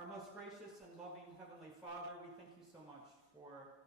Our most gracious and loving Heavenly Father, we thank you so much for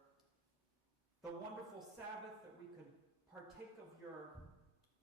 the wonderful Sabbath that we could partake of your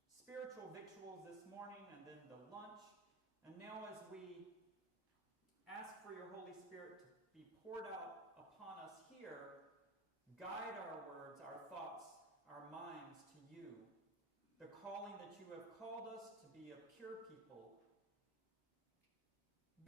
spiritual victuals this morning and then the lunch. And now as we ask for your Holy Spirit to be poured out upon us here, guide our words, our thoughts, our minds to you. The calling that you have called us to be a pure people,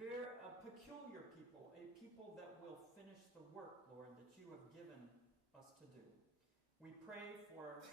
a peculiar people, a people that will finish the work, Lord, that you have given us to do. We pray for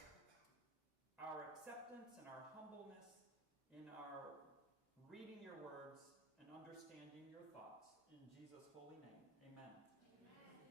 our acceptance and our humbleness in our reading your words and understanding your thoughts. In Jesus' holy name, amen. Amen.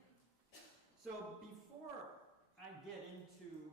So before I get into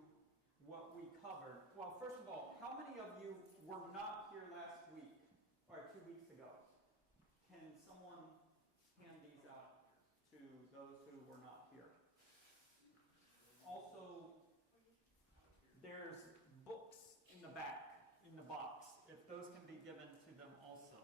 what we covered, well, first of all, how many of you were not here last week or 2 weeks ago? Can someone hand these out to those who were not here? Also, there's books in the back, in the box, if those can be given to them also.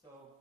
So,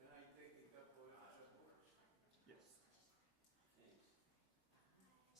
and I take a couple of words. Yes. Thanks.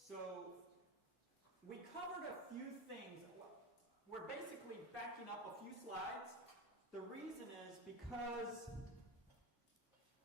So, we covered a few things. We're basically backing up a few slides. The reason is because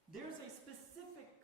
there's a specific,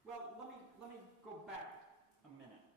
well, let me go back a minute.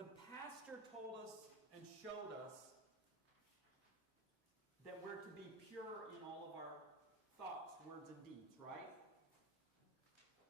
The pastor told us and showed us that we're to be pure in all of our thoughts, words, and deeds, right?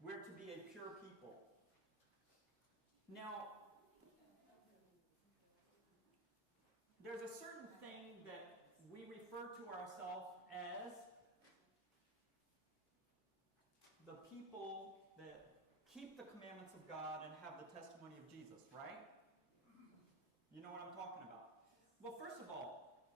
We're to be a pure people. Now, there's a certain thing that we refer to ourselves as the people that keep the commandments of God and have the testimony of Jesus, right? You know what I'm talking about. Well, first of all,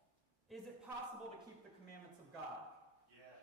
is it possible to keep the commandments of God? Yes.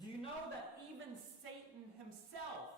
Do you know that even Satan himself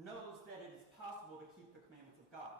knows that it is possible to keep the commandments of God?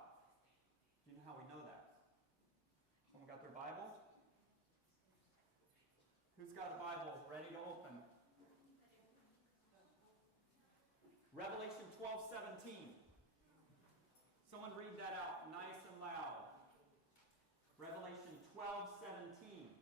Do you know how we know that? Someone got their Bible? Who's got a Bible ready to open? Revelation 12:17. Someone read that out nice and loud. Revelation 12:17.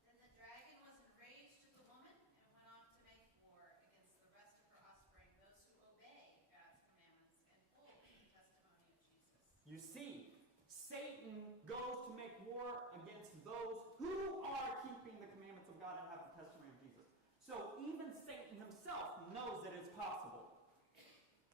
Then the dragon was enraged at the woman and went off to make war against the rest of her offspring, those who obey God's commandments and hold the testimony of Jesus. You see, Satan goes to make war against those who are keeping the commandments of God and have the testimony of Jesus. So even Satan himself knows that it's possible.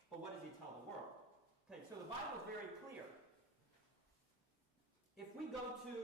But what does he tell the world? Okay, so the Bible is very clear. If we go to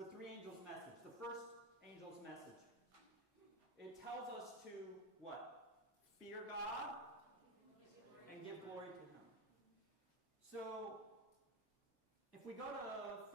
the three angels' message, the first angel's message, it tells us to what? Fear God and give glory to him. So if we go to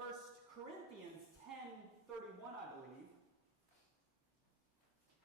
1 Corinthians 10:31, I believe,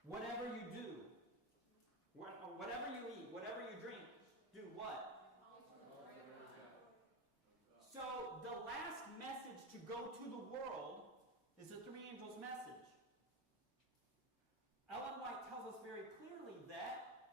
whatever you do, whatever you eat, whatever you drink, do what? So the last message to go to the world is the three angels' message. Ellen White tells us very clearly that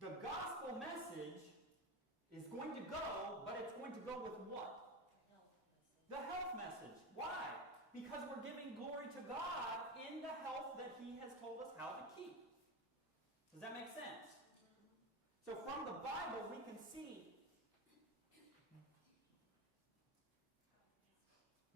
the gospel message is going to go, but it's going to go with what? The health message. Why? Because we're giving glory to God in the health that he has told us how to keep. Does that make sense? So from the Bible, we can see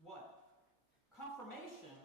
what? Confirmation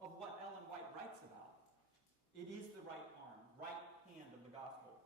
of what Ellen White writes about. It is the right arm, right hand of the gospel.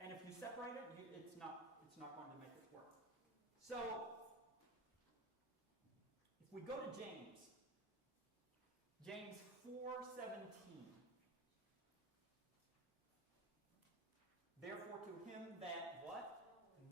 And if you separate it, it's not going to make it work. So, if we go to James 4:17. Therefore to him that what?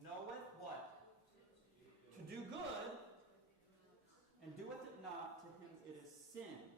Knoweth what? To do good, and doeth it not, to him it is sin.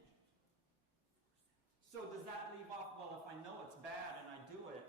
So does that leave off, well, if I know it's bad and I do it,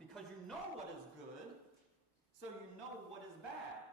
because you know what is good, so you know what is bad.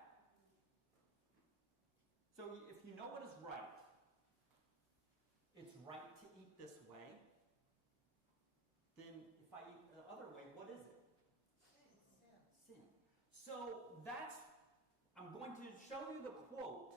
So if you know what is right, it's right to eat this way, then if I eat the other way, what is it? Sin. So I'm going to show you the quote,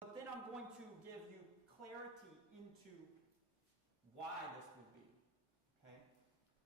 but then I'm going to give you clarity into why this would be. Okay?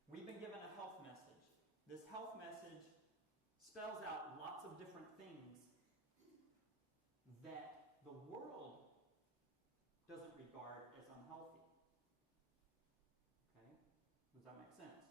We've been given a health message. This health message spells out lots of different things that the world doesn't regard as unhealthy. Okay? Does that make sense?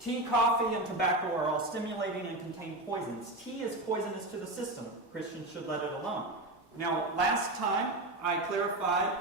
Tea, coffee, and tobacco are all stimulating and contain poisons. Tea is poisonous to the system. Christians should let it alone. Now, last time I clarified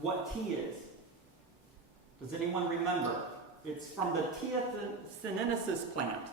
what tea is. Does anyone remember? It's from the Tea sinensis plant,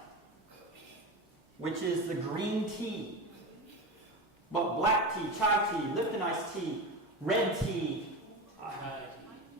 which is the green tea. But black tea, chai tea, Lipton iced tea, red tea,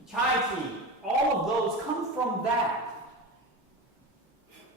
chai tea, all of those come from that.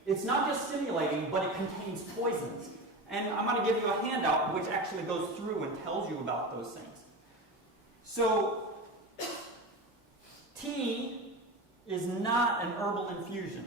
It's not just stimulating, but it contains poisons. And I'm going to give you a handout which actually goes through and tells you about those things. So, tea is not an herbal infusion.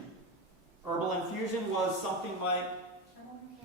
Herbal infusion was something like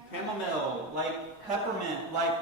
chamomile, like peppermint, like,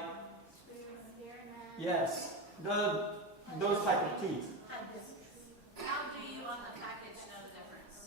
yes, those type of teas. How do you on the package know the difference?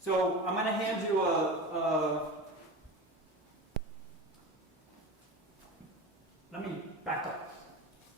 So I'm going to hand you let me back up.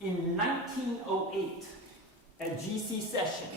In 1908, at GC session,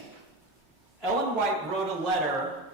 Ellen White wrote a letter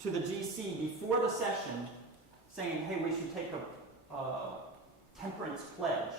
to the GC before the session saying, hey, we should take a temperance pledge.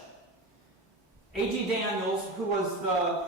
A.G. Daniels, who was the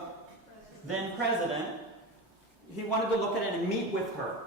then president, he wanted to look at it and meet with her.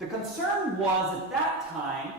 The concern was at that time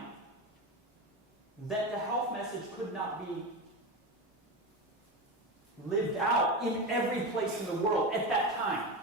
that the health message could not be lived out in every place in the world at that time.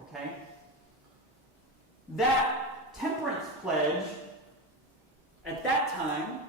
Okay? That temperance pledge at that time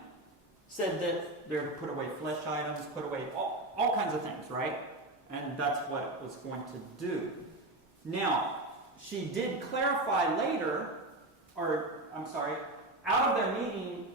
said that they're to put away flesh items, put away all kinds of things, right? And that's what it was going to do. Now, she did clarify later, out of their meeting,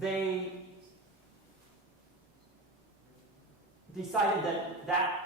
they decided that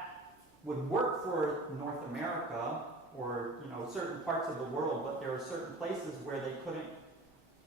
would work for North America or, certain parts of the world, but there were certain places where they couldn't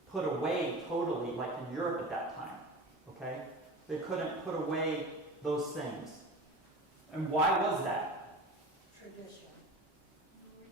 put away totally, like in Europe at that time, okay? They couldn't put away those things. And why was that? Tradition.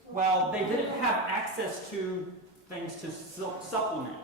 Well, they didn't have access to things to supplement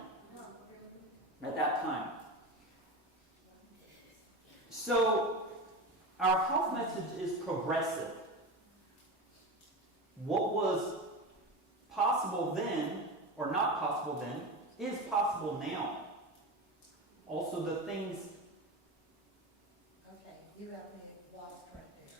at that time. So, our health message is progressive. What was possible then, or not possible then, is possible now. Also, the things... Okay, you have me lost right there.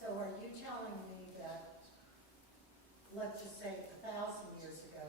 So are you telling me that, let's just say 1,000 years ago,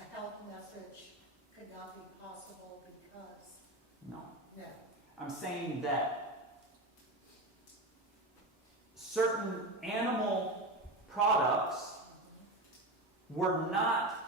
a health message could not be possible because... No. No. I'm saying that certain animal products were not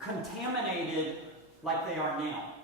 contaminated like they are now.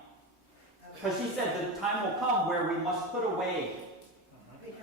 Because she said the time will come where we must put away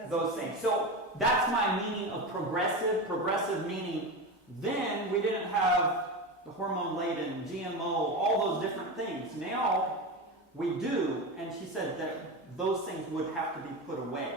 those things. So that's my meaning of progressive. Progressive meaning then we didn't have the hormone-laden, GMO, all those different things. Now we do, and she said that those things would have to be put away.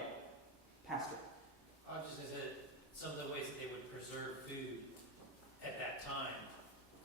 Pastor. I was just going to say that some of the ways that they would preserve food at that time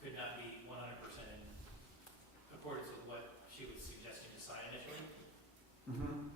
could not be 100% in accordance with what she was suggesting to sign initially. Mm-hmm.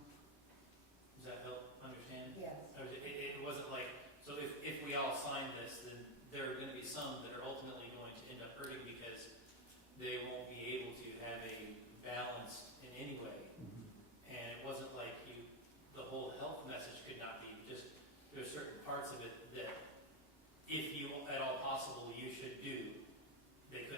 Does that help understand? Yes. It wasn't like, so if we all sign this, then there are going to be some that are ultimately going to end up hurting because they won't be able to have a balance in any way. Mm-hmm. And it wasn't like the whole health message could not be just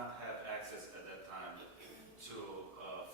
not have access at that time to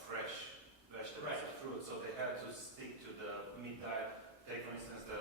fresh vegetables Right. and fruit, so they had to stick to the meat diet. Take, for instance, the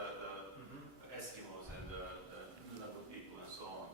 Eskimos and the Nunavut people and so on.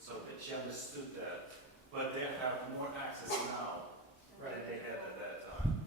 So that she understood that, but they have more access now than they had at that time.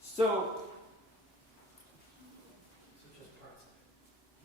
So, just parts.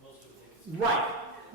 Most of it. right,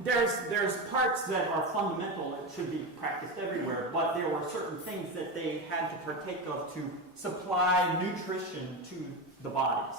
there's parts that are fundamental and should be practiced everywhere, but there were certain things that they had to partake of to supply nutrition to the bodies,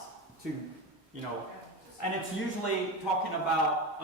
and it's usually talking about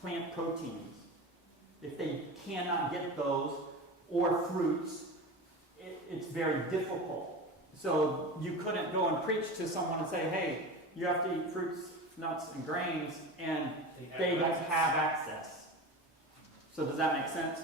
plant proteins. If they cannot get those, or fruits, it's very difficult. So you couldn't go and preach to someone and say, hey, you have to eat fruits, nuts, and grains, and they don't have access. So does that make sense?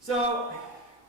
So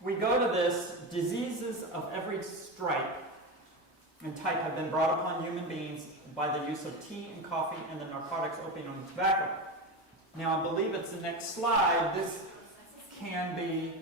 we go to this, diseases of every stripe and type have been brought upon human beings by the use of tea and coffee and the narcotics, opium, and tobacco. Now I believe it's the next slide. This can be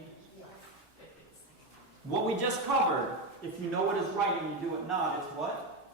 what we just covered. If you know what is right and you do it not, it's what?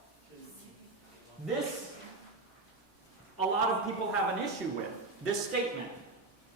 This, a lot of people have an issue with. This statement.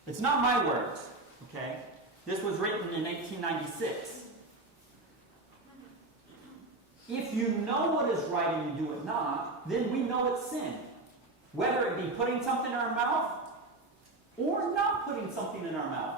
It's not my words, okay? This was written in 1896. If you know what is right and you do it not, then we know it's sin. Whether it be putting something in our mouth or not putting something in our mouth.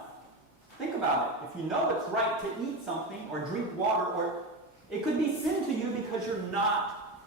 Think about it. If you know it's right to eat something or drink water, or it could be sin to you because you're not.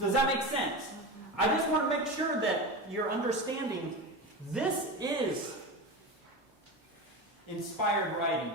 Does that make sense? I just want to make sure that you're understanding this is inspired writing.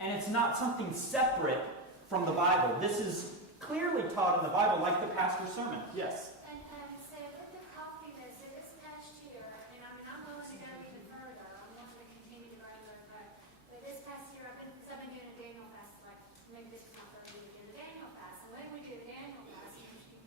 And it's not something separate from the Bible. This is clearly taught in the Bible, like the pastor's sermon. Yes? And so with the coffee though, so this past year, and I mean, I'm willing to go even further. I'm wanting to continue to go even further. But this past year, because I've been doing a Daniel fast, like maybe this is my third year doing the Daniel fast. And when we do the Daniel fast,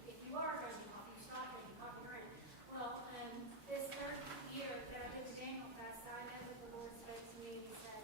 if you are drinking coffee, you stop drinking coffee, drink. Well, this third year that I did the Daniel fast, I know that the Lord spoke to me and he said,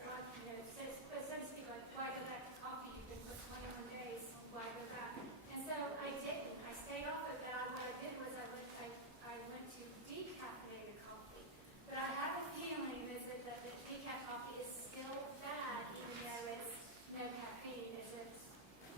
well, so to speak, like, why go back to coffee? You've been for 21 days, why go back? And so I didn't. I stayed off of that. What I did was I went to decaffeinated coffee. But I have a feeling that the decaf coffee is still bad, even though it's no caffeine, is it?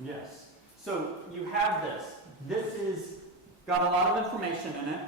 Yes. So you have this. This is got a lot of information in it.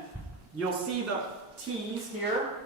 You'll see the teas here.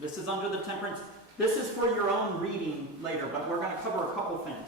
This is under the temperance. This is for your own reading later, but we're going to cover a couple things.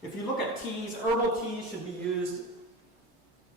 If you look at teas, herbal teas should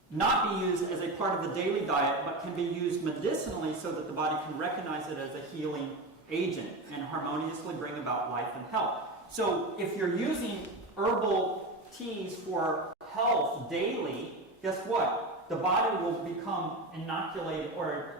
not be used as a part of the daily diet, but can be used medicinally so that the body can recognize it as a healing agent and harmoniously bring about life and health. So if you're using herbal teas for health daily, guess what? The body will become inoculated, or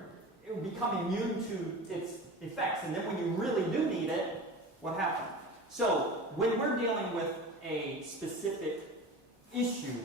it will become immune to its effects. And then when you really do need it, what happens? So when we're dealing with a specific issue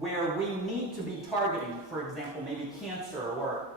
where we need to be targeting, for example, maybe cancer or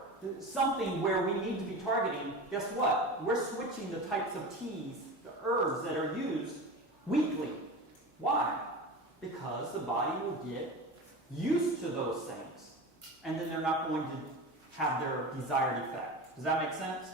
something where we need to be targeting, guess what? We're switching the types of teas, the herbs that are used weekly. Why? Because the body will get used to those things, and then they're not going to have their desired effect. Does that make sense?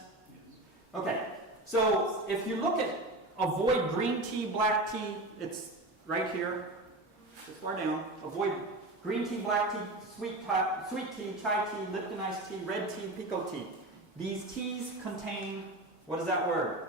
Okay, so if you look at avoid green tea, black tea, it's right here, this far down. Avoid green tea, black tea, sweet tea, chai tea, Lipton iced tea, red tea, pico tea. These teas contain, what is that word?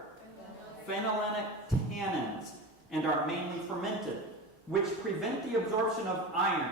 Phenolenic tannins, and are mainly fermented, which prevent the absorption of iron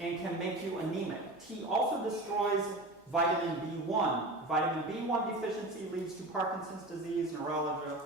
and can make you anemic. Tea also destroys vitamin B1. Vitamin B1 deficiency leads to Parkinson's disease, neuralgia,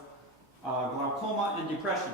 glaucoma, and depression.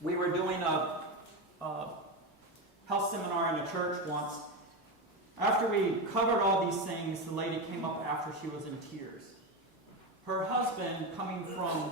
We were doing a health seminar in a church once. After we covered all these things, the lady came up after. She was in tears. Her husband, coming from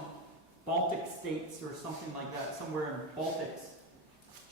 Baltic states or something like that, somewhere in Baltics,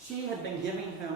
she had been giving him,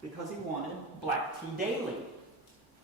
because he wanted, black tea daily.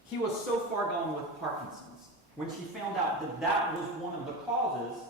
He was so far gone with Parkinson's. when she found out that that was one of the causes.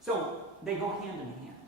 So they go hand in hand.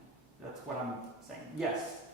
That's what I'm saying. Yes?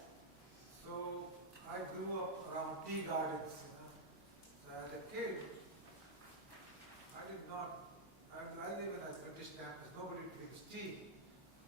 So I grew up around tea gardens. So as a kid, I live in a British campus, nobody drinks tea.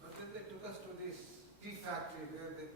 But then they took us to this tea factory where they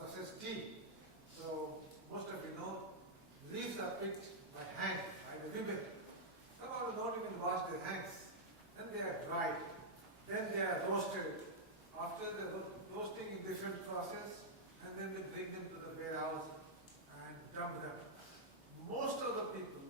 process tea. So most of you know, leaves are picked by hand, by the women. Some of them don't even wash their hands. Then they are dried. Then they are roasted. After the roasting in different process, and then they bring them to the warehouse and dump them. Most of the people,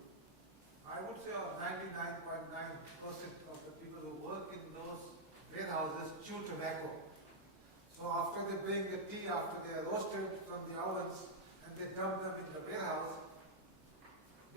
I would say 99.9% of the people who work in those warehouses chew tobacco. So after they bring the tea, after they are roasted from the ovens, and they dump them in the warehouse,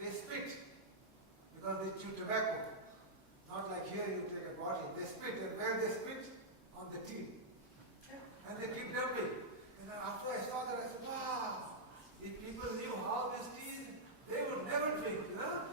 they spit because they chew tobacco. Not like here you take a bottle, they spit, and where they spit? On the tea. And they keep dumping. And after I saw that, I said, wow, if people knew how this tea is, they would never drink, you know?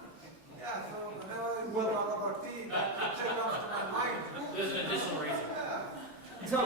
Yeah, so whenever we talk about tea, that picture comes to my mind. There's an additional reason. Yeah. So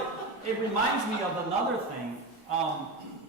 it reminds me of another thing.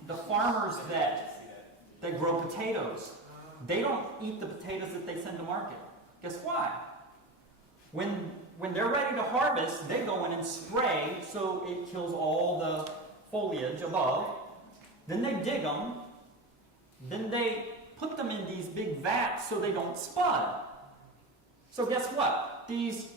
The farmers that grow potatoes, they don't eat the potatoes that they send to market. Guess why? When they're ready to harvest, they go in and spray so it kills all the foliage above. Then they dig them. Then they put them in these big vats so they don't spud. So guess what? These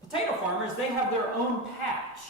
potato farmers, they have their own patch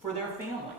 for their family.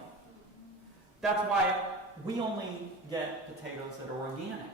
That's why we only get potatoes that are organic.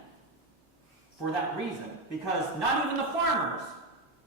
For that reason. Because not even the farmers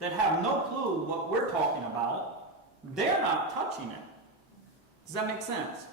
that have no clue what we're talking about, they're not touching it. Does that make sense?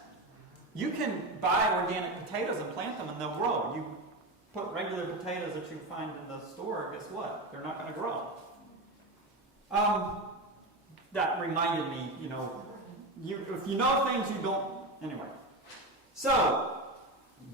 You can buy organic potatoes and plant them and they'll grow. You put regular potatoes that you find in the store, guess what? They're not going to grow. That reminded me, if you know things you don't, anyway. So,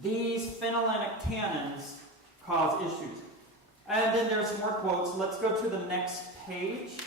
these phenolenic tannins cause issues. And then there's some more quotes. Let's go to the next page.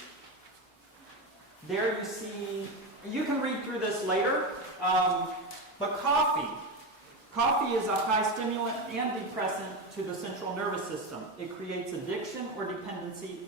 There you see, you can read through this later, but coffee. Coffee is a high stimulant and depressant to the central nervous system. It creates addiction or dependency,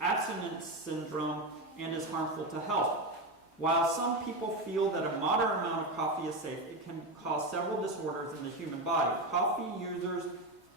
abstinence syndrome, and is harmful to health. While some people feel that a moderate amount of coffee is safe, it can cause several disorders in the human body. Coffee users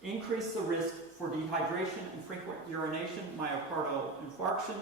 increase the risk for dehydration and frequent urination, myocardial infarction,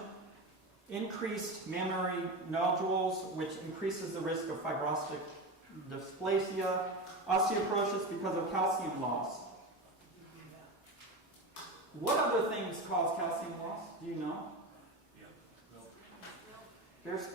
increased mammary nodules, which increases the risk of fibrostic dysplasia, osteoporosis because of calcium loss. What other things cause calcium loss? Do you know? There's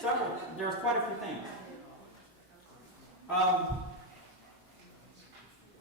several. There's quite a few things.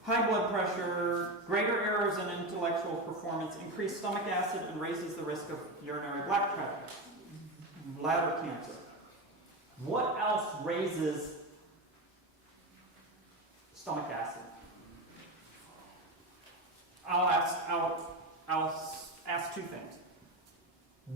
High blood pressure, greater errors in intellectual performance, increased stomach acid, and raises the risk of urinary bladder cancer. What else raises stomach acid? I'll ask two things.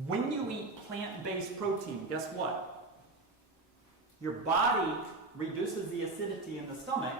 When you eat plant-based protein, guess what? Your body reduces the acidity in the stomach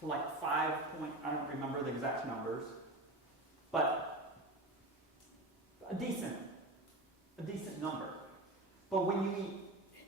to like 5 point, I don't remember the exact numbers, but a decent number. But when you eat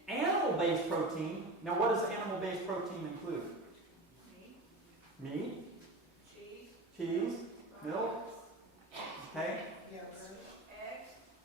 animal-based protein, now what does animal-based protein include? Meat? Cheese? Milk? Okay?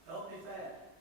Healthy fat.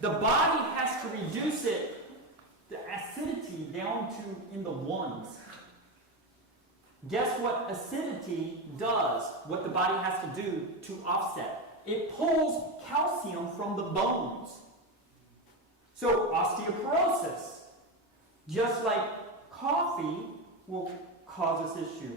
The body has to reduce the acidity down to in the ones. Guess what acidity does? What the body has to do to offset? It pulls calcium from the bones. So osteoporosis, just like coffee, will cause this issue.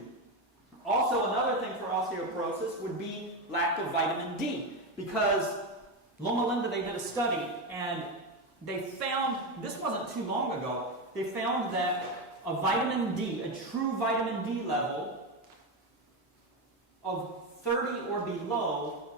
Also, another thing for osteoporosis would be lack of vitamin D, because Loma Linda, they did a study, and they found, this wasn't too long ago, they found that a vitamin D, a true vitamin D level of 30 or below,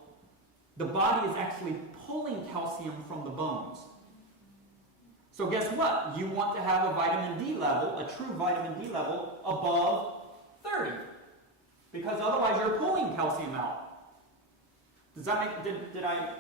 the body is actually pulling calcium from the bones. So guess what? You want to have a vitamin D level, a true vitamin D level, above 30. Because otherwise you're pulling calcium out. Does that make, did I,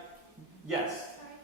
yes? Sorry,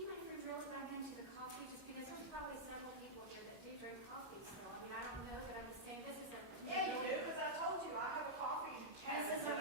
you might drill back into the coffee just because there's probably several people here that do drink coffee still. I mean, I don't know that I'm the same. This is a Yeah, you do, because I told you, I have a coffee. This is a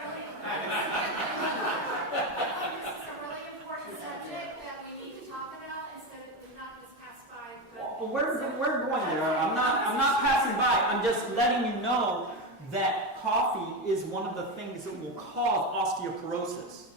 really important subject that we need to talk about instead of not just pass by. Well, we're going there. I'm not passing by. I'm just letting you know that coffee is one of the things that will cause osteoporosis,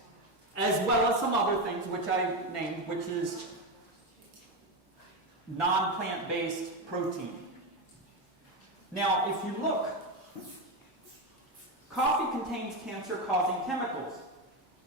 as well as some other things which I named, which is non-plant-based protein. Now, if you look, coffee contains cancer-causing chemicals: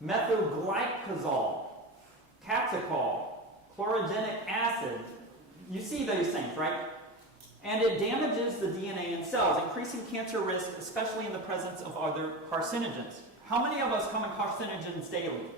methylglycosol, catechol, chlorogenic acid. You see those things, right? And it damages the DNA in cells, increasing cancer risk, especially in the presence of other carcinogens. How many of us come in carcinogens daily?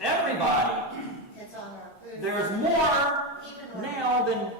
Everybody. It's on our food. There's more Even now than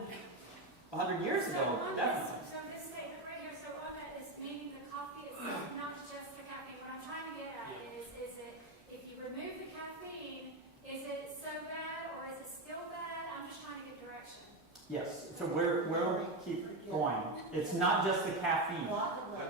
100 years ago, definitely. So this statement right here, so on that is meaning the coffee is not just the caffeine. What I'm trying to get at is it, if you remove the caffeine, is it so bad or is it still bad? I'm just trying to get direction. Yes, so we'll keep going. It's not just the caffeine. Walk away.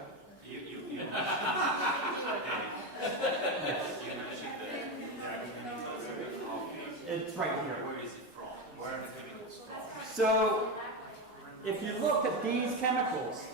You mentioned It's right here. where is it from? Where are the chemicals from? So, if you look at these chemicals,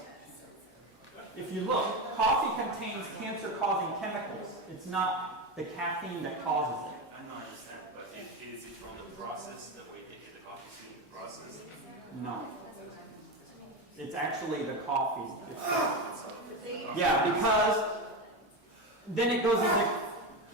if you look, coffee contains cancer-causing chemicals. It's not the caffeine that causes it. I don't understand, but is it from the process, the way they get the coffee seed process? No. It's actually the coffee itself. Yeah, because then it goes into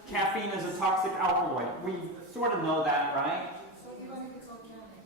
caffeine as a toxic alkaloid. We sort of know that, right? So you want to go counting?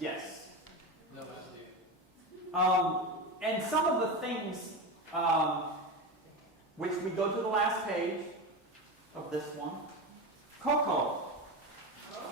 Yes. No, I do. And some of the things, which we go to the last page of this one, cocoa.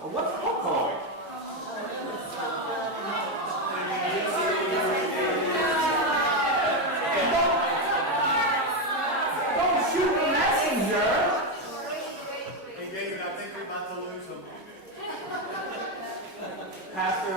Well, what's cocoa? Don't shoot the messenger. Hey, David, I think we're about to lose them. Pastor,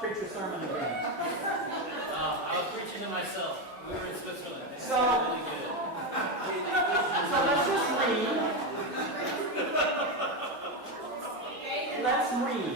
preach your sermon again. I was preaching to myself. We were in Switzerland. It's So- really good. So let's just read. Let's read.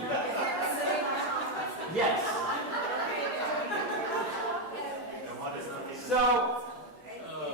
Yes. So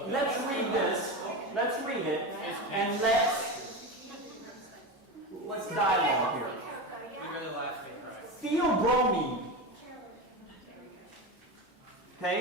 let's read this. Let's read it, and let's dialogue here. We really laughed and cried. Theobromine. Okay?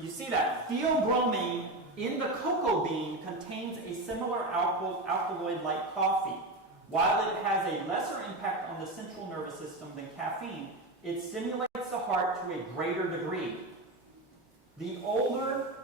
You see that? Theobromine in the cocoa bean contains a similar alkaloid like coffee. While it has a lesser impact on the central nervous system than caffeine, it stimulates the heart to a greater degree. The older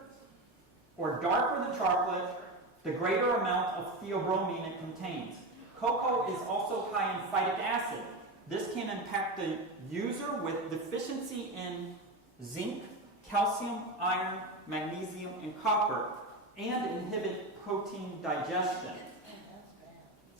or darker the chocolate, the greater amount of theobromine it contains. Cocoa is also high in phytic acid. This can impact the user with deficiency in zinc, calcium, iron, magnesium, and copper, and inhibit protein digestion.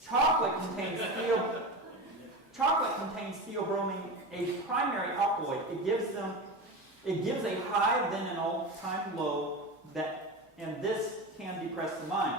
Chocolate contains theobromine, a primary alkaloid. It gives a high, then an all-time low, and this can depress the mind.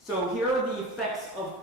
So here are the effects of,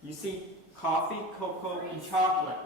you see, coffee, cocoa, and chocolate.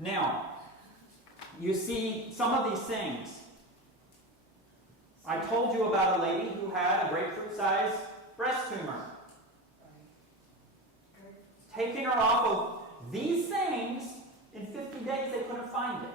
Now, you see some of these things. I told you about a lady who had a grapefruit-sized breast tumor. Taking her off of these things, in 50 days they couldn't find it.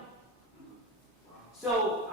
So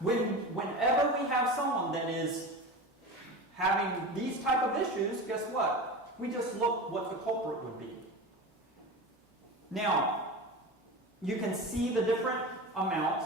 whenever we have someone that is having these type of issues, guess what? We just look what the culprit would be. Now, you can see the different amount.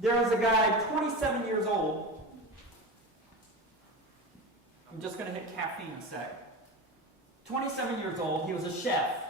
There is a guy, 27 years old. I'm just going to hit caffeine a sec. 27 years old. He was a chef.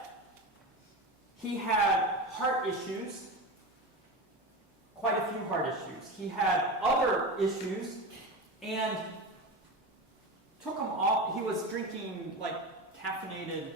He had heart issues, quite a few heart issues. He had other issues, and took him off. He was drinking like caffeinated,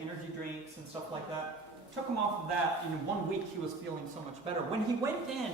energy drinks and stuff like that. Took him off of that. In 1 week, he was feeling so much better. When he went in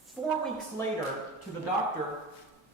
4 weeks later to the doctor,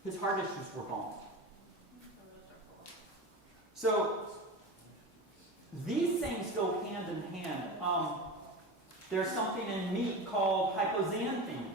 his heart issues were gone. So these things go hand in hand. There's something in meat called hypoxanthine.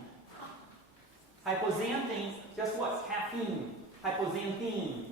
Hypoxanthine, guess what? Caffeine. Hypoxanthine.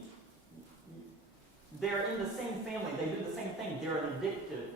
They're in the same family. They do the same thing. They're an addictive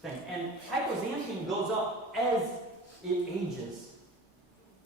thing. And hypoxanthine goes up as it ages.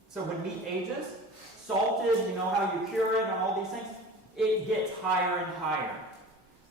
So when meat ages, salted, you know how you cure it and all these things, it gets higher and higher.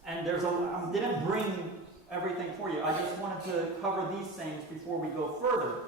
And I didn't bring everything for you. I just wanted to cover these things before we go further,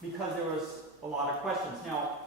because there was a lot of questions. Now,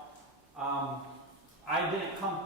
I didn't come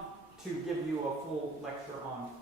to give you a full lecture on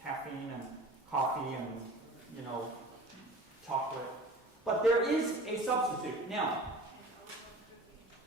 caffeine and coffee and, chocolate. But there is a substitute. Now,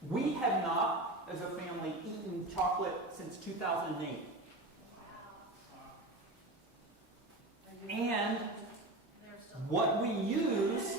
we have not, as a family, eaten chocolate since 2008. And what we use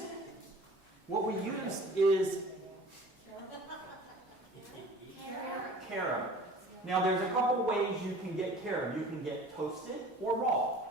is carob. Now, there's a couple ways you can get carob. You can get toasted or raw.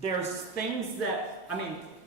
There's things that,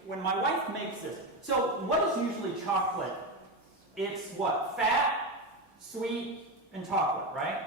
when my wife makes this, so what is usually chocolate? It's what? Fat, sweet, and chocolate, right?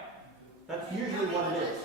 That's usually what it is.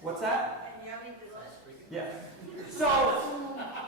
What's that? And yummy delicious. Yes. So,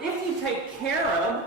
if you take carob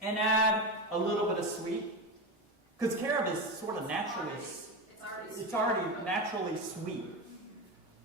and add a little bit of sweet, because carob is sort of naturally, it's already naturally sweet.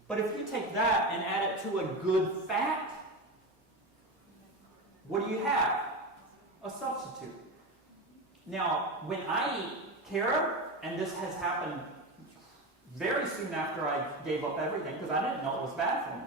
But if you take that and add it to a good fat, what do you have? A substitute. Now, when I eat carob, and this has happened very soon after I gave up everything, because I didn't know it was bad for me.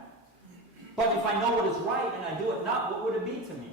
But if I know what is right and I do it not, what would it be to me?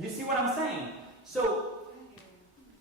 You see what I'm saying? So,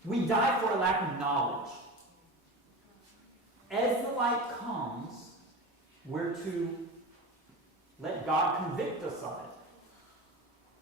we die for a lack of knowledge. As the light comes, we're to let God convict us of it.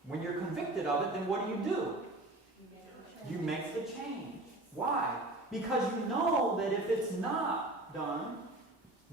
When you're convicted of it, then what do? You make the change. Why? Because you know that if it's not done,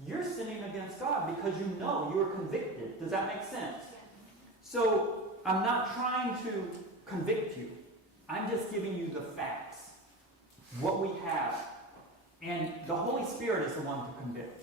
you're sinning against God, because you know you're convicted. Does that make sense? So, I'm not trying to convict you. I'm just giving you the facts. What we have. And the Holy Spirit is the one to convict.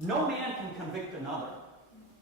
No man can convict another.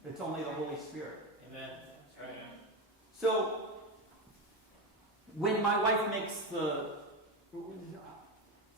It's only the Holy Spirit. Amen. Right. So, when my wife makes does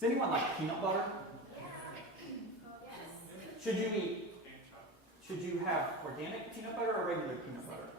anyone like peanut butter? Should you have organic peanut butter or regular peanut butter?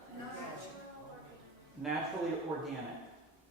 Naturally organic.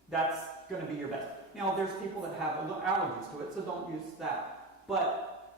That's going to be your best. Now, there's people that have allergies to it, so don't use that. But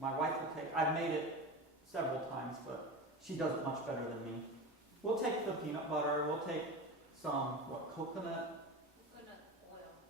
my wife will take, I've made it several times, but she does it much better than me. We'll take the peanut butter, we'll take some,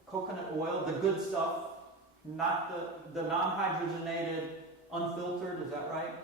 coconut oil, the good stuff, not the non-hydrogenated, unfiltered, is that right?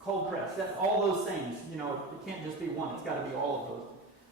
Cold press. That's all those things. It can't just be one, it's got to be all of those.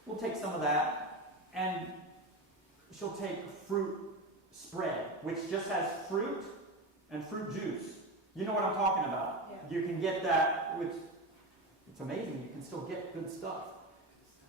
We'll take some of that, and she'll take fruit spread, which just has fruit and fruit juice. You know what I'm talking about. Yeah. You can get that, it's amazing, you can still get good stuff.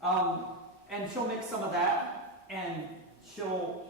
And she'll mix some of that, and she'll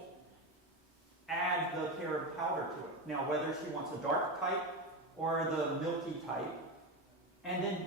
add the carob powder to it. Now, whether she wants a dark type or the milky type, and then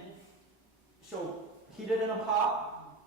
she'll heat it in a pot,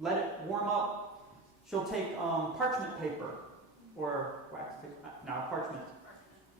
let it warm up. She'll take parchment paper, or wax paper, parchment,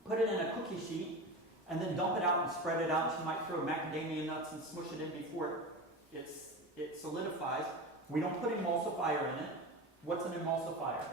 put it in a cookie sheet, and then dump it out and spread it out. She might throw macadamia nuts and smush it in before it solidifies. We don't put emulsifier in it. What's an emulsifier?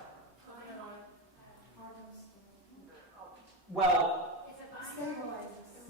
Well,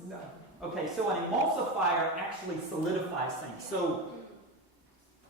no. Okay, so an emulsifier actually solidifies things. So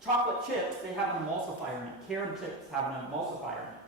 chocolate chips, they have an emulsifier in it. Carob chips have an emulsifier in it.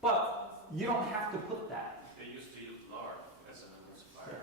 But you don't have to put that. They used to use lard as an emulsifier.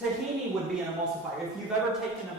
Tahini would be an emulsifier. If you've ever taken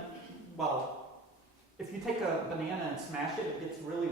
if you take a banana and smash it, it gets really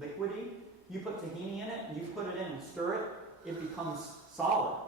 liquidy. You put tahini in it, and you put it in and stir it, it becomes solid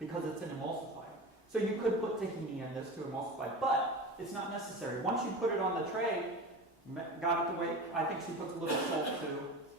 because it's an emulsifier. So you could put tahini in this to emulsify, but it's not necessary. Once you put it on the tray, got it the way, I think she puts a little salt too.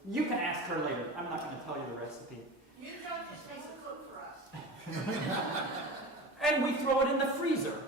You can ask her later. I'm not going to tell you the recipe. You don't just make a cook for us. And we throw it in the freezer.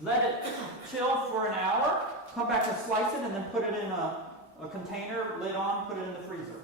Let it chill for an hour, come back and slice it, and then put it in a container, lid on, put it in the freezer.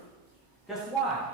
Guess why?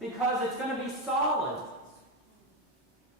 Because it's going to be solid.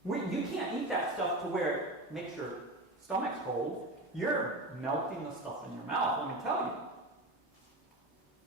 You can't eat that stuff to where it makes your stomach cold. You're melting the stuff in your mouth, let me tell you.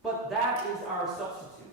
But that is our substitute.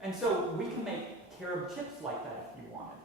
And so we can make carob chips like that if you wanted.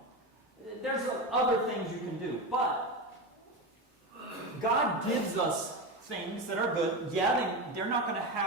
There's other things you can do, but God gives us things that are good. Yeah, they're not going to have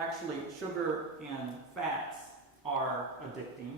actually sugar and fats are addicting.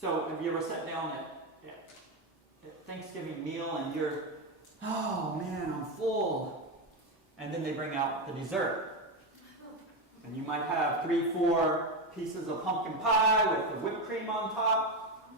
So have you ever sat down at Thanksgiving meal and you're, oh man, I'm full. And then they bring out the dessert. And you might have 3-4 pieces of pumpkin pie with the whipped cream on top.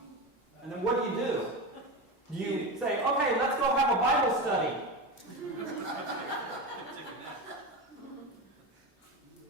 And then what do? Do you say, okay, let's go have a Bible study?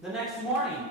The next morning,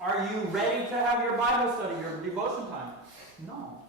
are you ready to have your Bible study, your devotion time? No.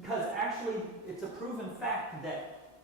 Because actually, it's a proven fact that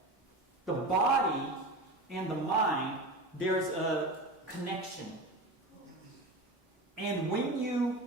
the body and the mind, there's a connection. And when you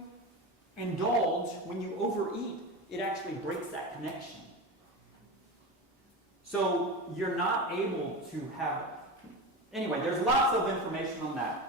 indulge, when you overeat, it actually breaks that connection. So you're not able to have it. Anyway, there's lots of information on that.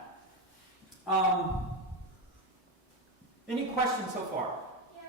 Any questions so far? Yeah.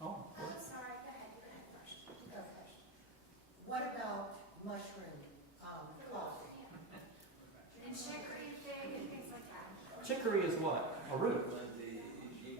Oh. Sorry, go ahead. You had a question. What about mushroom coffee? And chicory thing and things like that. Chicory is what? A root.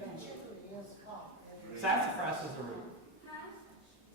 And chicory is coffee. Sassafras is a root. Huh?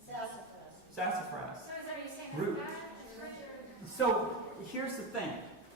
Sassafras. Sassafras. So is that you saying Root. that? So here's the thing.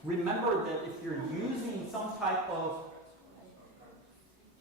Remember that if you're using some type of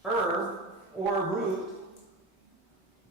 herb or root,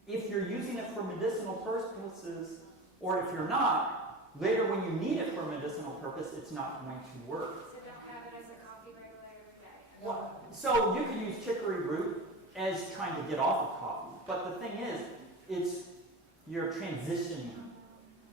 if you're using it for medicinal purposes, or if you're not, later when you need it for medicinal purpose, it's not going to work. So don't have it as a coffee regular every day. Well, so you can use chicory root as trying to get off of coffee. But the thing is, you're transitioning.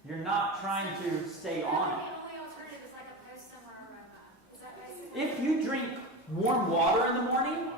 You're not trying to stay on it. The only alternative is like a post-summer aroma. Is that basically? If you drink warm water in the morning,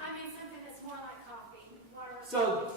I mean something that's more like coffee. Water. so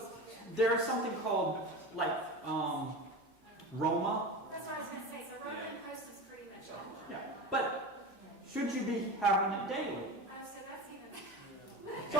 there's something called like Roma. That's what I was going to say. So Roma and Post is pretty much it. Yeah. But should you be having it daily? Oh, so that's even. So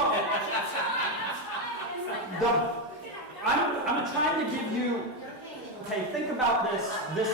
I'm trying to give you. Okay, think about this way. There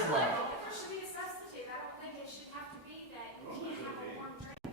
should be a substitute. I don't think it should have to be that you can't have a warm drink. I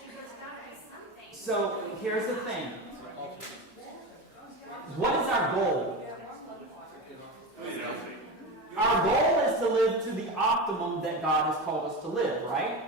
think there's got to be something. So here's the thing. What is our goal? Our goal is to live to the optimum that God has called us to live, right?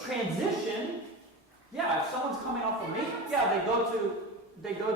Transition, yeah, if someone's coming off of meat, yeah, they go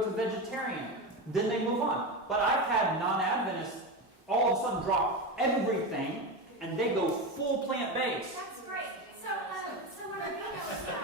to vegetarian, then they move on. But I've had non-Adventists all of a sudden drop everything and they go full plant-based. That's great. So what I mean is, so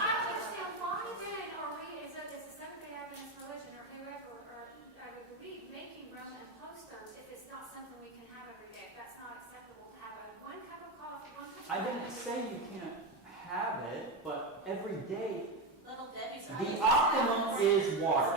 I understand why then are we, as a Seventh-day Adventist religion or whoever, or are we making Roma and Post-ums if it's not something we can have every day? If that's not acceptable to have one cup of coffee, one cup of I didn't say you can't have it, but every day, Little Debbie's. the optimum is water.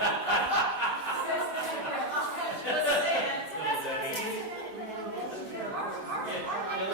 Our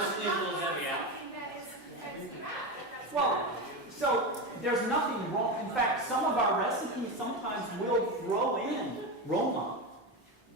there's nothing wrong. In fact, some of our recipes sometimes will throw in Roma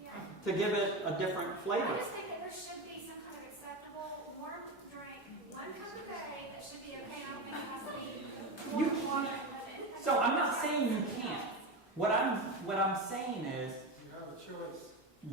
Yeah. to give it a different flavor. I just think that there should be some kind of acceptable warm drink, 1 cup a day, that should be okay. I don't think it has to be You warm water and limit. So I'm not saying you can't. What I'm saying is You have a choice.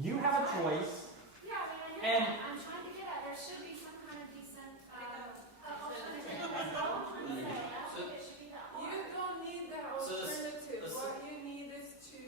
you have a choice. Yeah, I mean, I know And- that. I'm trying to get at, there should be some kind of decent, alternative. That's all I'm trying to say. I don't think it should be that You hard. don't need that So this- alternative. this- What you need is to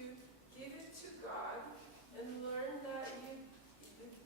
give it to God and learn that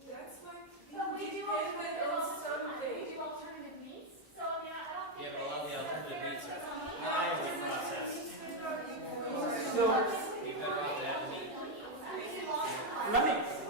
that's like But we being do dependent on something. we do alternative meats, so I mean, I don't think. Yeah, but a lot of the it's alternative fair meats to are some highly people. processed. So You better off to have meat.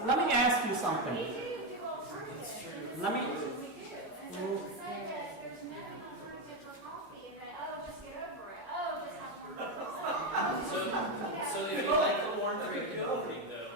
let me ask you something. We do alternatives. Let me- We do. And so to say that there's no alternative for coffee and that, oh, just get over it, oh, just have. So if you like the warm drink in the morning, though,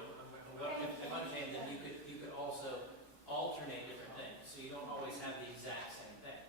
if I'm saying, then you could also alternate different things, so you don't always have the exact same thing.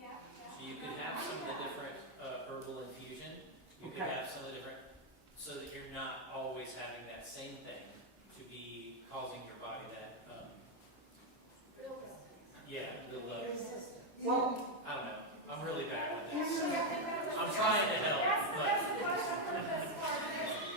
Yeah, So you could have some of the different herbal infusion. You could Okay. have some of the different, so that you're not always having that same thing to be causing your body that, the low. Well, I don't know. I'm really bad with this. I'm trying to help, but That's the question for this part.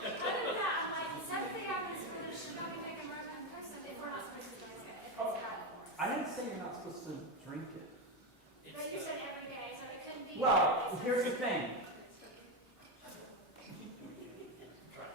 Other than that, I'm like, Seventh-day Adventist food should not be making recommend person if we're not supposed to drink it, if it's bad for us. I didn't say you're not supposed to drink it. it's But you said every day, so it couldn't be. Well, here's the thing. try.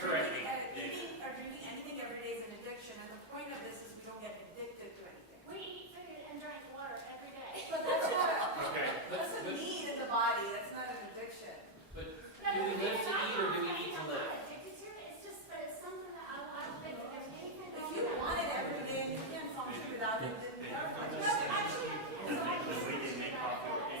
Correct. Eating or drinking anything every day is an addiction, and the point of this is we don't get addicted to anything. We eat food and drink water every day. But that's not, Okay, that's a need in the body, that's not an addiction. but No, do we but live to I'm eat or do we not eat to saying live? I'm not addicted to it, it's just that it's something that I don't think that there's anything If wrong you with want it. it every day and you can't function without it, then you don't want No, it. but actually, I can. So I can The way they see make that. coffee or At the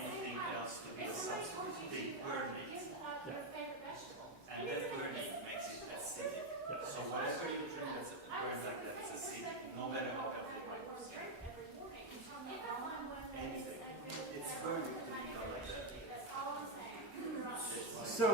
same anything time, else to be a if somebody told substitute, you they to, burn it. give, your favorite vegetable. And that burning makes it acidic. So whatever you drink that's burns like that is acidic, no matter how healthy it might be. Every morning. If I want one that is Anything. a good- It's burning to I become like that. That's all I'm saying. You're not- So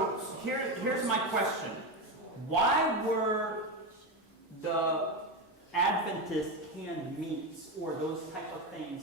here's my question. Why were the Adventist canned meats or those type of things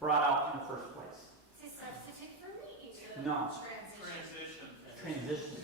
brought out in the first place? To substitute for meat. No. Transition. Transition.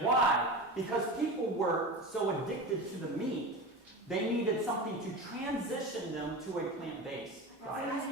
Why? Because people were so addicted to the meat, they needed something to transition them to a plant-based diet.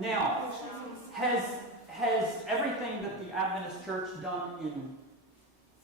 Now, has everything that the Adventist Church done in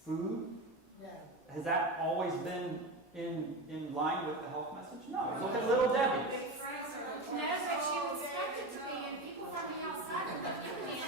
food, No. has that always been in line with the health message? No. Look at Little Debbie. No, but you expect it to be, and people from the outside are looking in,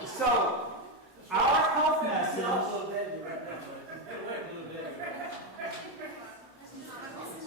and So,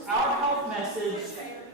our health message,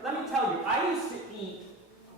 let me tell you, I used to eat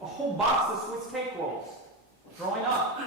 a whole box of Swiss cake rolls growing up.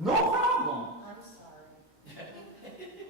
No problem. I'm sorry.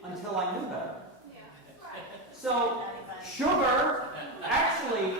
Until I knew better. yeah, right. So, sugar, actually,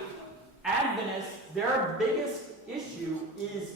Adventists, their biggest issue is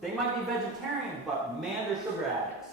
they might be vegetarian, but man, they're sugar addicts.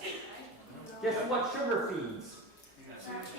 Guess what sugar feeds?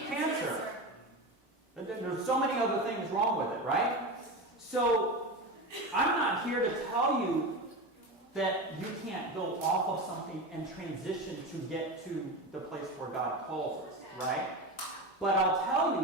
Cancer. There's so many other things wrong with it, right? So, I'm not here to tell you that you can't go off of something and transition to get to the place where God calls us, right? But I'll tell you,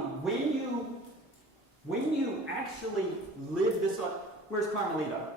when you actually live this up, where's Carmelita?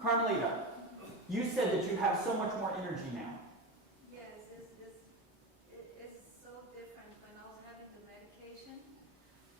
Carmelita, you said that you have so much more energy now. Yes, it's so different. When I was having the medication,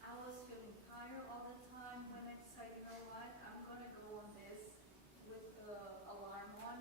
I was feeling tired all the time. When I decided, you know what, I'm going to go on this with the alarm on,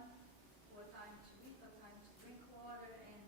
what time to eat, what time to drink water, and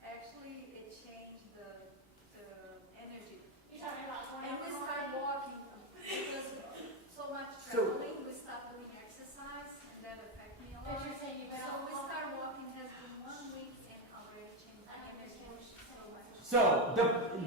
actually it changed the energy. You're talking about going And over we the started line? walking because so much So- traveling, we stopped doing exercise, and that affected me a But lot. you're saying you've been So out we walking? started walking, has been 1 week, and already changed my energy so much. So,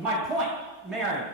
my point, Mary,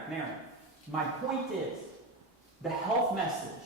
my point is, the health message,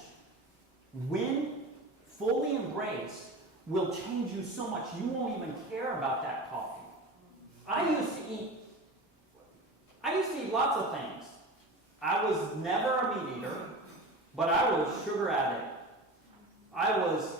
when fully embraced, will change you so much you won't even care about that coffee. I used to eat lots of things. I was never a meat eater, but I was sugar addict. I was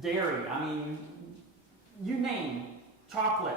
dairy. I mean, you name chocolate.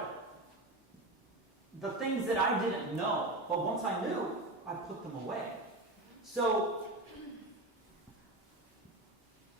The things that I didn't know, but once I knew, I put them away. So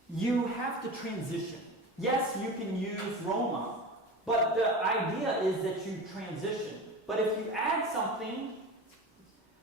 you have to transition. Yes, you can use Roma, but the idea is that you transition. But if you add something,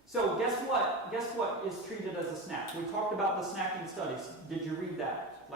so guess what? Guess what is treated as a snack? We talked about the snacking studies. Did you read that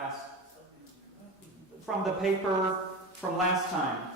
from the paper from last time?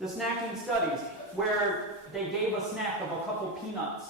The snacking studies, where they gave a snack of a couple peanuts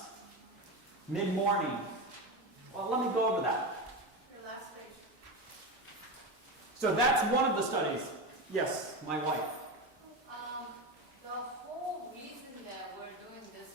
mid-morning. Well, let me go over that. Your last page. So that's one of the studies. Yes, my wife. The whole reason that we're doing this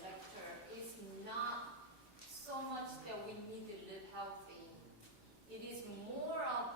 lecture is not so much that we need to live healthy. It is more of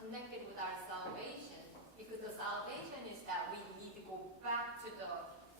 connected with our salvation, because the salvation is that we need to go back to the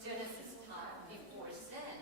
Genesis time before sin.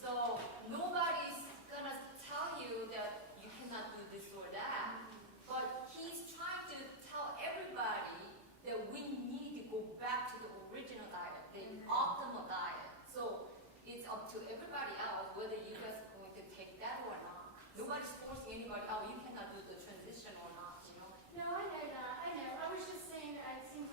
So nobody's gonna tell you that you cannot do this or that, but he's trying to tell everybody that we need to go back to the original diet, the optimal diet. So it's up to everybody else whether you guys are going to take that or not. Nobody's forcing anybody, oh, you cannot do the transition or not, you know? No, I know that, I know. I was just saying that it seems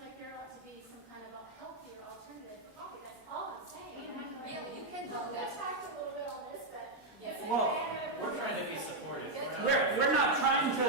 like there ought to be some kind of a healthier alternative for coffee. That's all I'm saying. Yeah, you can do We that. talked a little bit on this, but. Well, We're trying to be supportive. We're not trying to,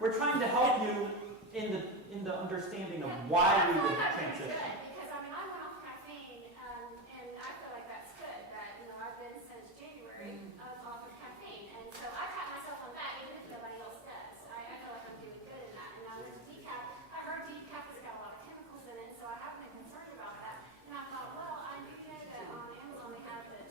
we're trying to help you in the understanding of why we would transition. Because, I mean, I went off caffeine, and I feel like that's good, that, you know, I've been since January off of caffeine, and so I pat myself on that, even if nobody else does. I feel like I'm doing good in that, and now there's decaf. I heard decaf has got a lot of chemicals in it, so I haven't been concerned about that, and I thought, well, I do know that on Amazon they have the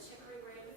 chicory raised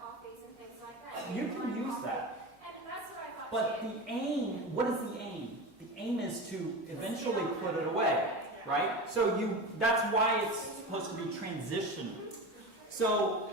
coffees and things like that. You can use that. And that's what I thought. But the aim, what is the aim? The aim is to eventually put it away, right? So that's why it's supposed to be transition. So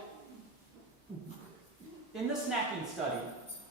in the snacking study,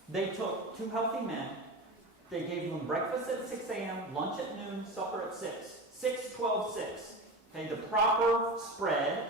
they took 2 healthy men, they gave them breakfast at 6 a.m., lunch at noon, supper at 6. 6, 12, 6. Okay, the proper spread,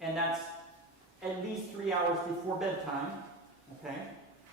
and that's at least 3 hours before bedtime. Okay?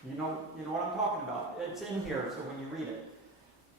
You know what I'm talking about. It's in here, so when you read it.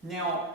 Now,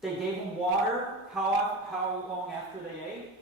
they gave them water. How long after they ate?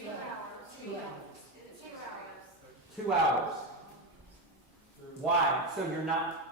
2 hours. 2 hours. 2 hours. Why? So you're not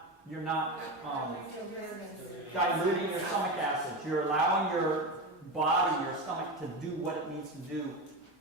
diluting your stomach acids. You're allowing your body, your stomach, to do what it needs to do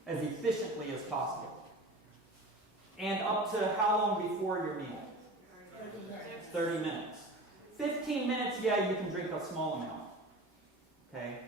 as efficiently as possible. And up to how long before your meal? 30 minutes. 15 minutes, yeah, you can drink a small amount. Okay?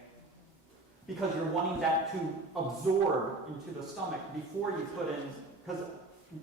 Because you're wanting that to absorb into the stomach before you put in, because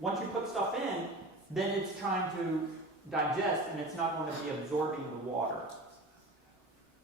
once you put stuff in, then it's trying to digest and it's not going to be absorbing the water.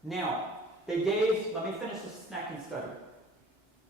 Now, let me finish the snacking study.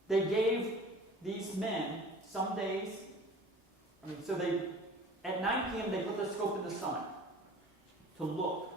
They gave these men some days, at 9 p.m. they put the scope in the stomach to look,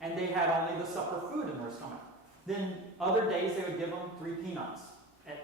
and they had only the supper food in their stomach. Then other days they would give them 3 peanuts at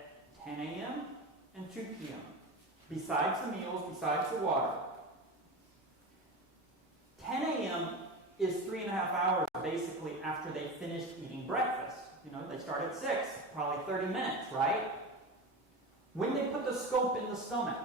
10 a.m. and 2 p.m. besides the meals, besides the water. 10 a.m. is 3.5 hours basically after they finished eating breakfast. They start at 6, probably 30 minutes, right? When they put the scope in the stomach,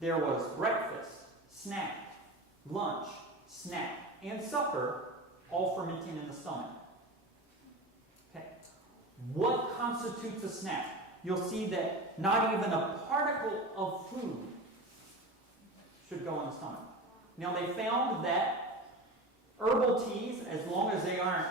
there was breakfast, snack, lunch, snack, and supper, all fermenting in the stomach. Okay. What constitutes a snack? You'll see that not even a particle of food should go in the stomach. Now, they found that herbal teas, as long as they aren't,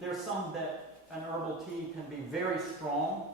there's some that an herbal tea can be very strong,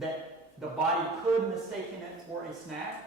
that the body could mistake it for a snack.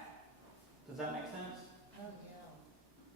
Does that make sense? Oh,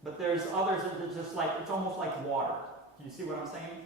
But there's others that are just like, it's almost like water. Do you see what I'm saying?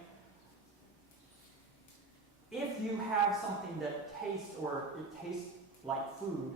If you have something that tastes, or it tastes like food,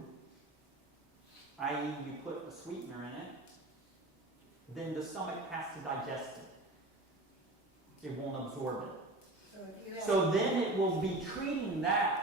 i.e. you put a sweetener in it, then the stomach has to digest it. It won't absorb it. So if you have. So then it will be treating that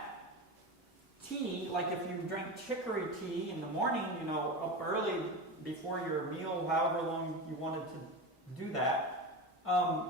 tea, like if you drink chicory tea in the morning, up early before your meal, however long you wanted to do that,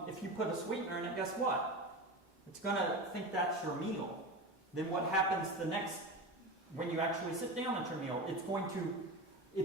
if you put a sweetener in it, guess what? It's going to think that's your meal. Then what happens when you actually sit down at your meal? It's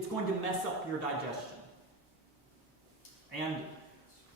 going to mess up your digestion. And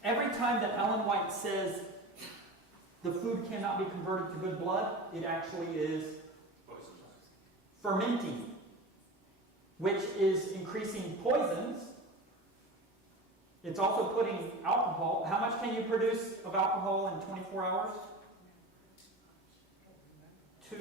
every time that Ellen White says the food cannot be converted to good blood, it actually is fermenting, which is increasing poisons. It's also putting alcohol. How much can you produce of alcohol in 24 hours? 2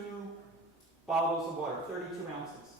bottles of water, 32 ounces.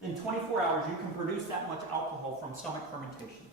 In 24 hours, you can produce that much alcohol from stomach fermentation.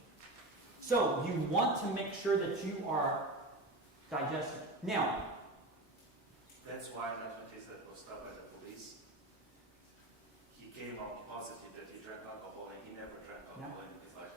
So, you want to make sure that you are digesting. Now, that's why Mathematist that was stopped by the police, he came out positive that he drank alcohol and he never drank alcohol in his life.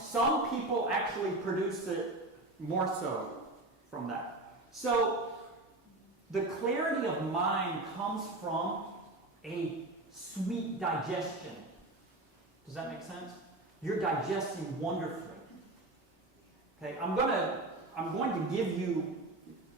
Some people actually produce it more so from that. So, the clarity of mind comes from a sweet digestion. Does that make sense? You're digesting wonderfully. Okay, I'm going to give you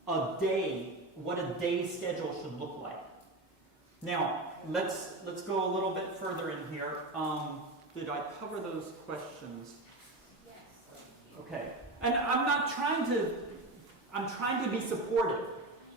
a day, what a day schedule should look like. Now, let's go a little bit further in here. Did I cover those questions? Yes. Okay. And I'm trying to be supportive.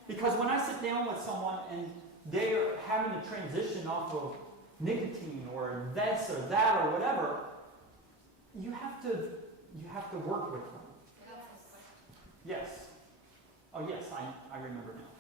Because when I sit down with someone and they're having to transition off of nicotine or this or that or whatever, you have to work with them. Yes. Oh yes, I remember now.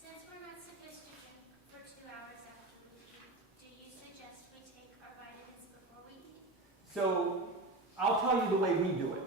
Since we're not supposed to drink for 2 hours after we eat, do you suggest we take our vitamins before we eat? So I'll tell you the way we do it.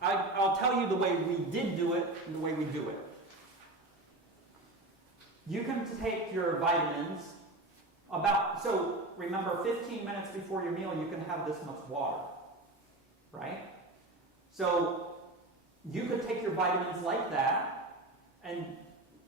I'll tell you the way we did do it and the way we do it. You can take your vitamins remember 15 minutes before your meal you can have this much water, right? So you could take your vitamins like that and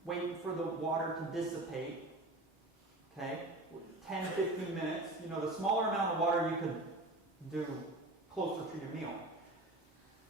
wait for the water to dissipate, okay? 10, 15 minutes, the smaller amount of water you could do closer to your meal.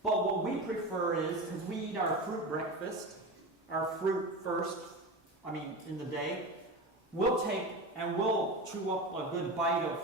But what we prefer is, because we eat our fruit breakfast, our fruit first, in the day, we'll chew up a good bite of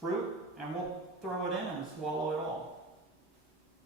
fruit and we'll throw it in and swallow it all.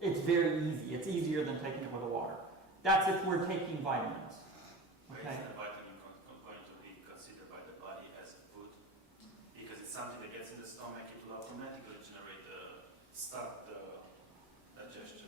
It's very easy. It's easier than taking it with the water. That's if we're taking vitamins. Okay? Is the vitamin going to be considered by the body as food? Because it's something that gets in the stomach, it will automatically start the digestion.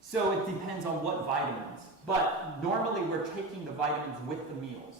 So it depends on what vitamins. But normally we're taking the vitamins with the meals.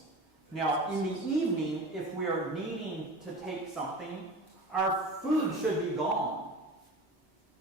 Now, in the evening, if we are needing to take something, our food should be gone.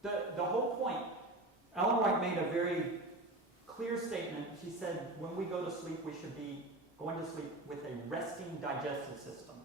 The whole point, Ellen White made a very clear statement. She said, when we go to sleep, we should be going to sleep with a resting digestive system.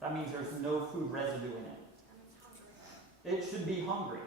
That means there's no food residue in it. It should be hungry.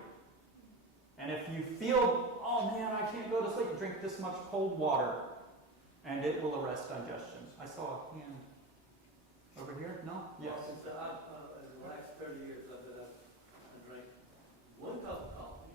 And if you feel, oh man, I can't go to sleep, drink this much cold water, and it will arrest digestion. I saw a hand over here. No? Yes. In the last 30 years, I drank 1 cup of coffee,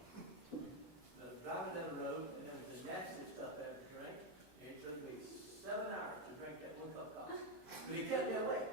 driving down the road, and there was the nastiest stuff I ever drank, and it took me 7 hours to drink that 1 cup of coffee. But it kept me awake.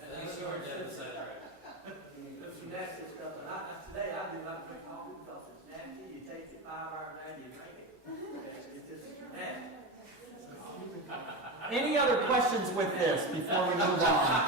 At least you weren't dead inside, right? There was some nasty stuff, and today I do not drink coffee because it's nasty. You take it 5 hours and you drink it. It's just nasty. Any other questions with this before we move on?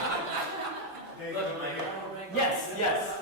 Yes, yes.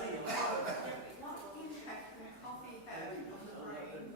What impact can coffee have on the brain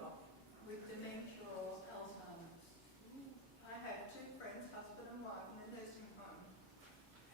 with dementia or Alzheimer's? I have 2 friends, husband and wife, in a nursing home,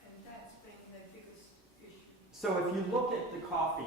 and that's been their biggest issue. So if you look at the coffee,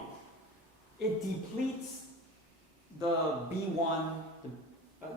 it depletes the B1,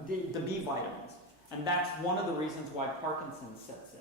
the B vitamins. And that's one of the reasons why Parkinson's sets in.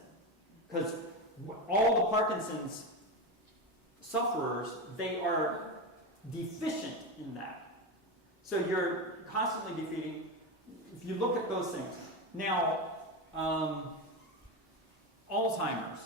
Because all the Parkinson's sufferers, they are deficient in that. So you're constantly defeating, if you look at those things. Now, Alzheimer's.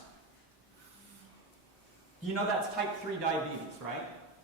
You know that's type 3 diabetes, right?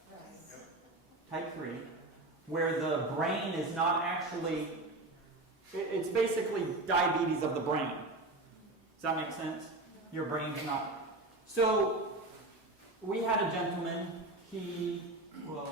Yes. Type 3, where the brain is not actually, it's basically diabetes of the brain. Does that make sense? Your brain's not. So, we had a gentleman, he was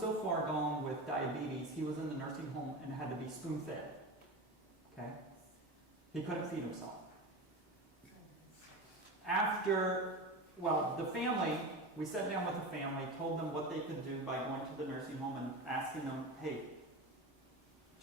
so far gone with diabetes, he was in the nursing home and had to be spoon-fed. Okay? He couldn't feed himself. The family, we sat down with the family, told them what they could do by going to the nursing home and asking them, hey,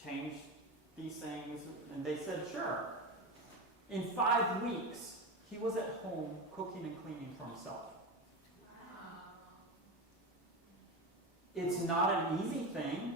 change these things. And they said, sure. In 5 weeks, he was at home cooking and cleaning for himself. It's not an easy thing,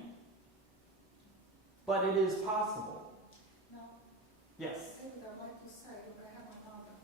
but it is possible. No. Yes. David, I'd like to say, look, I have my mother.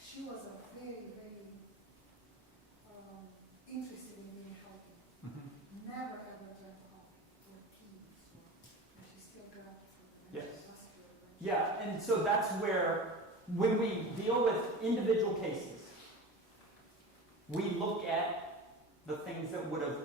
She was a very, very interested in being healthy. Mm-hmm. Never ever drank coffee or tea, and she still got it for the Yes. muscular. Yeah, and so that's where, when we deal with individual cases, we look at the things that would have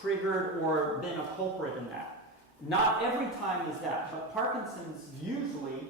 triggered or been a culprit in that. Not every time is that, but Parkinson's usually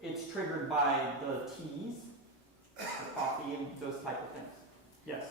it's triggered by the teas, the coffee, and those type of things. Yes?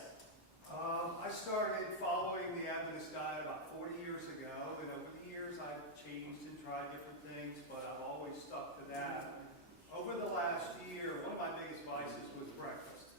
I started following the Adventist diet about 40 years ago, and over the years I've changed and tried different things, but I've always stuck to that. Over the last year, one of my biggest vices was breakfast.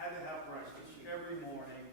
Had to have breakfast every morning.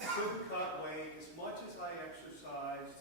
Couldn't cut weight. As much as I exercised,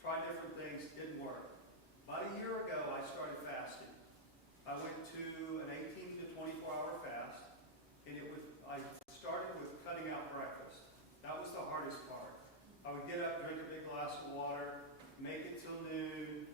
tried different things, didn't work. About a year ago, I started fasting. I went to an 18 to 24-hour fast, and I started with cutting out breakfast. That was the hardest part. I would get up, drink a big glass of water, make it till noon,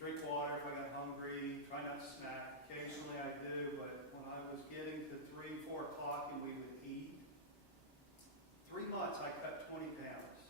drink water if I got hungry, try not to snack. Occasionally I do, but when I was getting to 3, 4 o'clock and we would eat, 3 months I cut 20 pounds.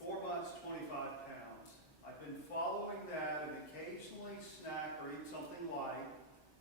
4 months, 25 pounds. I've been following that and occasionally snack or eat something light,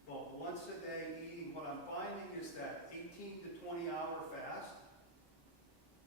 but once a day eating. What I'm finding is that 18 to 20 hour fast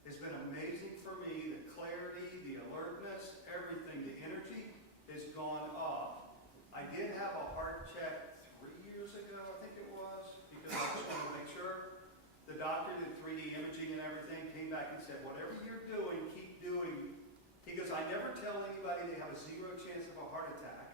has been amazing for me. The clarity, the alertness, everything, the energy has gone up. I did have a heart check 3 years ago, I think it was, because I just wanted to make sure. The doctor did 3D imaging and everything, came back and said, whatever you're doing, keep doing. He goes, I never tell anybody they have a 0 chance of a heart attack,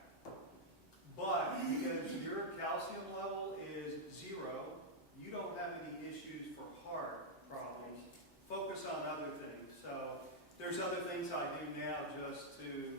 but because your calcium level is 0, you don't have any issues for heart problems. Focus on other things. So there's other things I do now just to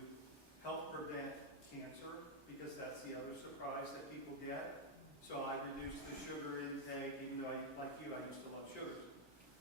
help prevent cancer, because that's the other surprise that people get. So I reduce the sugar intake, even though, like you, I used to love sugars.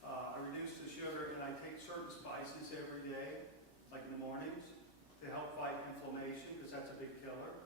I reduce the sugar, and I take certain spices every day, like in the mornings, to help fight inflammation, because that's a big killer.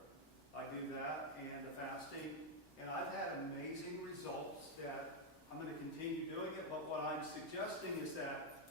I do that, and the fasting, and I've had amazing results that I'm going to continue doing it, but what I'm suggesting is that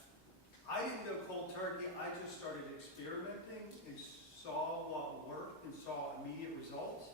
I didn't go cold turkey, I just started experimenting and saw what worked and saw immediate results.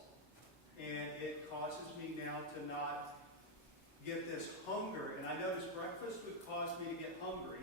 And it causes me now to not get this hunger. And I noticed breakfast would cause me to get hungry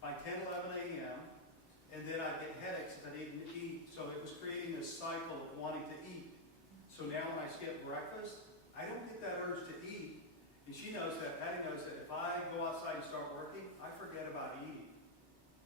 by 10, 11 a.m. And then I'd get headaches if I didn't eat. So it was creating this cycle of wanting to eat. So now when I skip breakfast, I don't get that urge to eat. And she knows that, Patty knows that if I go outside and start working, I forget about eating.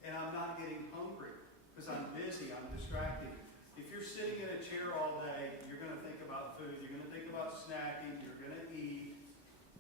And I'm not getting hungry because I'm busy, I'm distracted. If you're sitting in a chair all day, you're going to think about food, you're going to think about snacking, you're going to eat,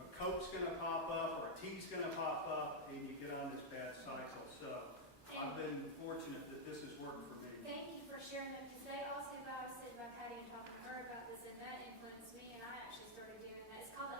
a Coke's going to pop up or a tea's going to pop up, and you get on this bad cycle. So I've been fortunate that this has worked for me. Thank you for sharing that, because they also got us sitting by Patty and talking to her about this, and that influenced me, and I actually started doing that. It's called the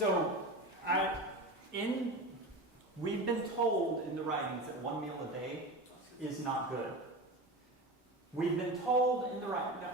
So, we've been told in the writings that 1 meal a day is not good. We've been told in the writings.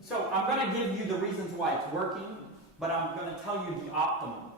So I'm going to give you the reasons why it's working, but I'm going to tell you the optimum.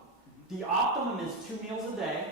The optimum is 2 meals a day,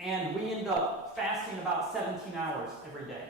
and we end up fasting about 17 hours every day.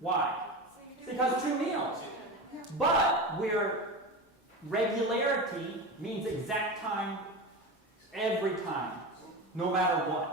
Why? Because 2 meals. But regularity means exact time every time, no matter what.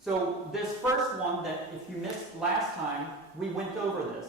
So this first one that if you missed last time, we went over this.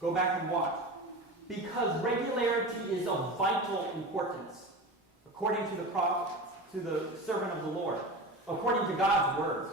Go back and watch. Because regularity is of vital importance, according to the servant of the Lord, according to God's word.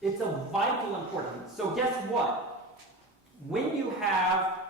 It's of vital importance. So guess what? When you have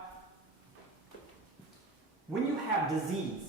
disease,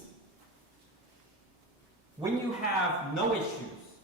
when you have no issues,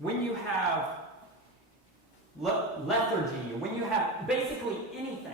when you have lethargy, when you have basically anything,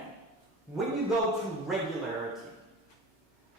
when you go to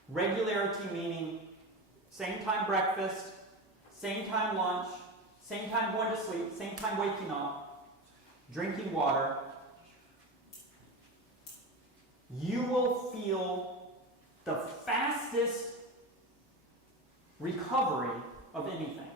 regularity meaning same time breakfast, same time lunch, same time going to sleep, same time waking up, drinking water, you will feel the fastest recovery of anything.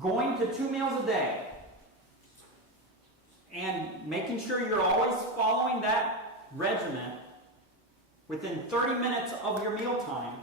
Going to 2 meals a day and making sure you're always following that regimen within 30 minutes of your mealtime,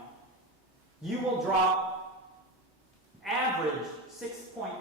you will drop average 6.5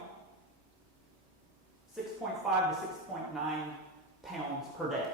to 6.9 pounds per day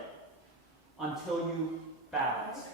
until you balance.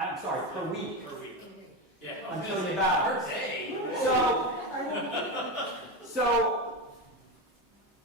I'm sorry, per week. Per week. Yeah. Until you balance. Per day. So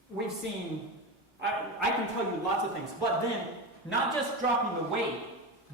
we've seen, I can tell you lots of things, but then not just dropping the weight,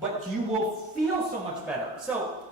but you will feel so much better. So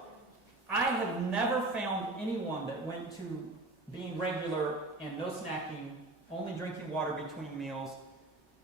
I have never found anyone that went to being regular and no snacking, only drinking water between meals,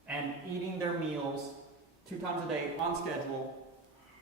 and eating their meals 2 times a day on schedule.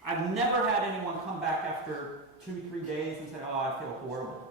I've never had anyone come back after 2-3 days and say, oh, I feel horrible.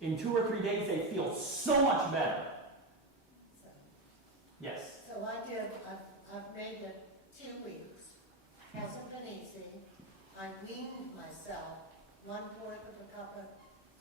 In 2 or 3 days, they feel so much better. Yes. So I've made it 2 weeks. Hasn't been easy. I weaned myself 1/4 of a cup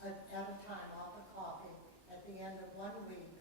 at a time off of coffee. At the end of 1 week,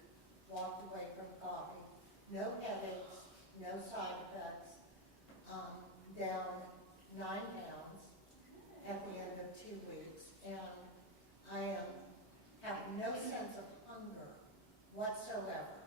walked away from coffee. No headaches, no side effects. Down 9 pounds at the end of 2 weeks. And I have no sense of hunger whatsoever.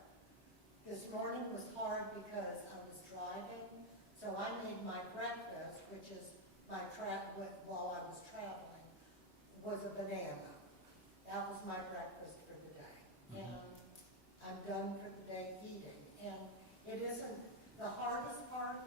This morning was hard because I was driving, so I made my breakfast, which is while I was traveling, was a banana. That was my breakfast for the day. And I'm done for the day eating. And it isn't, the hardest part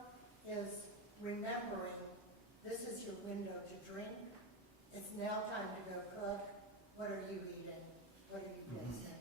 is remembering this is your window to drink. It's now time to go cook. What are you eating? What are you fixing?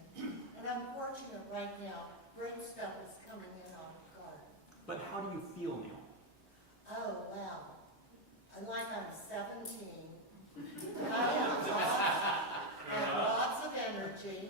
And I'm fortunate right now, great stuff is coming in on the garden. But how do you feel, Neil? Oh, wow. Like I'm 17. I have lots of energy.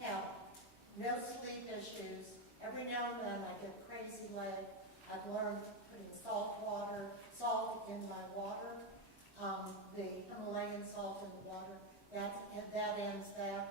Have no sleep issues. Every now and then I get crazy leg. I've learned putting salt in my water, the Himalayan salt in the water. That ends that.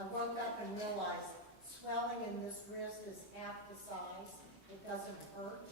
I woke up and realized swelling in this wrist is half the size. It doesn't hurt.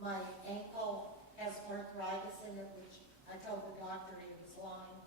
My ankle has arthritis in it, which I told the doctor he was lying.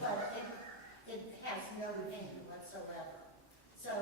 But it has no pain whatsoever. So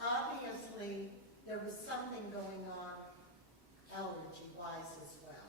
obviously there was something going on allergy-wise as well.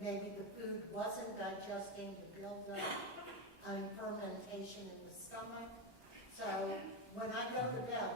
Maybe the food wasn't digesting the buildup and fermentation in the stomach. So when I go to bed,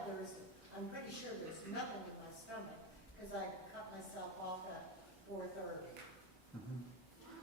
I'm pretty sure there's nothing in my stomach because I cut myself off at 4:30.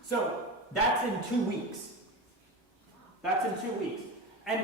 So that's in 2 weeks. And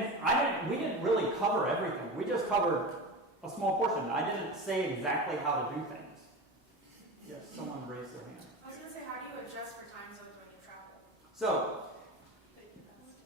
we didn't really cover everything. We just covered a small portion. I didn't say exactly how to do things. Yes, someone raised their hand. I was going to say, how do you So,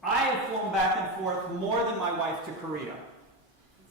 I have flown back and forth more than my wife to Korea.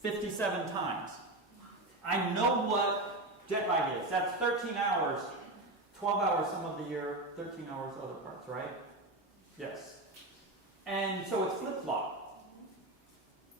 57 times. I know what jet lag is. That's 13 hours, 12 hours some of the year, 13 hours other parts, right? Yes. And so it's flip-flop.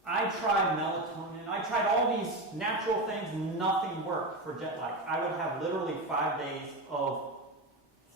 I tried melatonin. I tried all these natural things. Nothing worked for jet lag. I would have literally 5 days of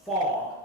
fog.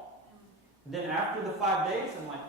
Then after the 5 days, I'm like,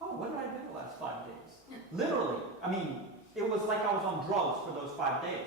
oh, what did I do the last 5 days? Literally. I mean, it was like I was on drugs for those 5 days.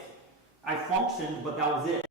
I functioned, but that was it.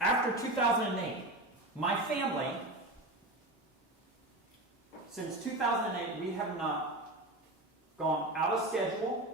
After 2008, my family, since 2008, we have not gone out of schedule,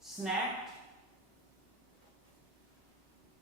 snacked,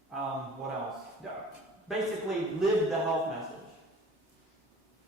what else? Basically lived the health message.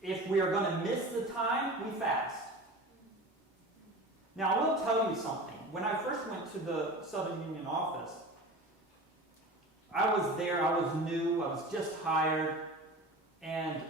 If we are going to miss the time, we fast. Now, I will tell you something. When I first went to the Southern Union office, I was there, I was new, I was just hired, and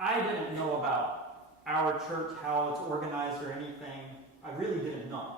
I didn't know about our church, how it's organized or anything. I really didn't know.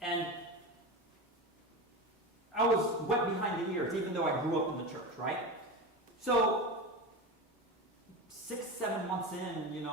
And I was wet behind the ears, even though I grew up in the church, right? So, 6-7 months in,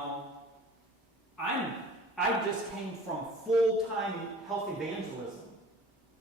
I just came from full-time health evangelism,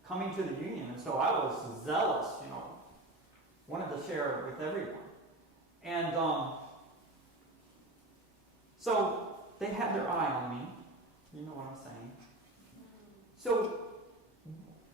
coming to the union, and so I was zealous, wanted to share it with everyone. And so they had their eye on me, you know what I'm saying. So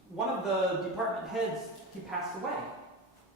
one of the department heads, he passed away.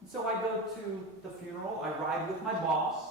And so I go to the funeral, I ride with my boss,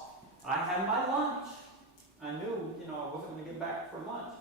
I had my lunch. I knew, I wasn't going to get back for lunch.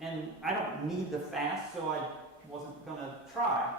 And I don't need the fast, so I wasn't going to try.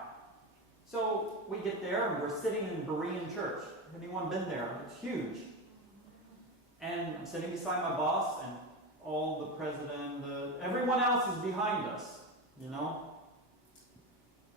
So we get there, and we're sitting in Berean Church. Anyone been there? It's huge. And I'm sitting beside my boss, and all the president, everyone else is behind us,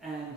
And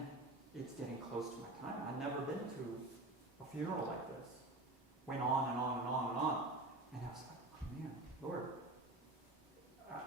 it's getting close to my time. I'd never been to a funeral like this. Went on and on and on and on. And I was like, oh man, Lord,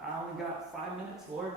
I only got 5 minutes, Lord.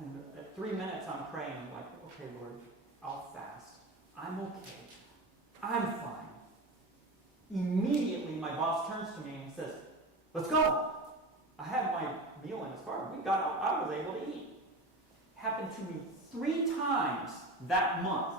And at 3 minutes I'm praying, I'm like, okay, Lord, I'll fast. I'm okay. I'm fine. Immediately my boss turns to me and says, let's go. I had my meal in his car. We got out. I was able to eat. Happened to me 3 times that month.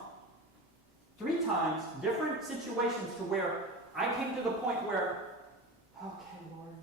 3 times, different situations to where I came to the point where, okay, Lord,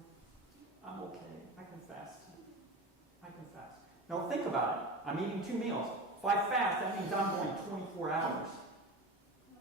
I'm okay. I can fast. I can fast. Now think about it. I'm eating 2 meals. If I fast, that means I'm going 24 hours.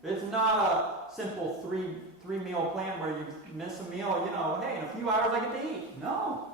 It's not a simple three meal plan where you miss a meal, hey, in a few hours I get to eat. No.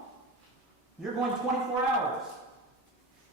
You're going 24 hours.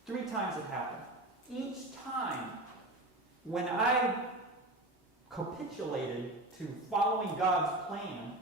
3 times it happened. Each time, when I capitulated to following God's plan,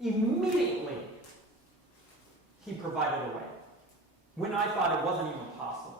immediately He provided a way, when I thought it wasn't even possible.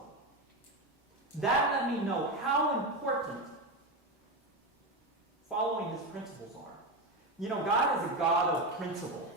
That let me know how important following His principles are. God is a God of principle.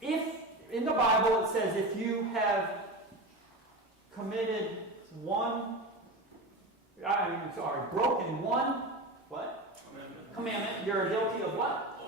If, in the Bible it says, if you have committed broken one, what? Commandment, you're guilty of what?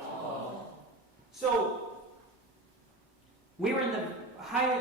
So, we were in the high,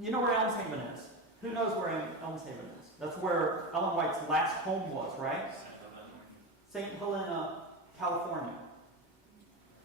you know where Elms Haven is? Who knows where Elms Haven is? That's where Ellen White's last home was, right? St. Helena, California.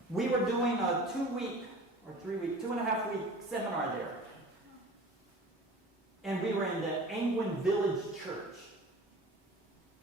We were doing a 2-week or 3-week, 2.5-week seminar there. And we were in the Angwin Village Church.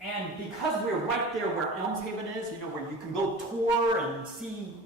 And because we're right there where Elms Haven is, where you can go tour and see,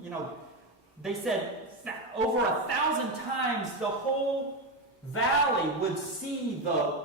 they said over 1,000 times the whole valley would see the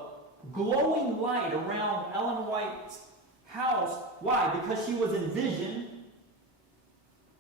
glowing light around Ellen White's house. Why? Because she was in vision.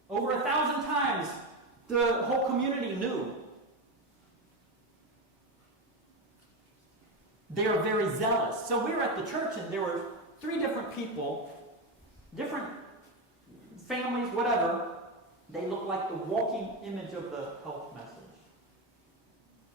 Over 1,000 times the whole community knew. They are very zealous. So we were at the church and there were 3 different people, different families, whatever, they look like the walking image of the health message.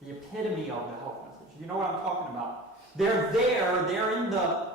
The epitome of the health message. You know what I'm talking about. They're there, they're in the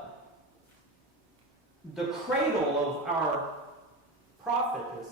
cradle of our prophetess.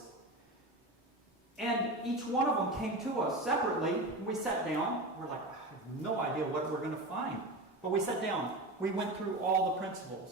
And each one of them came to us separately. We sat down. We're like, I have no idea what we're going to find. But we sat down. We went through all the principles.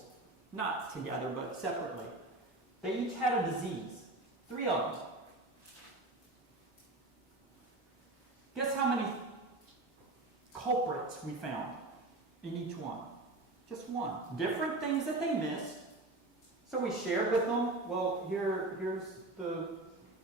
Not together, but separately. They each had a disease. 3 of them. Guess how many culprits we found in each one? Just one. Different things that they missed. So we shared with them, well, here's the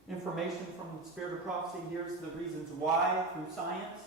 information from the Spirit of Prophecy. Here's the reasons why through science.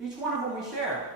Each one of them we shared.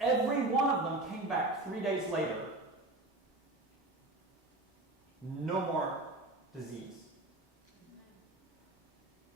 Every one of them came back 3 days later. No more disease.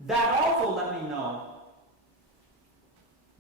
That also let me know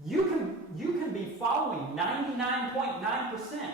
you can be following 99.9%.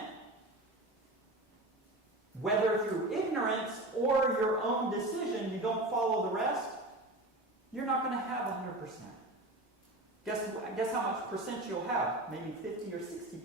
Whether through ignorance or your own decision you don't follow the rest, you're not going to have 100%. Guess how much percent you'll have? Maybe 50 or 60%.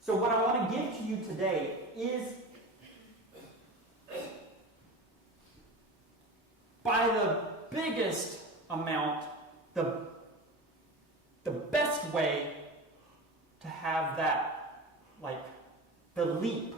So what I want to give to you today is, by the biggest amount, the best way to have that, like, the leap.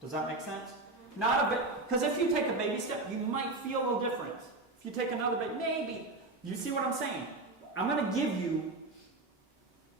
Does that make sense? Not a bit, because if you take a baby step, you might feel a difference. If you take another bit, maybe. You see what I'm saying? I'm going to give you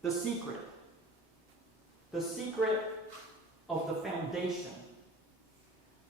the secret. The secret of the foundation.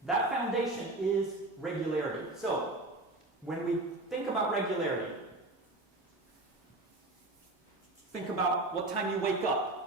That foundation is regularity. So, when we think about regularity, think about what time you wake up.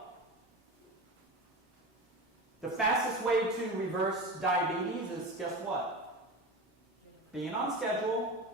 The fastest way to reverse diabetes is, guess what? Being on schedule,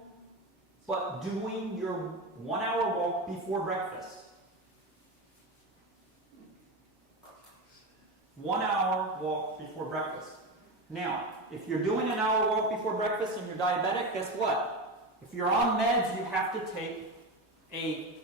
but doing your 1-hour walk before breakfast. 1 hour walk before breakfast. Now, if you're doing an hour walk before breakfast and you're diabetic, guess what? If you're on meds, you have to take a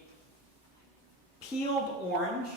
peeled orange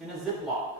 in a Ziploc.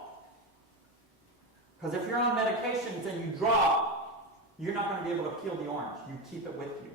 Because if you're on medications and you drop, you're not going to be able to peel the orange. You keep it with you.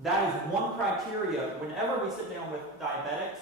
That is one criteria. Whenever we sit down with diabetics,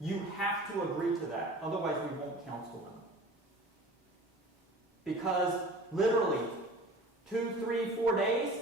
you have to agree to that. Otherwise, we won't counsel them. Because literally, 2, 3, 4 days,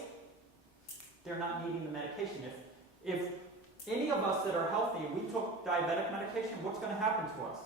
they're not needing the medication. If any of us that are healthy, we took diabetic medication, what's going to happen to us?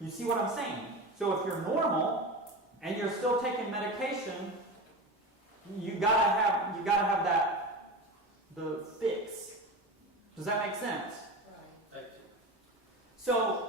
You see what I'm saying? So if you're normal and you're still taking medication, you gotta have that, the fix. Does that make sense? Right. So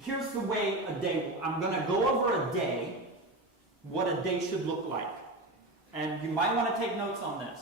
here's the way a day. I'm going to go over a day, what a day should look like, and you might want to take notes on this.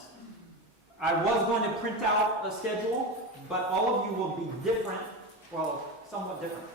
I was going to print out a schedule, but all of you will be different, well, somewhat different.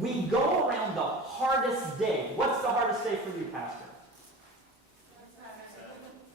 We go around the hardest day. What's the hardest day for you, Pastor?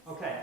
Okay.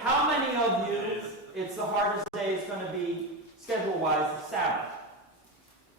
How many of you, it's the hardest day is going to be, schedule-wise, Sabbath?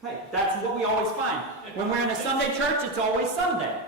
Okay, that's what we always find. When we're in a Sunday church, it's always Sunday.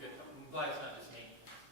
Good. I'm glad it's not just me.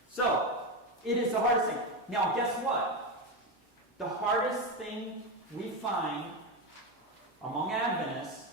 So, it is the hardest thing. Now, guess what? The hardest thing we find among Adventists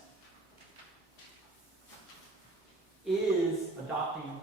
is adopting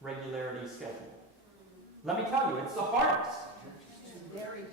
regularity schedule. Let me tell you, it's the hardest. Very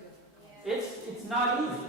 difficult. It's not easy.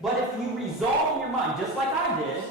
But if you resolve in your mind, just like I did,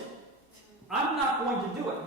I'm not going to do it.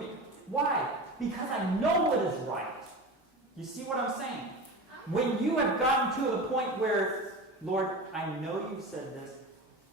Why? Because I know what is right. You see what I'm saying? When you have gotten to the point where, Lord, I know you've said this.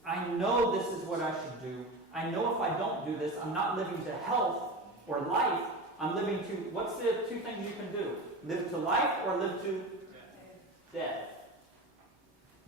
I know this is what I should do. I know if I don't do this, I'm not living to health or life. I'm living to, what's the 2 things you can do? Live to life or live to death.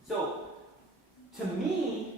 So, to me,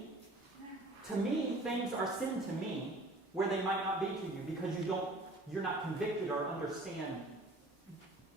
things are sin to me where they might not be to you because you're not convicted or understand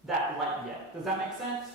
that light yet. Does that make sense?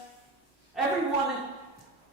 Everyone,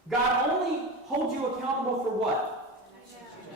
God only holds you accountable for what?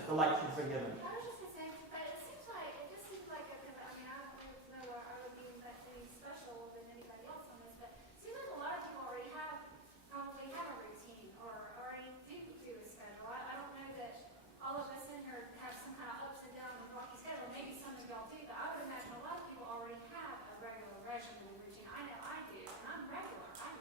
The light you've been given. I was just gonna say, but it just seems like, because I mean, I don't know where I would be that any special than anybody else on this, but it seems like a lot of people already probably have a routine or already do a schedule. I don't know that all of us in here have some kind of ups and downs and rocky schedule. Maybe some of y'all do, but I would imagine a lot of people already have a regular regimen and routine. I know I do, and I'm regular. I'm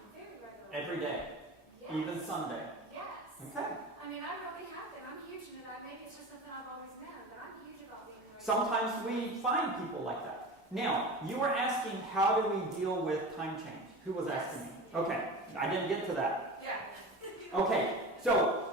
very regular. Every day, Yes. even Sunday. Yes. Okay. I mean, I really have been. I'm huge into that. Maybe it's just something I've always known, but I'm huge about being regular. Sometimes we find people like that. Now, you were asking how do we deal with time change? Who was asking me? Okay, I didn't get to that. Yeah. Okay, so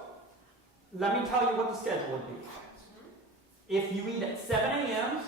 let me tell you what the schedule would be. If you eat at 7 a.m.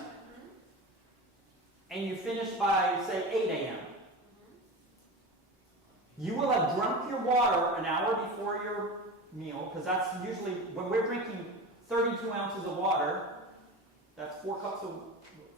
and you finish by, say, 8 a.m., you will have drunk your water an hour before your meal, because that's usually, when we're drinking 32 ounces of water, that's 4 cups of,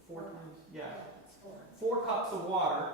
4 times, yeah, It's 4 cups of water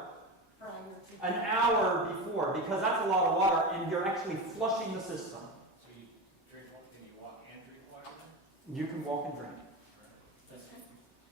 prior to. an hour before, because that's a lot of water, and you're actually flushing the system. So you drink, can you walk and drink water? You can walk and drink.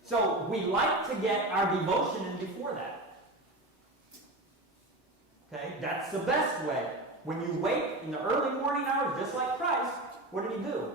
So we like to get our devotion in before that. Okay, that's the best way. When you wake in the early morning hours, just like Christ, what did he do?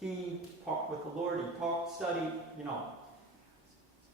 He talked with the Lord, he talked, studied, you know.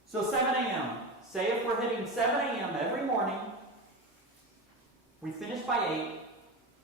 So 7 a.m. Say if we're hitting 7 a.m. every morning, we finish by 8.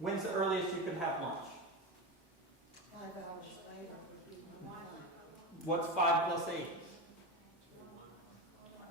When's the earliest you could have lunch? 5 hours later would be 1. What's 5 plus 8?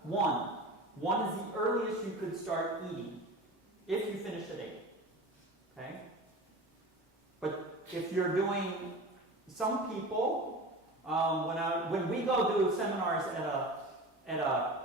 1. 1 is the earliest you could start eating if you finish at 8. Okay? But if you're doing, some people, when we go do seminars at a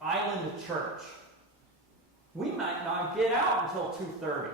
island church, we might not get out until 2:30.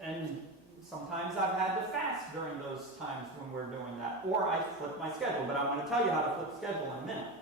And sometimes I've had to fast during those times when we're doing that. Or I flip my schedule, but I'm going to tell you how to flip the schedule in a minute.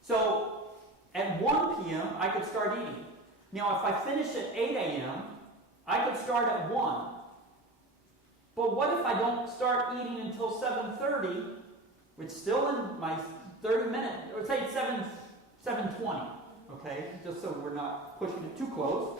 So at 1 p.m., I could start eating. Now, if I finish at 8 a.m., I could start at 1. But what if I don't start eating until 7:30, which is still in my 30 minutes, or say 7:20, okay, just so we're not pushing it too close.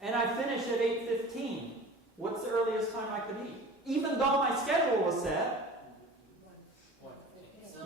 And I finish at 8:15. What's the earliest time I could eat? Even though my schedule was set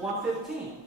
1:15.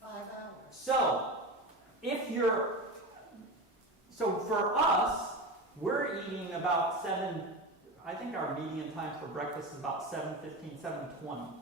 5 hours. So, so for us, we're eating about 7, I think our median time for breakfast is about 7:15, 7:20.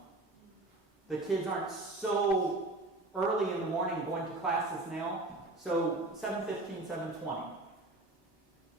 The kids aren't so early in the morning going to classes now, so 7:15, 7:20.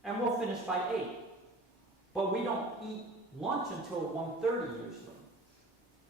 And we'll finish by 8. But we don't eat lunch until 1:30 usually.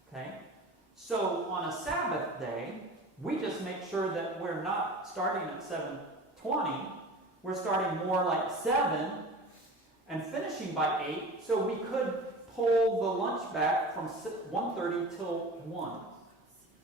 Okay? So on a Sabbath day, we just make sure that we're not starting at 7:20. We're starting more like 7 and finishing by 8. So we could pull the lunch back from 1:30 till 1.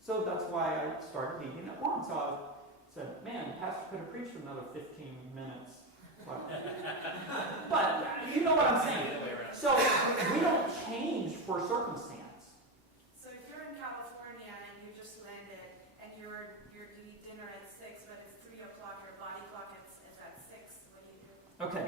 So that's why I started eating at 1. So I said, man, Pastor could have preached for another 15 minutes. But you know what I'm saying. So we don't change for circumstance. So if you're in California and you just landed and you eat dinner at 6, but it's 3 o'clock, your body clock is at 6, what do you do? Okay.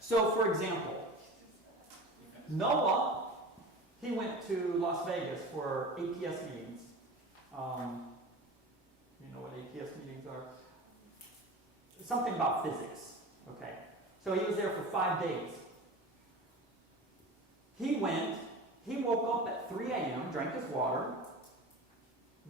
So for example, Noah, he went to Las Vegas for APS meetings. You know what APS meetings are? Something about physics. Okay. So he was there for 5 days. He woke up at 3 a.m., drank his water,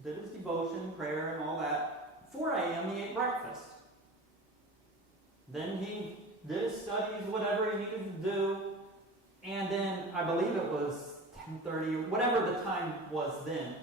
did his devotion, prayer, and all that. 4 a.m., he ate breakfast. Then he did his studies, whatever he needed to do, and then I believe it was 10:30, whatever the time was then.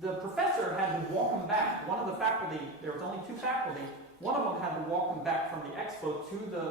The professor had to walk him back. One of the faculty, there was only 2 faculty, one of them had to walk him back from the expo to the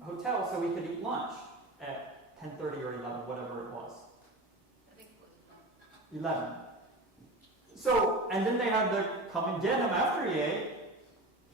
hotel so he could eat lunch at 10:30 or 11, whatever it was. I think it 11. So, and then they had to come and get him after he ate.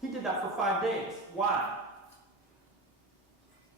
He did that for 5 days. Why?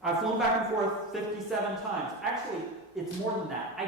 I've flown back and forth 57 times. Actually, it's more than that.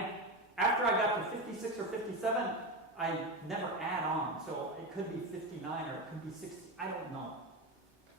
After I got to 56 or 57, I never add on. So it could be 59 or it could be 60. I don't know.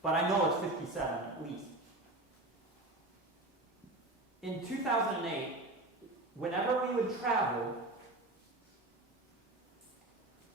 But I know it's 57 at least. In 2008, whenever we would travel,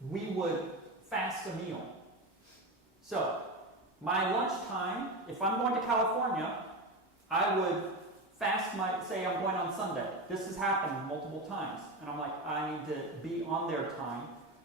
we would fast a meal. So, my lunchtime, if I'm going to California, I would fast say I'm going on Sunday. This has happened multiple times. And I'm like, I need to be on their time.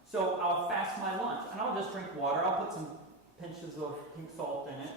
So I'll fast my lunch. And I'll just drink water. I'll put some pinches of pink salt in it.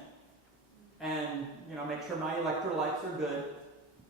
And, make sure my electrolytes are good.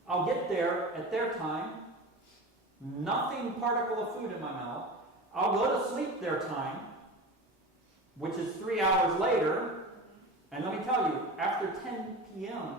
I'll get there at their time. Nothing particle of food in my mouth. I'll go to sleep their time, which is 3 hours later. And let me tell you, after 10 p.m.,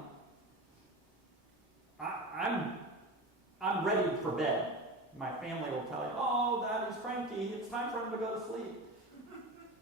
I'm ready for bed. My family will tell you, oh, Daddy's cranky. It's time for him to go to sleep.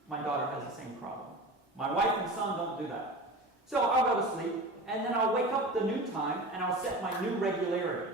My daughter has the same problem. My wife and son don't do that. So I'll go to sleep, and then I'll wake up the new time, and I'll set my new regularity.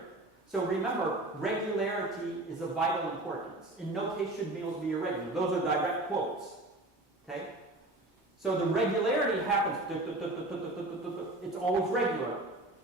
So remember, regularity is of vital importance. In no case should meals be irregular. Those are direct quotes. Okay? So the regularity happens. It's always regular.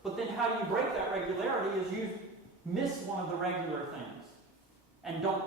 But then how do you break that regularity is you miss one of the regular things. And don't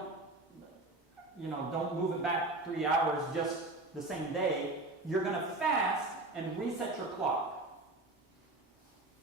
move it back 3 hours just the same day. You're going to fast and reset your clock.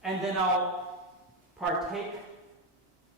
And then I'll partake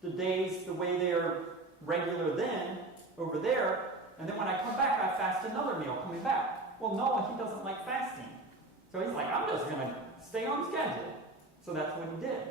the days the way they're regular then, over there, and then when I come back, I fast another meal coming back. Well, Noah, he doesn't like fasting. So he's like, I'm just going to stay on schedule. So that's what he did.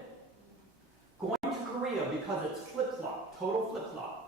Going to Korea, because it's flip-flop, total flip-flop,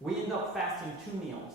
we end up fasting 2 meals.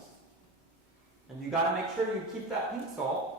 And you got to make sure you keep that pink salt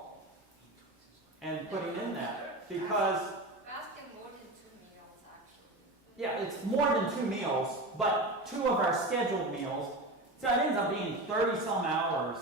and putting in that, because Fasting more than 2 meals, actually. yeah, it's more than 2 meals, but 2 of our scheduled meals, so it ends up being 30-some hours,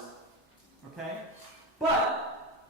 okay? But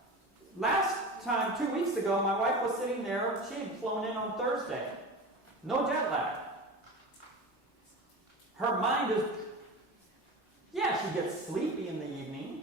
last time, 2 weeks ago, my wife was sitting there. She had flown in on Thursday. No jet lag. Her mind is, she gets sleepy in the evening,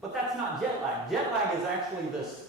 but that's not jet lag. Jet lag is actually this.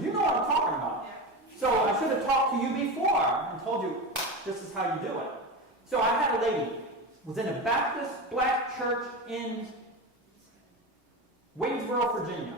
You know what I'm talking about. So I should have talked to you before and told you this is how you do it. So I had a lady, was in a Baptist black church in Waynesboro, Virginia.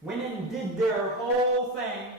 Went in and did their whole thing.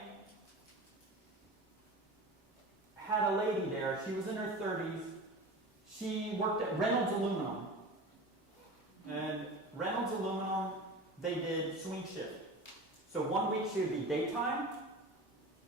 Had a lady there. She was in her 30s. She worked at Reynolds Aluminum. And Reynolds Aluminum, they did swing shift. So 1 week she would be daytime.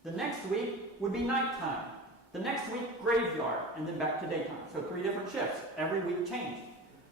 The next week would be nighttime. The next week, graveyard, and then back to daytime. So 3 different shifts. Every week changed.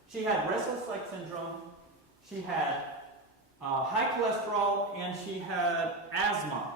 She had restless leg syndrome. She had high cholesterol, and she had asthma.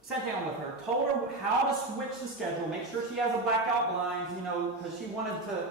Sat down with her, told her how to switch the schedule, make sure she has a blackout blinds, because she wanted to,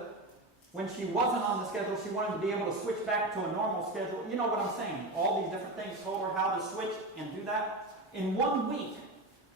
when she wasn't on the schedule, she wanted to be able to switch back to a normal schedule. You know what I'm saying? All these different things, told her how to switch and do that. In 1 week,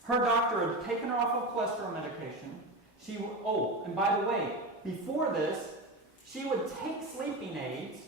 her doctor had taken her off of cholesterol medication. And by the way, before this, she would take sleeping aids,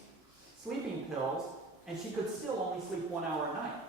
sleeping pills, and she could still only sleep 1 hour a night.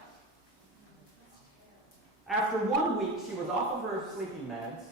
After 1 week, she was off of her sleeping meds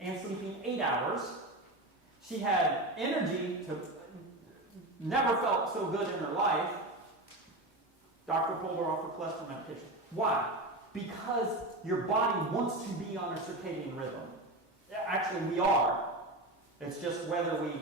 and sleeping 8 hours. She had energy to, never felt so good in her life. Doctor pulled her off her cholesterol medication. Why? Because your body wants to be on a circadian rhythm. Actually, we are. It's just whether we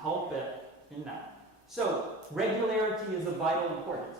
help it in that. So, regularity is of vital importance.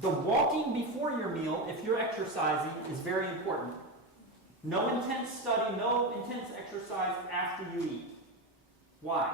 The walking before your meal, if you're exercising, is very important. No intense study, no intense exercise after you eat. Why?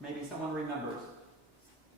Maybe someone remembers.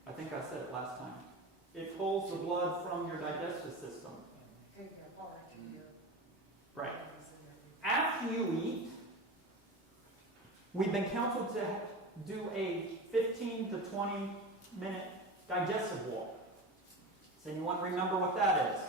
I think I said it last time. It pulls the blood from your digestive system. Right. After you eat, we've been counseled to do a 15 to 20 minute digestive walk. Does anyone remember what that is?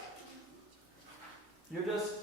You're just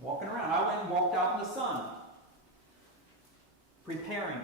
walking around. I went and walked out in the sun, preparing.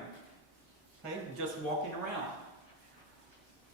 Okay, just walking around.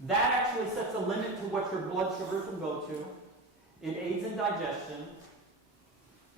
That actually sets a limit to what your blood sugars will go to. It aids in digestion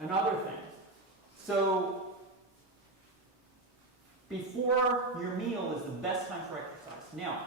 and other things. So, before your meal is the best time for exercise. Now,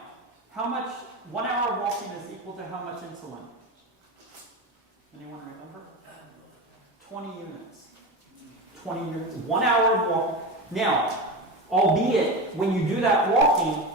how much, 1 hour of walking is equal to how much insulin? Anyone remember? 20 units. 20 units, 1 hour of walking. Now, albeit, when you do that walking,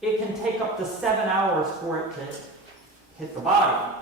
it can take up to 7 hours for it to hit the body.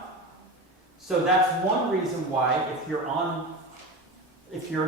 So that's one reason why if you're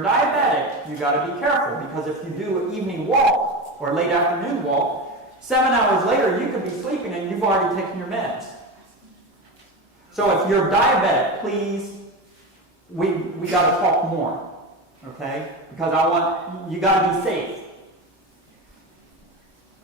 diabetic, you got to be careful, because if you do an evening walk or late afternoon walk, 7 hours later you could be sleeping and you've already taken your meds. So if you're diabetic, please, we got to talk more, okay? Because you got to be safe.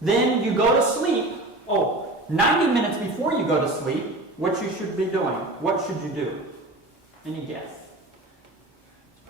Then you go to sleep. 90 minutes before you go to sleep, what you should be doing. What should you do? Any guess?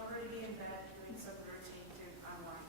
Already be in bed, doing some routine to unwind.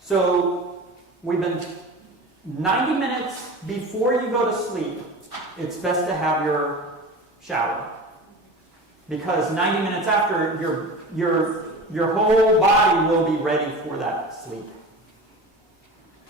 So we've been 90 minutes before you go to sleep, it's best to have your shower. Because 90 minutes after, your whole body will be ready for that sleep.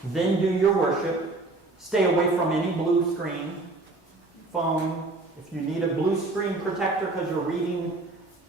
Then do your worship. Stay away from any blue screen, phone. If you need a blue screen protector because you're reading,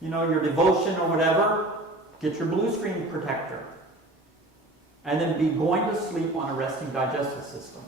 your devotion or whatever, get your blue screen protector. And then be going to sleep on a resting digestive system.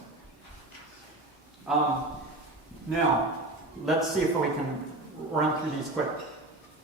Now, let's see if we can run through these quick.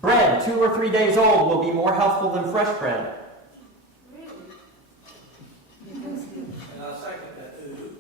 Bread, 2 or 3 days old, will be more healthful than fresh bread. Really? And I'll second that too.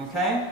Okay?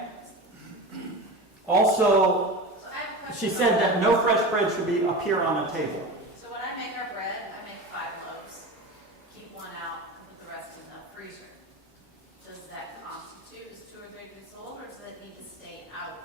Also, So I have a question. she said that no fresh bread should appear on a table. So when I make our bread, I make 5 loaves, keep one out, and put the rest in the freezer. Does that constitute as 2 or 3 days old, or does it need to stay out?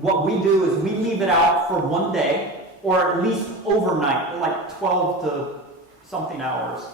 What we do is we leave it out for 1 day, or at least overnight, like 12 to something hours.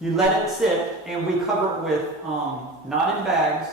You let it sit, and we cover it with, not in bags,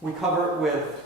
we cover it with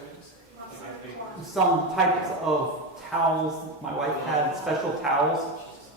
some types of towels. My wife had special towels,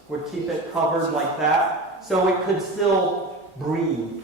would keep it covered like that, so it could still breathe.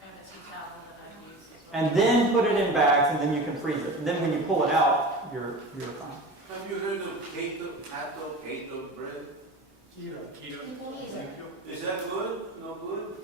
I have a tea towel that I use. And then put it in bags, and then you can freeze it. And then when you pull it out, you're fine. Have you heard of keto bread? Is that good? No good?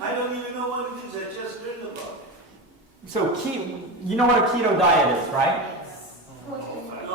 I don't even know what it is. I just learned about it. So you know what a keto diet is, right? No,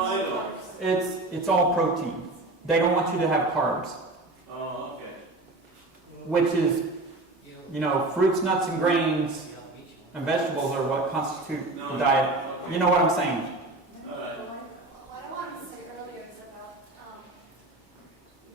I don't. It's all protein. They don't want you to have carbs, Oh, okay. which is, fruits, nuts, and grains and vegetables are what constitute the diet. You know what I'm saying? All right. What I wanted to say earlier is about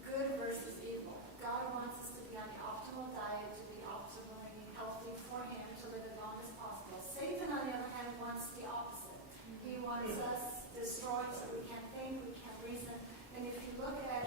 good versus evil. God wants us to be on the optimal diet, to be optimally healthy for Him, to live as long as possible. Satan, on the other hand, wants the opposite. He wants us destroyed so we can't think, we can't reason. And if you look at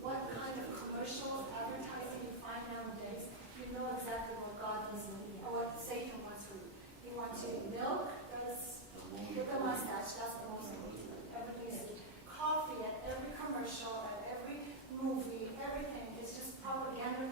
what kind of commercial advertising you find nowadays, you know exactly what God does or what Satan wants for you. He wants you to milk, with a mustache, that's the most important. Everything's coffee at every commercial, at every movie, everything. It's just propaganda.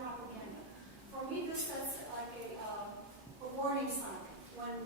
For me, this sets like a warning sign. When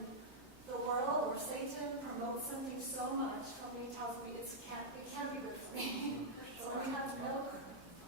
the world or Satan promotes something so much, for me, it tells me it can't be good for me. So when you have milk,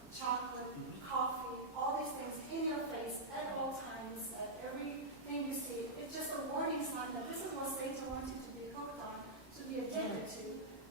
chocolate, coffee, all these things in your face at all times, at everything you see, it's just a warning sign that this is what Satan wants you to be hooked on, to be addicted to,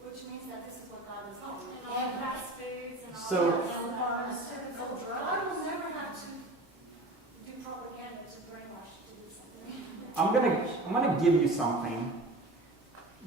which means that this is what God is on. And all the fast foods and all So- that, and pharmaceutical drugs. God will never have to do propaganda to brainwash you to do something. I'm gonna give you something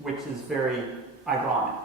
which is very ironic.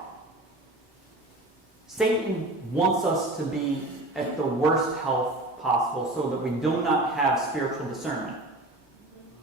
Satan wants us to be at the worst health possible so that we do not have spiritual discernment.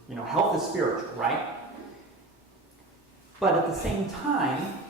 You know, health is spiritual, right? But at the same time,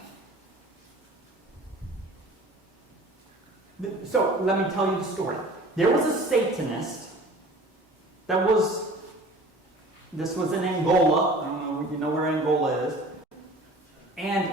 so let me tell you the story. There was a Satanist this was in Angola. I don't know if you know where Angola is. And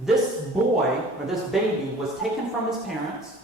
this boy, or this baby, was taken from his parents.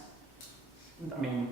I mean,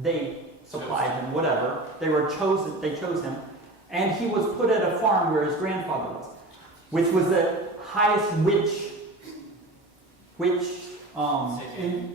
they supplied him, whatever. They chose him. And he was put at a farm where his grandfather was, which was the highest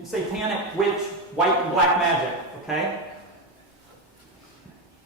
satanic witch, white and black magic, okay?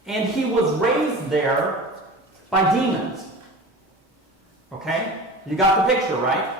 And he was raised there by demons. Okay? You got the picture, right?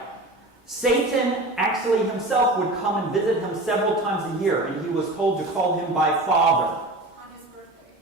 Satan actually himself would come and visit him several times a year, and he was told to call him by Father. On his birthday.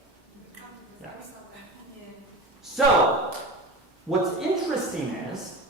Yeah. Yeah. So, what's interesting is,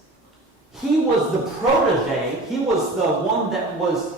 he was the protege, he was the one that was,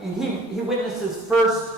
he witnessed his first,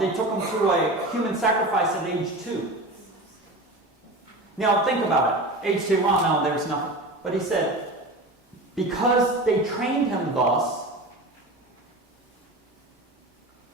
they took him through a human sacrifice at age 2. Now, think about it. Age 2, well, no, there's nothing. But he said, because they trained him thus,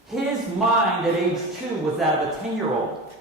his mind at age 2 was that of a 10-year-old.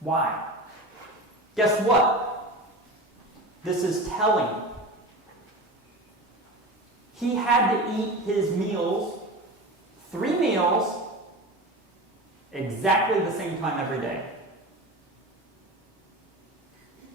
Why? Guess what? This is telling. He had to eat his meals, 3 meals, exactly the same time every day.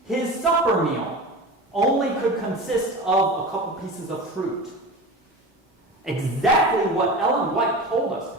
His supper meal only could consist of a couple pieces of fruit. Exactly what Ellen White told us.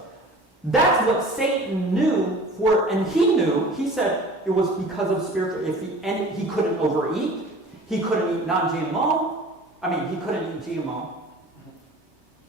That's what Satan knew and he said it was because of spiritual, and he couldn't overeat, he couldn't eat non-GMO, he couldn't eat GMO.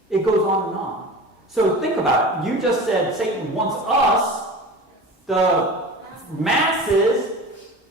It goes on and on. So think about it. You just said Satan wants us, the masses,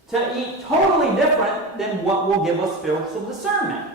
to eat totally different than what will give us spiritual discernment.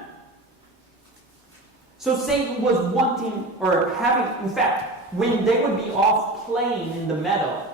So Satan was wanting, or having, in fact, when they would be off playing in the meadow,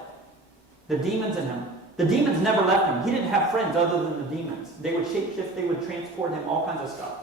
the demons in him, the demons never left him. He didn't have friends other than the demons. They would shapeshift, they would transport him, all kinds of stuff.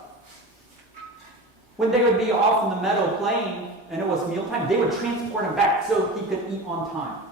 When they would be off in the meadow playing, and it was mealtime, they would transport him back so he could eat on time.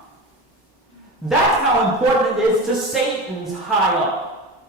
That's how important it is to Satan's high up.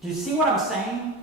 Do you see what I'm saying?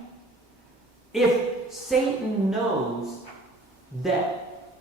If Satan knows that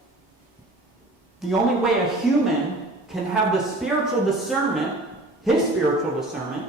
the only way a human can have the spiritual discernment, his spiritual discernment,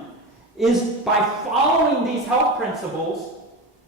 is by following these health principles,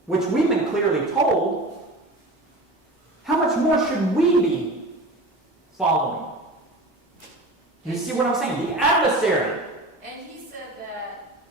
which we've been clearly told, how much more should we be following? You see what I'm saying? The adversary. And he said that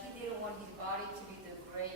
he didn't want his body to be the grave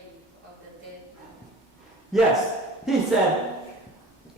of the dead. Yes, he said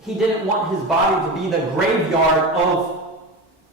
he didn't want his body to be the graveyard of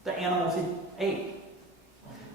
the animals he ate.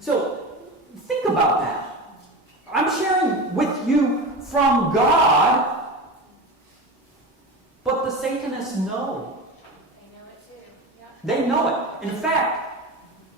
So think about that. I'm sharing with you from God, but the Satanists know. They know it too. Yeah. They know it. In fact,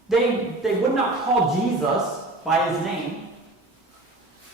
they would not call Jesus by his name.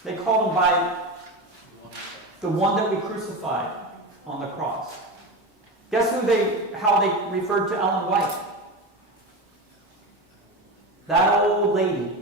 They called him by the one that we crucified on the cross. Guess how they referred to Ellen White? That old lady.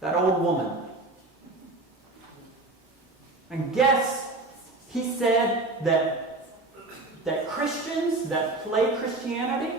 That old woman. And guess he said that Christians that play Christianity,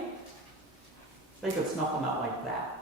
they could snuff them out like that.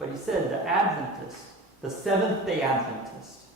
But he said the Adventists, the Seventh-day Adventists,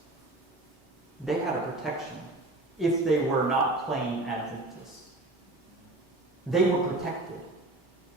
they had a protection if they were not plain Adventists. They were protected.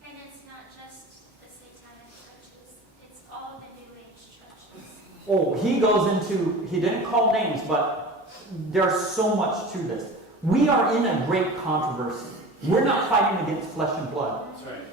And it's not just the satanic churches, it's all the New Age churches. Oh, he didn't call names, but there's so much to this. We are in a great controversy. We're not fighting against flesh and blood. That's right.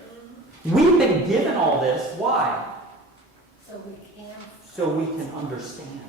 We've been given all this. Why? So we can. So we can understand.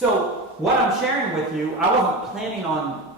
So what I'm sharing with you, I wasn't planning on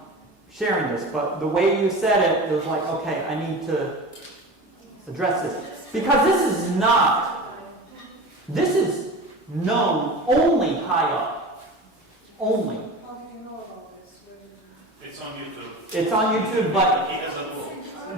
sharing this, but the way you said it, it was like, okay, I need to address this. Because this is known only high up. Only. How do you know about this? It's on YouTube. It's on YouTube, but He has a book.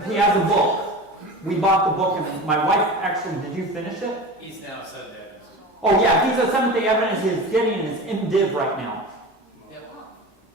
he has a book. We bought the book, and my wife actually, did you finish it? He's now Seventh-day Adventist. Oh yeah, he's a Seventh-day Adventist. He's getting his MDiv right now. Yep.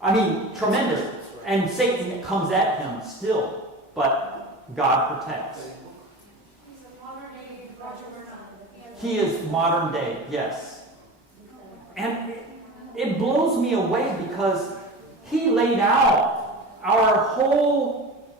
I mean, tremendous. And Satan comes at him still, but God protects. He's a modern day Roger Bernard. He is modern day, yes. And it blows me away because he laid out our whole,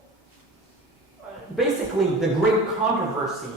basically the great controversy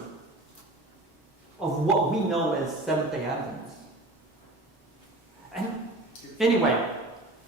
of what we know as Seventh-day Adventists. And anyway,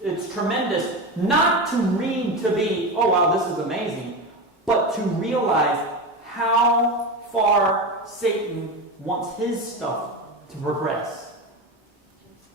it's tremendous not to read to be, oh wow, this is amazing, but to realize how far Satan wants his stuff to progress.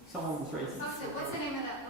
Someone was raising. What's the name of that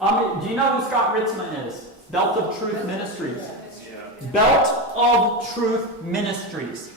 book? Do you know who Scott Ritzman is? Belt of Truth Ministries. Yeah. Belt of Truth Ministries.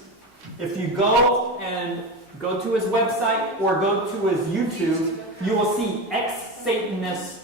If you go to his website or go to his YouTube, you will see ex-Satanist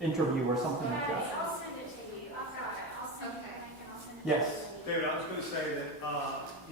interview or something like that. I'll send it to you. I've got it. I'll send it to you and I'll send it Yes. to you. David, I was going to say that,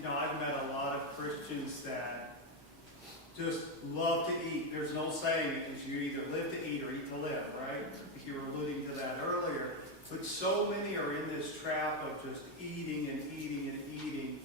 I've met a lot of Christians that just love to eat. There's an old saying, is you either live to eat or eat to live, right? I think you were alluding to that earlier. But so many are in this trap of just eating and eating and eating.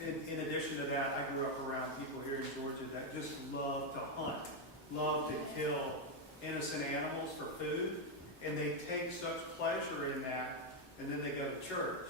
In addition to that, I grew up around people here in Georgia that just love to hunt, love to kill innocent animals for food, and they take such pleasure in that, and then they go to church.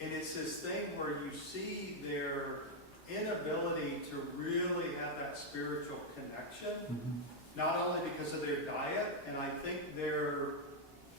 And it's this thing where you see their inability to really have that spiritual connection, not only because of their diet, and I think they're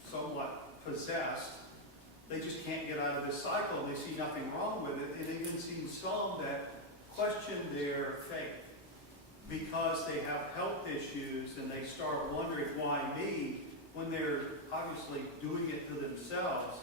somewhat possessed, they just can't get out of this cycle, and they see nothing wrong with it, and even seen some that question their faith because they have health issues, and they start wondering, why me, when they're obviously doing it to themselves,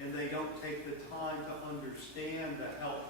and they don't take the time to understand the health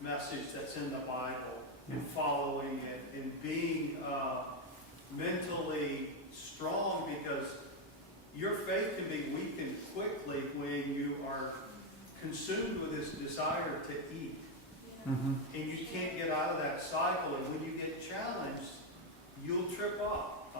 message that's in the Bible, and following it, and being mentally strong, because your faith can be weakened quickly when you are consumed with this desire to eat. And you can't get out of that cycle, and when you get challenged, you'll trip up.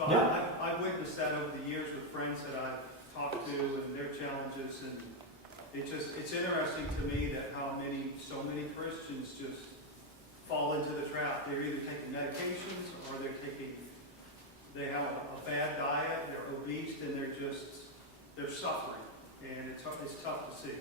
I've witnessed that over the years with friends that I've talked to and their challenges, and it's interesting to me that so many Christians just fall into the trap. They're either taking medications or they have a bad diet, they're obese, and they're suffering, and it's tough to see.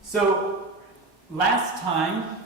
So last time,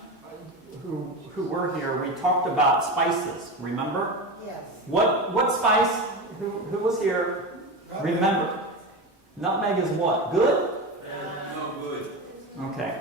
who were here, we talked about spices. Remember? Yes. What spice? Who was here? Remember? Nutmeg is what? Good? No good. Okay.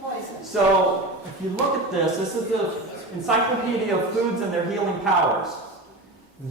Poison. So if you look at this is the Encyclopedia of Foods and Their Healing Powers.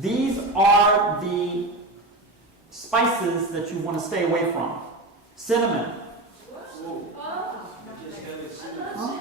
These are the spices that you want to stay away from. Cinnamon. Huh?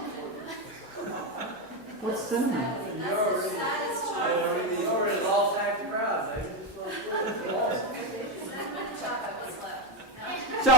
What's cinnamon? You already lost half the crowd, baby. So,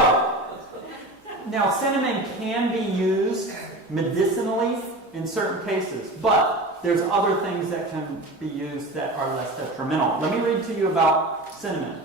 now cinnamon can be used medicinally in certain cases, but there's other things that can be used that are less detrimental. Let me read to you about cinnamon.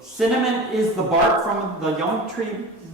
Cinnamon is the bark from the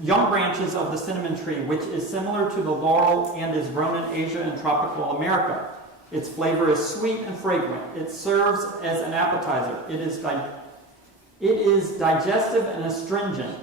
young branches of the cinnamon tree, which is similar to the laurel and is grown in Asia and tropical America. Its flavor is sweet and fragrant. It serves as an appetizer. It is digestive and astringent,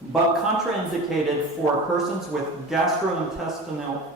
but contraindicated for persons with gastroduodenal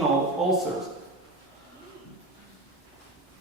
ulcers.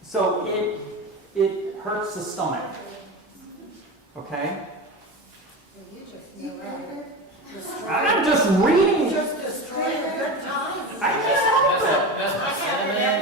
So it hurts the stomach. Okay? You just know that. I'm just reading. Just destroy a good time. I can't help it. That's my cinnamon.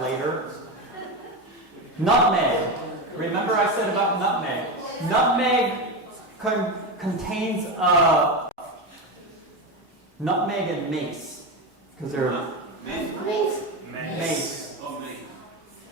that later. Nutmeg. Remember I said about nutmeg? Nutmeg contains nutmeg and mace. Because they're mace.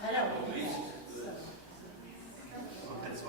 I don't.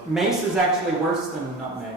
Mace is actually worse than nutmeg.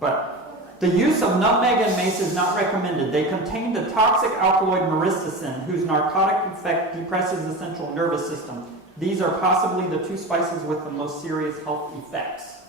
But the use of nutmeg and mace is not recommended. They contain the toxic alkaloid myristicin, whose narcotic effect depresses the central nervous system. These are possibly the two spices with the most serious health effects.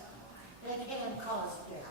They can cause death.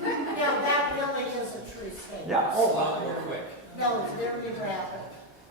Now, that really is a true statement. Yeah. A lot more quick. No, it's very rapid.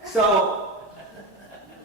So,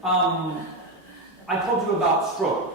I told you about stroke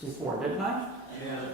before, didn't I? Yeah.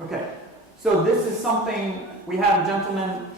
Okay. So this is something, we had a gentleman,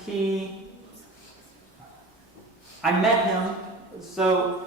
I met him, so,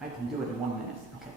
I can do it in 1 minute, okay.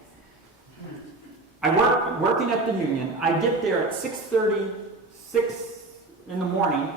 Working at the union, I get there at 6:30, 6 in the morning,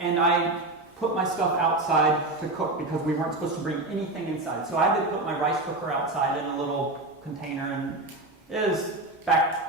and I put my stuff outside to cook because we weren't supposed to bring anything inside. So I had to put my rice cooker outside in a little container, and it is back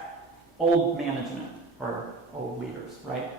old management or old leaders, right?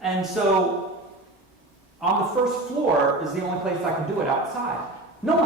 And so on the first floor is the only place I could do it outside. No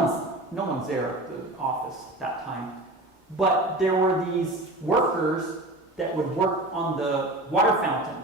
one's there at the office that time. But there were these workers that would work on the water fountain.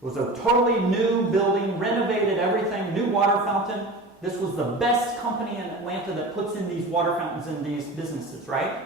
It was a totally new building, renovated everything, new water fountain. This was the best company in Atlanta that puts in these water fountains in these businesses, right?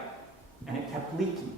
And it kept leaking.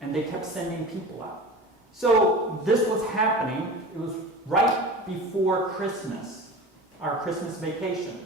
And they kept sending people out. So this was happening. It was right before Christmas, our Christmas vacation.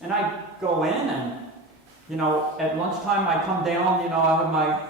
And I go in and, at lunchtime I come down, I have my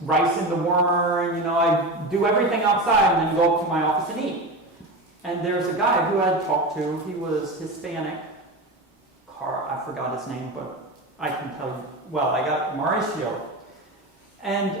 rice in the warmer, and, I do everything outside and then go up to my office and eat. And there's a guy who I had talked to. He was Hispanic. I forgot his name, but I can tell you. Well, I got Mauricio. And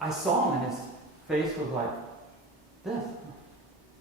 I saw him, and his face was like this.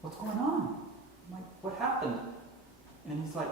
What's going on? I'm like, what happened? And he's like,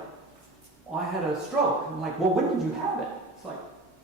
I had a stroke. I'm like, well, when did you have it? It's like,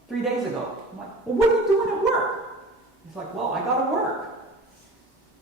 3 days ago. I'm like, well, what are you doing at work? He's like, well, I got to work.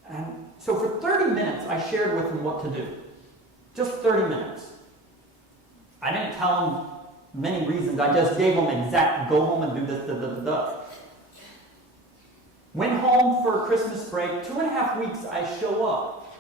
And so for 30 minutes, I shared with him what to do. Just 30 minutes. I didn't tell him many reasons. I just gave him exact, go home and do this, Went home for Christmas break. 2.5 weeks, I show up.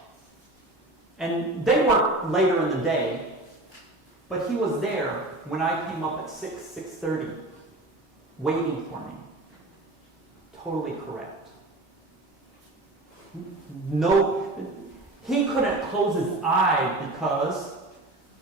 And they work later in the day, but he was there when I came up at 6:30, waiting for me. Totally correct. No, he couldn't close his eye because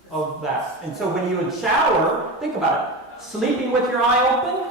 of that. And so when you would shower, think about it. Sleeping with your eye open?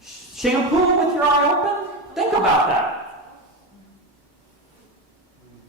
Shampooing with your eye open? Think about that.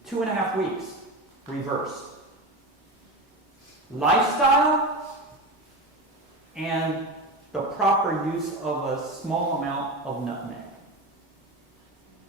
2.5 weeks, reverse. Lifestyle and the proper use of a small amount of nutmeg.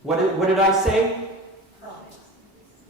What did I say?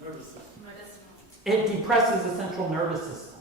Nervous system. It depresses the central nervous system.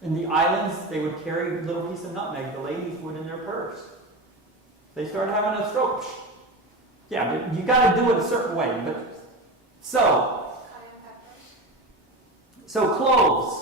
In the islands, they would carry a little piece of nutmeg, the ladies would, in their purse. They started having a stroke. Yeah, but you got to do it a certain way. But so cloves,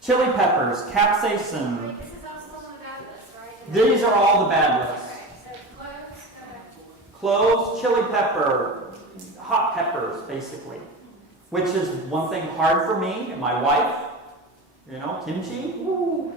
chili peppers, capsaicin. This is also on the bad list, right? These are all the bad lists. So cloves, Cloves, chili pepper, hot peppers, basically. Which is one thing hard for me and my wife. Kimchi. Woo.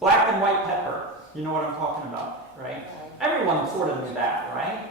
Black and white pepper. You know what I'm talking about, right? Everyone sort of knew that, right?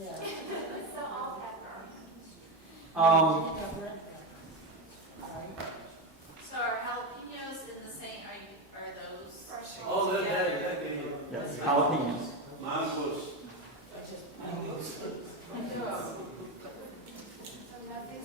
Yeah. so all pepper. So are jalapenos in the same, are those? Oh, that can eat. Yes, jalapenos. Mangoes.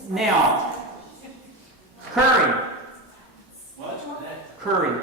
Now, curry. What? Curry.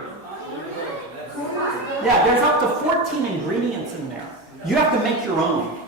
Yeah, there's up to 14 ingredients in there. You have to make your own.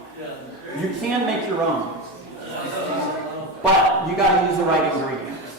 You can make your own. But you got to use the right ingredients.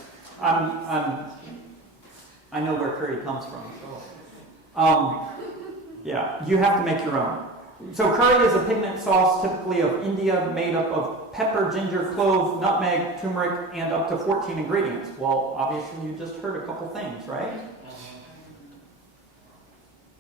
I know where curry comes from. Yeah, you have to make your own. So curry is a pigment sauce typically of India made up of pepper, ginger, clove, nutmeg, turmeric, and up to 14 ingredients. Well, obviously you just heard a couple things, right?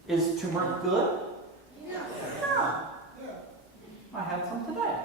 Is turmeric good? Yeah. I had some today.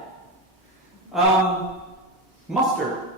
Mustard.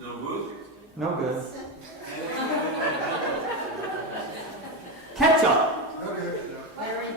No good. No good. Ketchup.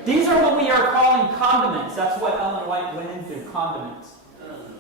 These are what we are calling condiments. That's what Ellen White went into, condiments.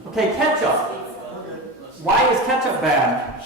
Okay, ketchup. Why is ketchup bad?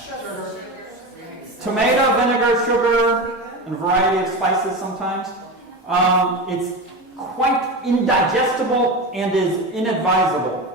Tomato, vinegar, sugar, and a variety of spices sometimes. It's quite indigestible and is inadvisable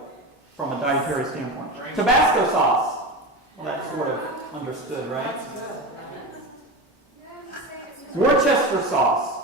from a dietary standpoint. Tabasco sauce. Well, that's sort of understood, right? Worcester sauce.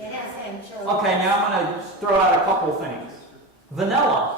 It has anchovy. Okay, now I'm going to throw out a couple things. Vanilla.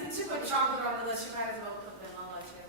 Since you put chocolate on the list, you might as well put vanilla too.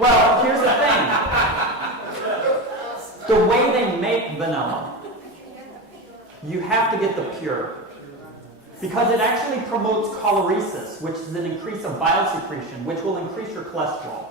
Well, here's the thing. The way they make vanilla, you have to get the pure. Because it actually promotes choleresis, which is an increase of bile secretion, which will increase your cholesterol.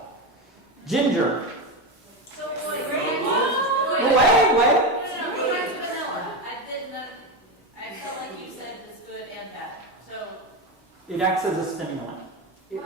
Ginger. So wait. Wait. I felt like you said it's good and bad. So It acts as a stimulant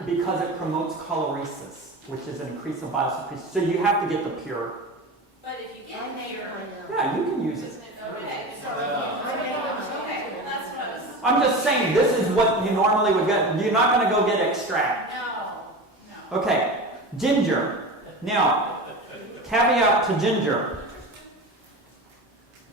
because it promotes choleresis, which is an increase of bile secretion. So you have to get the pure. but if you get pure, Yeah, you can use it. okay, so okay, well, that's what I was. I'm just saying, this is what you normally would get. You're not going to go get extract. No. Okay, ginger. Now, caveat to ginger.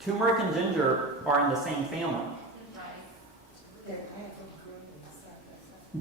Turmeric and ginger are in the same family.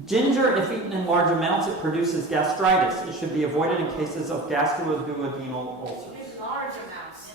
Ginger, if eaten in large amounts, it produces gastritis. It should be avoided in cases of gastroduodenal ulcers. In large amounts.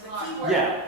Yeah.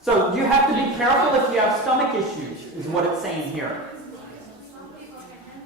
So you have to be careful if you have stomach issues, is what it's saying here.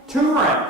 Turmeric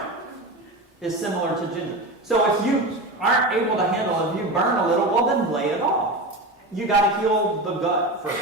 is similar to ginger. So if you aren't able to handle it, if you burn a little, well then lay it off. You got to heal the gut first.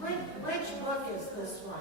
Which book is this one?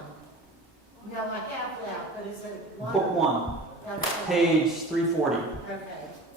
No, I have that, but is it one? Book 1, Okay. page 340. Okay.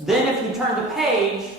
Then if you turn the page,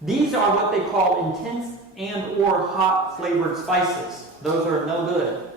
these are what they call intense and or hot flavored spices. Those are no good.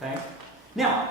Okay? Now,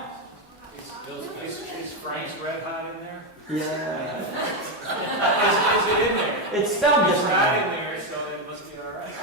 Is Frank's Red Hot in there? yeah. Is it in there? It's spelled It's not in differently. there, so it must be all right.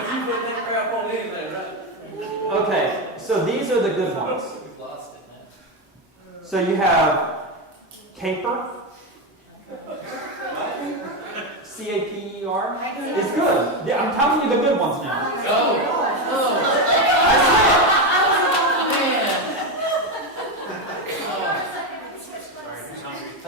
If you put that crap on anything, right? Okay, so these are the good ones. We've lost it now. So you have caper. C-A-P-E-R. It's good. Yeah, I'm telling you the good ones now.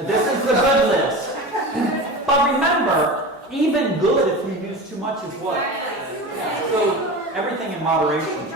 This is the good list. But remember, even good if you use too much is what? So everything in moderation.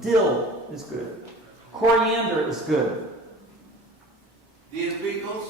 Dill is good. Coriander is good. These pickles?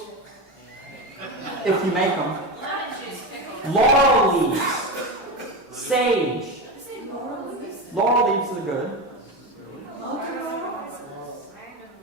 If you make them. Laurel leaves. Sage. Laurel leaves are good.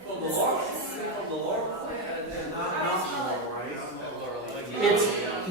From the Lord? It's,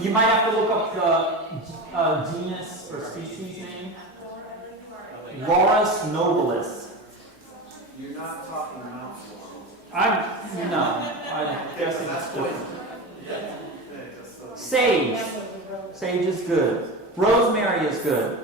you might have to look up the genus or species name. Laurus nobilis. You're not talking about I guess it's different. Sage. Sage is good. Rosemary is good.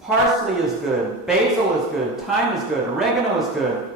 Parsley is good. Basil is good. Thyme is good. Oregano is good.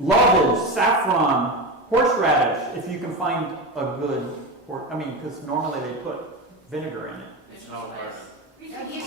Lovage, saffron, horseradish, if you can find a good, because normally they put vinegar in it.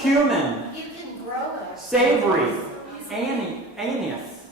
Cumin, You can grow it. savory, anise,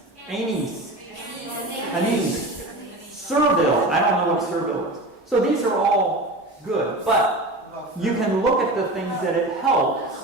Serville. I don't know what Serville is. So these are all good, but you can look at the things that it helps.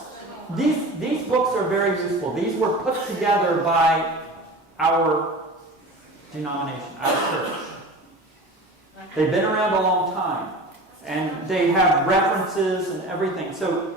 These books are very useful. These were put together by our denomination, our church. They've been around a long time, and they have references and everything. So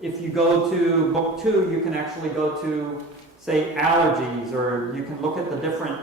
if you go to book 2, you can actually go to, say, allergies, or you can look at the different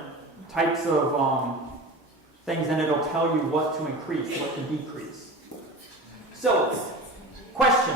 types of things, and it'll tell you what to increase, what to decrease. So, question.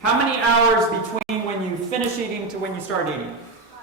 How many hours between when you finish eating to when you start eating? 5.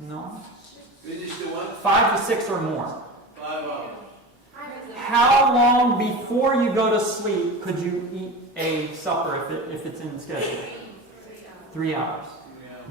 No? Finish the one? 5 to 6 or more. 5 hours. How long before you go to sleep could you eat a supper if it's in the schedule? 3 hours.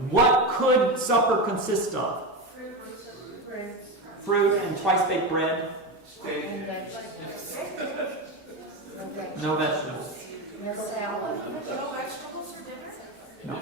What could supper consist of? Fruit and twice-baked bread? Steak. No vegetables. No salad. No vegetables for dinner? No.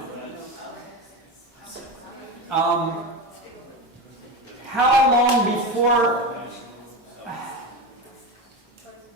How long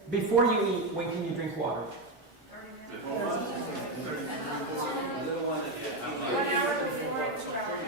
before you eat, when can you drink water?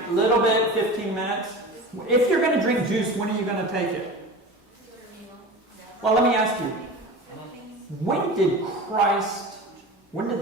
Little bit, 15 minutes. If you're going to drink juice, when are you going to take it? Well, let me ask you. When did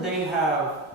they have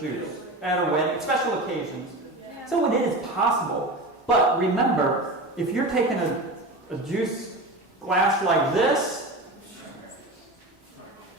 juice? At a wedding, special occasions. So it is possible. But remember, if you're taking a juice glass like this,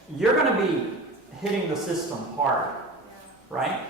you're going to be hitting the system hard, right?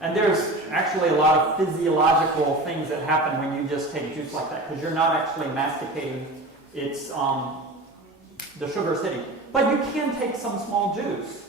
And there's actually a lot of physiological things that happen when you just take juice like that, because you're not actually masticating. It's the sugar's hitting. But you can take some small juice.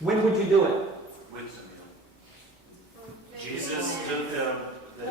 When would you do it? With the meal. Jesus took the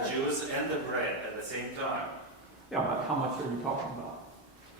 juice and the bread at the same time. Yeah, but how much are you talking about?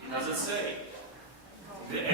He doesn't say.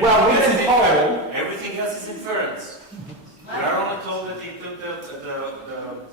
Well, we've been told. Everything else is inference. We are only told that he took the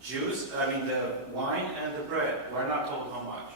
juice, the wine and the bread. We're not told how much.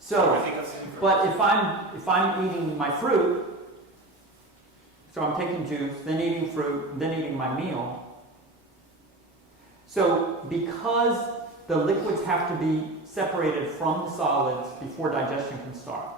So, Everything else is inference. but if I'm eating my fruit, so I'm taking juice, then eating fruit, then eating my meal. So because the liquids have to be separated from the solids before digestion can start.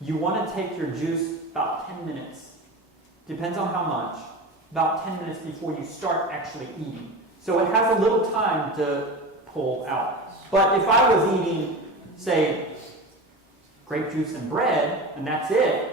You want to take your juice about 10 minutes. Depends on how much. About 10 minutes before you start actually eating. So it has a little time to pull out. But if I was eating, say, grape juice and bread, and that's it,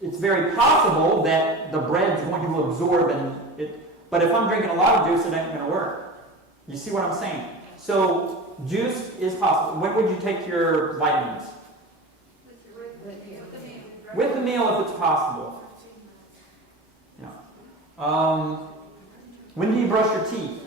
it's very possible that the bread's going to absorb but if I'm drinking a lot of juice, it ain't going to work. You see what I'm saying? So juice is possible. When would you take your vitamins? With the meal if it's possible. Yeah. When do you brush your teeth?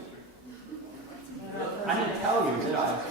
I didn't tell you, did I?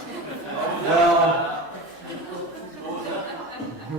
Well,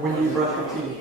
when do you brush your teeth?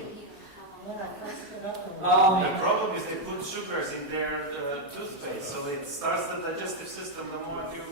The problem is they put sugars in their toothpaste, so it starts the digestive system the moment you...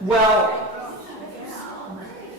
Well,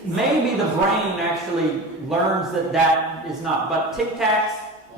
maybe the brain actually learns that is not. But Tic Tacs,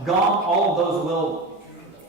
gum, all of those will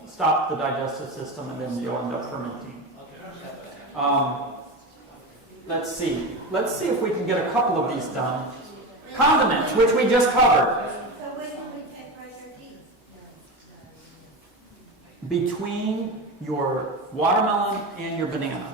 stop the digestive system, and then you'll end up fermenting. Let's see. Let's see if we can get a couple of these done. Condiments, which we just covered. So when do we brush our teeth? Between your watermelon and your banana.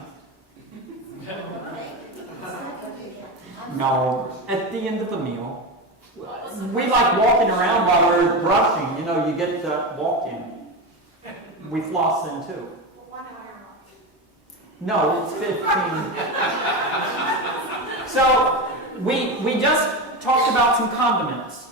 No, at the end of the meal. We like walking around while we're brushing. You get to walk in. We floss then too. No, it's 15. So we just talked about some condiments.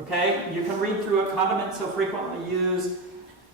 Okay? You can read through it. Condiments so frequently used,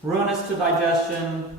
ruinous to digestion.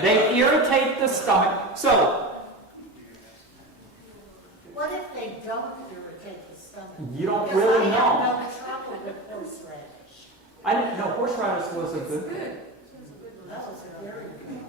They irritate the stomach. So, What if they don't irritate the stomach? you don't Because really I know. have no trouble with horseradish. I didn't know horseradish was a good thing. That was very good.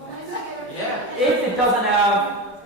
Yeah. If it doesn't have,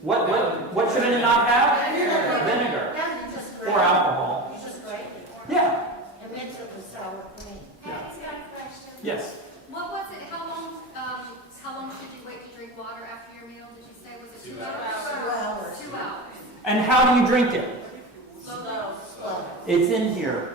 what should it not have? Vinegar. Now you just Or for alcohol. You just break it. Yeah, It makes it the sour cream. Patty's got a question. yes. What was it, how long should you wait to drink water after your meal, did you say, was it 2 2 hours? hours. 2 hours. And how do you drink it? Slow. Slow. It's in here.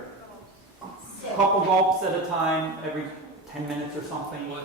A Sip. couple gulps at a time, every 10 minutes or something. Well,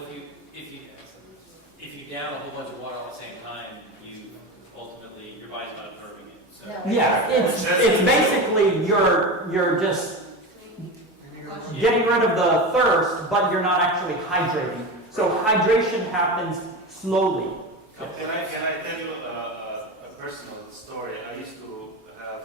if you down a whole bunch of water all at the same time, you ultimately, your body's not absorbing it, so. No. Yeah, it's basically you're just getting rid of the thirst, but you're not actually hydrating. So hydration happens slowly. Can I tell you a personal story? I used to have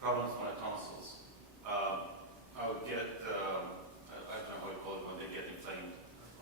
problems with my tonsils. I would get, I don't know how you call it when they get inflamed,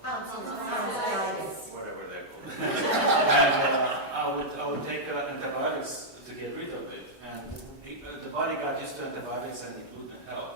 Tonsillitis. whatever they're called. And I would take antibiotics to get rid of it. And the body got used to antibiotics and it wouldn't help.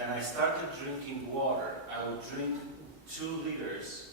And I started drinking water. I would drink 2 liters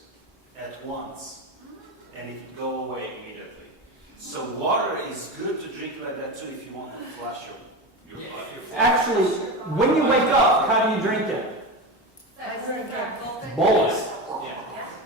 at once, and it would go away immediately. So water is good to drink like that too if you want to flush your body. Actually, when you wake up, how do you drink it? I drink it. Bolus. Yeah.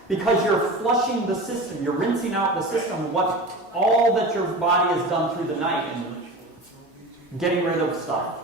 Because you're flushing the system, you're rinsing out the system, what all that your body has done through the night and getting rid of stuff.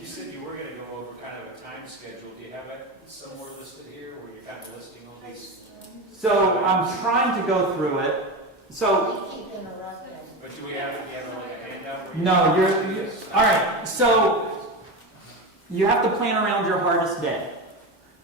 You said you were going to go over kind of a time schedule. Do you have it somewhere listed here where you're kind of listing all these? So I'm trying to go through it. So, We keep interrupting. But do we have it? Do you have like a handout? where you- no, you're all right. So you have to plan around your hardest day.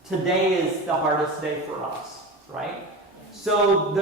Today is the hardest day for us, right? So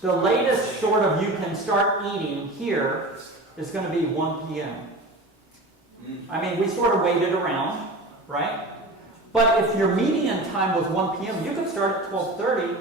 the latest sort of you can start eating here is going to be 1 p.m. I mean, we sort of waited around, right? But if your median time was 1 p.m., you could start at 12:30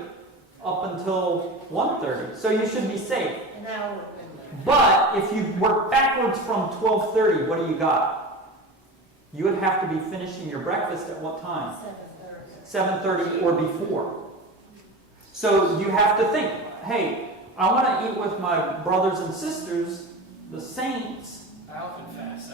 up until 1:30. So you should be safe. An hour in there. But if you work backwards from 12:30, what do you got? You would have to be finishing your breakfast at what time? 7:30 or before. So you have to think, hey, I want to eat with my brothers and sisters, the saints. I often fast.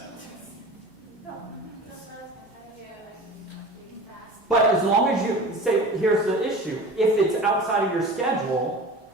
But as long as you say, here's the issue. If it's outside of your schedule,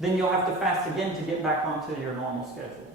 then you'll have to fast again to get back onto your normal schedule.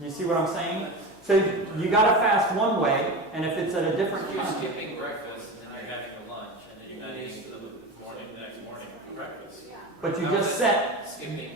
You see what I'm saying? So you got to fast one way, and if it's at a different You're time. skipping breakfast, and then you're having a lunch, and then you're not eating the next morning for breakfast. But you just set.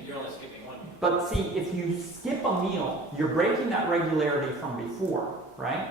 You're only skipping one meal. But see, if you skip a meal, you're breaking that regularity from before, right?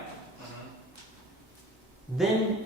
Then,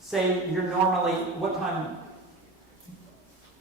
say you're normally, what time?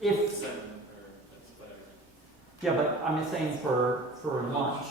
If 7 or that's whatever. yeah, but I'm saying for lunch.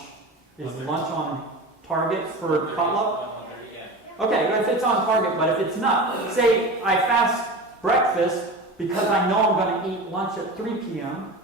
Is lunch on target for potluck? Yeah. Okay, if it's on target, but if it's not, say I fast breakfast because I know I'm going to eat lunch at 3 p.m.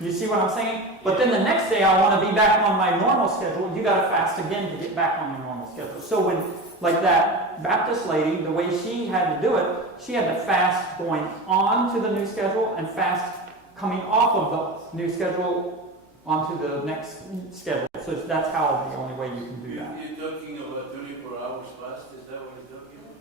You see what I'm saying? But then the next day I want to be back on my normal schedule. You got to fast again to get back on your normal schedule. So when, like that Baptist lady, the way she had to do it, she had to fast going on to the new schedule and fast coming off of the new schedule onto the next schedule. So that's how the only way you can do that. You're talking about 24 hours fast, is that what you're talking about?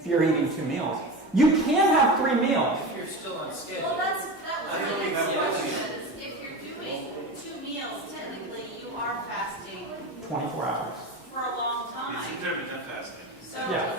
If you're eating 2 meals. You can have 3 meals. If you're still on schedule. Well, that was I my don't next even have question. If you're doing 2 meals, technically you are fasting 24 hours. for a long time. It's intermittent fasting. So, Yeah.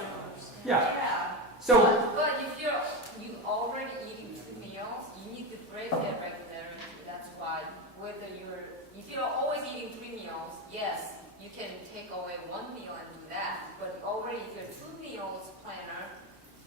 Yeah. yeah. So, But if you already eating 2 meals, you need to break that regularity. That's why if you're always eating 3 meals, yes, you can take away 1 meal and do that. But already if you're 2 meals planner,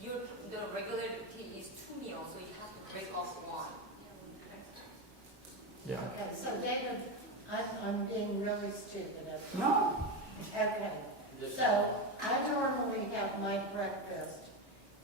the regularity is 2 meals, so you have to break off 1. yeah. Okay, so David, I'm being really stupid at this. No. Okay, so I normally have my breakfast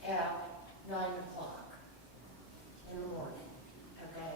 at 9 o'clock in the morning, okay?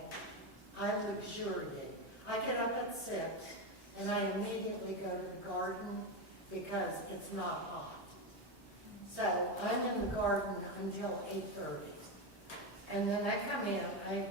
I luxuriate. I get up at 6 and I immediately go to the garden because it's not hot. So I'm in the garden until 8:30. And then I come in, I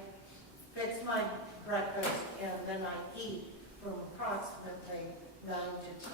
fix my breakfast, and then I eat from approximately 9 to 10,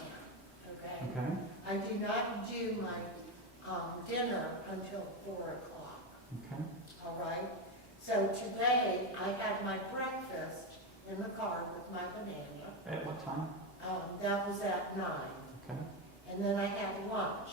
okay? Okay. I do not do my dinner until 4 o'clock, Okay. all right? So today, I had my breakfast in the car with my banana. At what time? That was at 9. Okay. And then I had lunch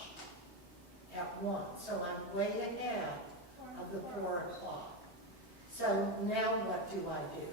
at 1. So I'm way ahead of the 4 o'clock. So now what do I do?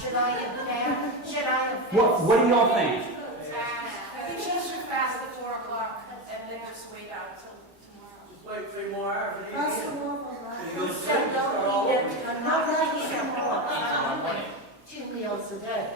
Should I have What do y'all think? I think she should fast at 4 o'clock and then just wait out till tomorrow. Just wait 3 more hours. and then That's you the get- more for and you go to So sleep, start all don't over. eat it, I'm not eating it more. I'm eating 2 meals a day.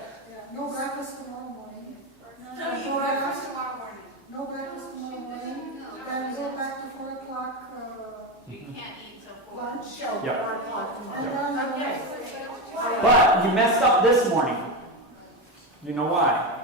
No breakfast tomorrow morning. No, you breakfast tomorrow morning. No breakfast tomorrow morning. Then go back to 4 o'clock, You can't eat till 4. lunch. Show Yep. 4 o'clock And tomorrow. then, Okay. But you messed up this morning. You know why?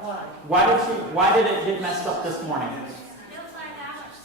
Why? Why did it get messed up this morning? Still 5 hours.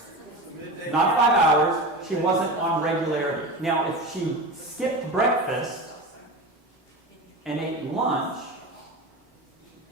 Midday. Not 5 hours. She wasn't on regularity. Now, if she skipped breakfast and ate lunch,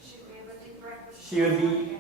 Should be able to do breakfast. she would be,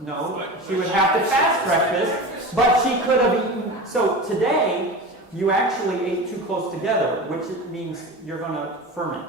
no, she would have to fast breakfast, but she could have eaten. So today, you actually ate too close together, which means you're going to ferment.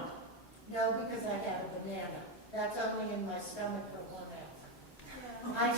No, because I had a banana. That's only in my stomach for 1 hour. I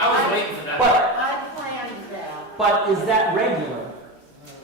I was waiting for that. But I planned that. But is that regular?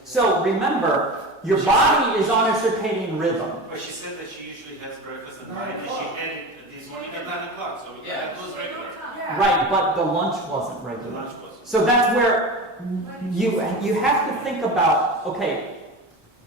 So remember, your body is on a circadian rhythm. But she said that she usually has breakfast at 9, and she had it this morning at 9 o'clock, so that was regular. Right, but the lunch wasn't The regular. lunch was. So that's where you have to think about, okay,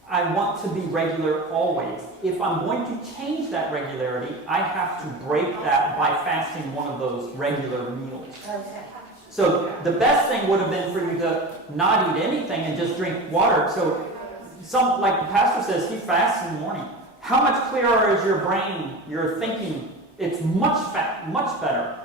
I want to be regular always. If I'm going to change that regularity, I have to break that by fasting one of those regular meals. Okay. So the best thing would have been for you to not eat anything and just drink water. So like the pastor says, he fasts in the morning. How much clearer is your brain, your thinking? It's much better.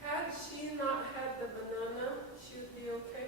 Had she not had the banana, she would be okay?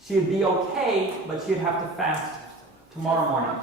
She'd be okay, but she'd have to fast tomorrow morning.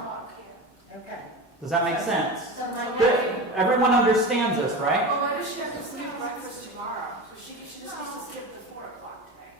Okay. Does that make sense? So my Good. Everyone understands this, right? Well, why does she have to skip breakfast tomorrow? So she just needs to skip the 4 o'clock today.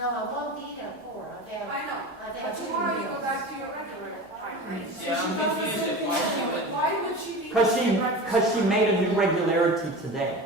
No, I won't eat at 4. I've had, I know. I've But had 2 tomorrow you go meals. back to your regular time, right? Yeah, I'm confused at why she would. Why would she be? Because she made a new regularity today.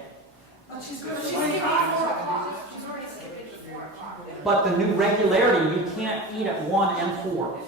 But she's She's gonna skipping wake 4 up. o'clock. She's already skipping 4 o'clock. But the new regularity, you can't eat at 1 and 4.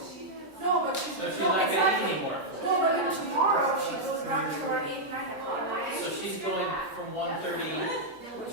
No, but she's. So she's not going to eat anymore. No, but then tomorrow she goes back to around 8, 9 o'clock. So she's going from 1:30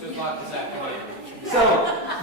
to 2 o'clock this afternoon. So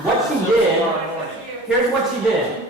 what she did, Tomorrow morning. here's what she did.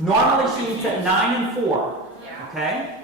Normally she eats at 9 and 4, okay?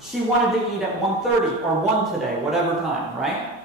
She wanted to eat at 1:30 or 1 today, whatever time, right?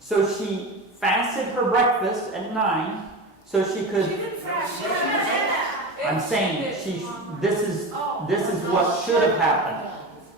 So she fasted her breakfast at 9 so she could. She didn't fast. She had a banana. I'm saying this is what should have happened.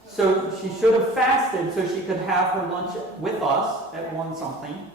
So she should have fasted so she could have her lunch with us at 1 something.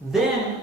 Then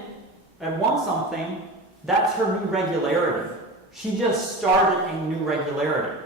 at 1 something, that's her new regularity. She just started a new regularity.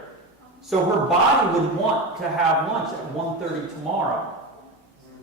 So her body would want to have lunch at 1:30 tomorrow.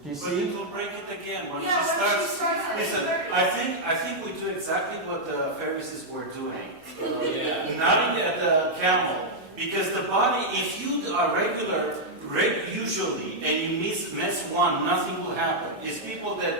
Do you But see? it will break it again when Yeah, she when she starts. starts at Listen, 8:30. I think we do exactly what the Pharisees were doing. Yeah. Not at the camel, because the body, if you are regular, usually, and you miss one, nothing will happen. It's people that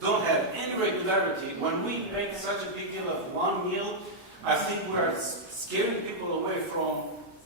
don't have any regularity. When we make such a big deal of one meal, I think we are scaring people away from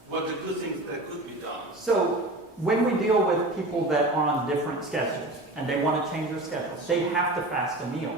what the good things that could be done. So when we deal with people that are on different schedules and they want to change their schedules, they have to fast a meal.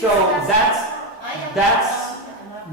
So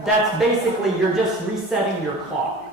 that's basically, you're just resetting your clock.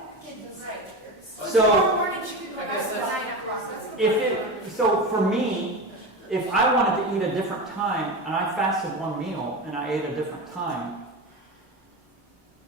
So Tomorrow morning she could go back to 9 o'clock. so for me, if I wanted to eat a different time and I fasted one meal and I ate a different time,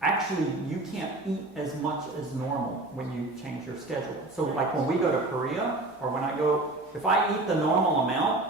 actually you can't eat as much as normal when you change your schedule. So like when we go to Korea or if I eat the normal amount,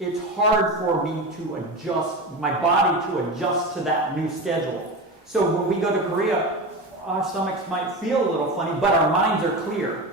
it's hard for me to adjust, my body to adjust to that new schedule. So when we go to Korea, our stomachs might feel a little funny, but our minds are clear.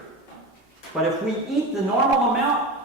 But if we eat the normal amount,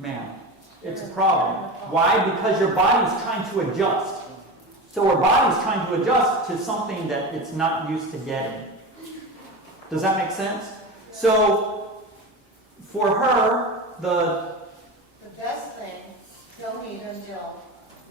man, it's a problem. Why? Because your body's trying to adjust. So our body's trying to adjust to something that it's not used to getting. Does that make sense? So, for her, the best thing, don't eat until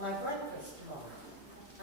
my breakfast tomorrow.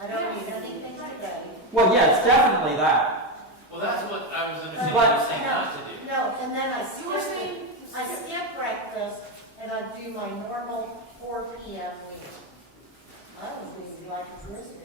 I don't eat anything today. well, yeah, it's definitely that. Well, that's what I was understanding But- you were saying not to do. No, and then I skip breakfast and I do my normal 4 p.m. meal. I was eating like a grizzly.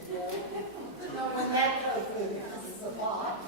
When that tofu is a lot.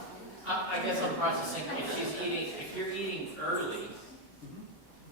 I guess I'm processing, if you're eating early,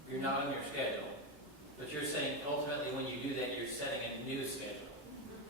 you're not on your schedule. But you're saying ultimately when you do that, you're setting a new schedule.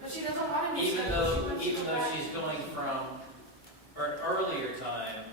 But she doesn't want to. Even though she's going from an earlier time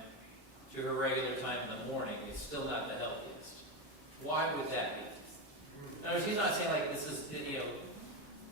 to her regular time in the morning, it's still not the healthiest. Why would that be? No, she's not saying like this is,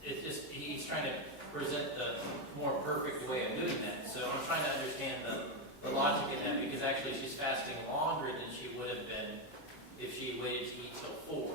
it's just, he's trying to present the more perfect way of doing that. So I'm trying to understand the logic in that, because actually she's fasting longer than she would have been if she waited to eat till 4.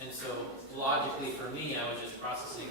And so logically for me, I was just processing,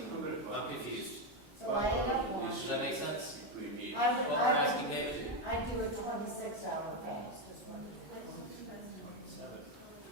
I'm confused. So I end up Does washing. that make sense? I Well, we're asking David. do a 26-hour fast. is what I do.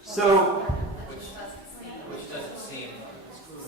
So, Which doesn't seem.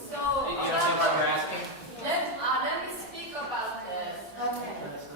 So, You understand what you're asking? let me speak about this. Okay.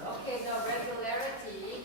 Okay, the regularity,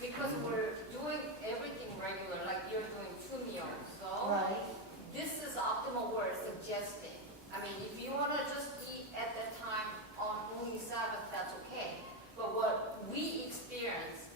because we're doing everything regular, like you're doing 2 meals, so Right. this is optimal we're suggesting. I mean, if you want to just eat at that time on only Sabbath, that's okay. But what we experience,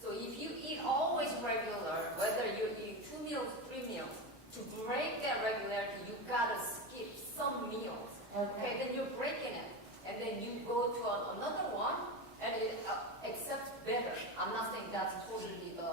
so if you eat always regular, whether you eat 2 meals, 3 meals, to break that regularity, you gotta skip some meals. Okay, then you're breaking it, and then you go to another one, and it accepts better. I'm not saying that's totally the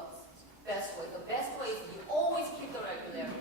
best way. The best way is you always keep the regularity.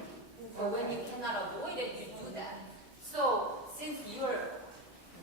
But when you cannot avoid it, you do that. So since you're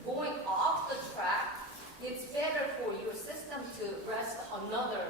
going off the track, it's better for your system to rest another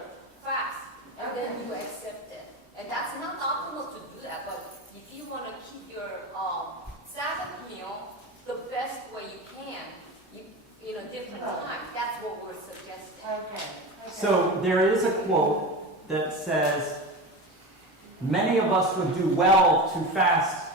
fast, and then you accept it. And that's not optimal to do that, but if you want to keep your Sabbath meal the best way you can, in a different time, that's what we're suggesting. Okay. so there is a quote that says, many of us would do well to fast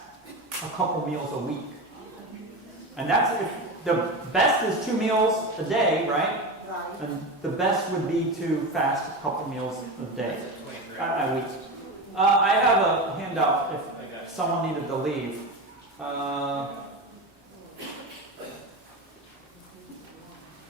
a couple meals a week. And that's, if the best is 2 meals a day, right? Right. And the best would be to fast a couple meals a day, a week. I have a handout if someone needed to leave.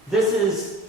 This is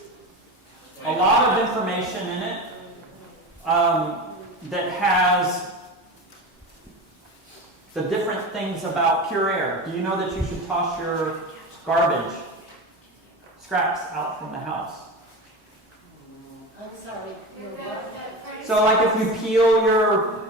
a lot of information in it that has the different things about pure air. Do you know that you should toss your garbage, scraps out from the house? I'm sorry. You're what? So like if you peel your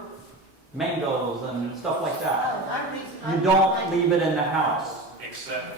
mangoes and stuff like that, you don't leave it in the house. Except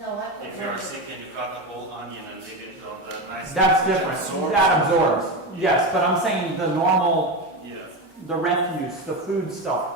No, if you're sick and you cut the whole onion and leave it on the nice. That's different. That absorbs. Yes, but I'm saying the normal, Yeah. the refuse, the food stuff,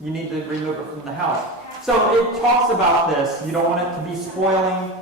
you need to remove it from the house. So it talks about this. You don't want it to be spoiling.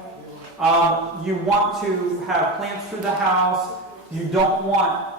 You want to have plants through the house. You don't want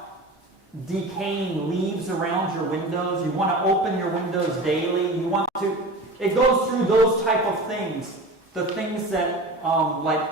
decaying leaves around your windows. You want to open your windows daily. You want to, it goes through those type of things. The things that, like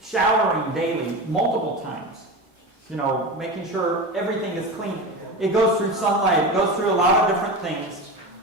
showering daily, multiple times. You know, making sure everything is clean. It goes through sunlight. It goes through a lot of different things.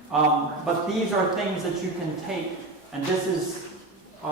But these are things that you can take. And this is a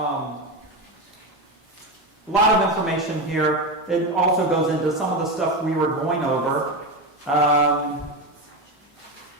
lot of information here. It also goes into some of the stuff we were going over.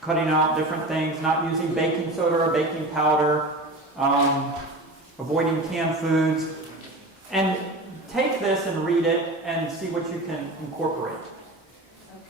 Cutting out different things, not using baking soda or baking powder, avoiding canned foods. And take this and read it and see what you can incorporate.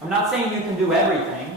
I'm not saying you can do everything,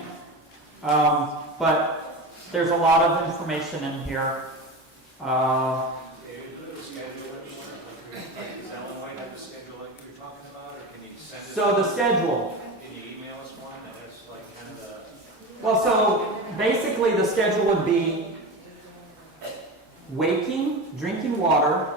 but there's a lot of information in here. David, put a schedule in, like, does Ellen White have a schedule like you were talking about, or can you So the schedule. Can you email us one that has like kind of the? Well, so basically the schedule would be waking, drinking water,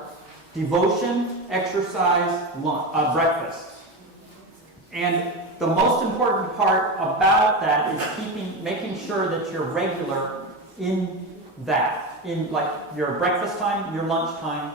devotion, exercise, lunch, breakfast. And the most important part about that is making sure that you're regular in that, in like your breakfast time, your lunch time.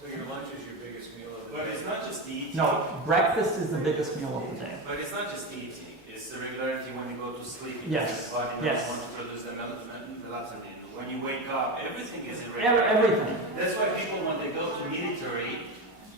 So your lunch is your biggest meal of the But day? it's not just the eating. No, breakfast is the biggest meal of the day. But it's not just the eating. It's the regularity when you go to sleep. Yes, Your body doesn't yes. want to produce the melatonin. When you wake up, everything is irregular. Everything. That's why people, when they go to military,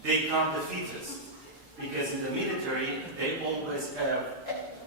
they count the fetus. Because in the military, they always have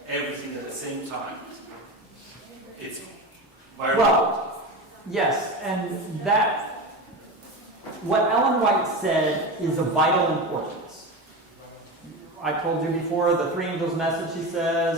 everything at the same time. It's biological. Well, yes, and that, what Ellen White said is of vital importance. I told you before, the three angels' message, she says,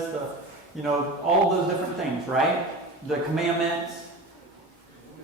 all those different things, right? The commandments.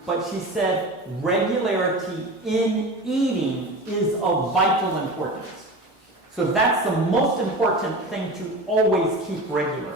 But she said regularity in eating is of vital importance. So that's the most important thing to always keep regular.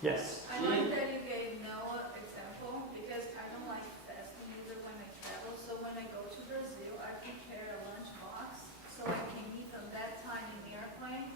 Yes? I like that you gave Noah example because I don't like fasting either when I travel. So when I go to Brazil, I prepare a lunch box so I can eat on that time in the airplane.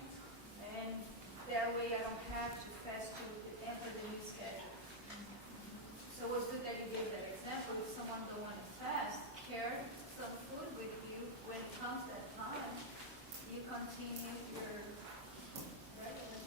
And that way I don't have to fast to enter the new schedule. So it was good that you gave that example. If someone don't want to fast, carry some food with you when it comes that time. You continue your regular.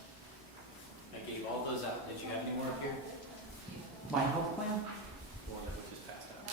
I gave all those out. Did you have any more up here? My health plan? The one that we just passed out.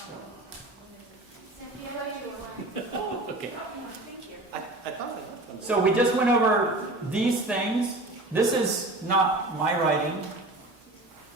Cynthia, what you were Okay. Thank you. I thought I got them. So we just went over these things. This is not my writing. It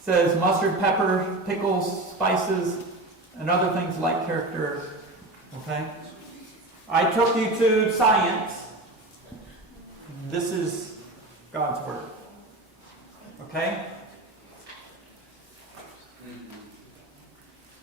says mustard, pepper, pickles, spices, and other things like character. Okay? I took you to science. This is God's Word. Okay?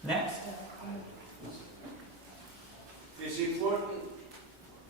Next. It's important,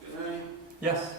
can I? Yes.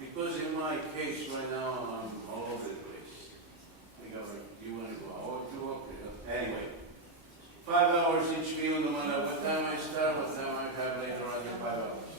Because in my case right now, I'm all over the place. I go, do you want to go out to work? Anyway, 5 hours each meal, no matter what time I start, what time I have later on in 5 hours.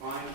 Fine?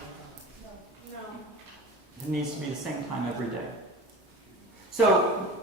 It needs to be the same time every day. So,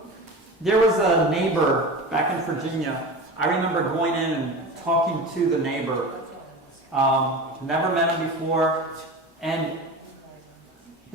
there was a neighbor back in Virginia. I remember going in and talking to the neighbor. Never met him before. And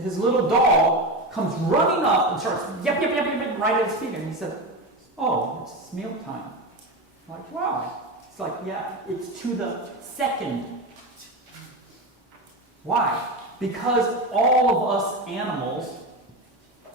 his little dog comes running up and starts yep, yep, yep, yep, yep, right at his feet. And he said, "Oh, it's meal time." I'm like, wow. It's like, yeah, it's to the second. Why? Because all of us animals,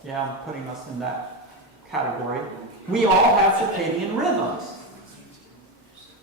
yeah, I'm putting us in that category, we all have circadian rhythms.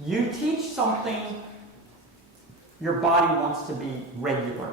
You teach something, your body wants to be regular.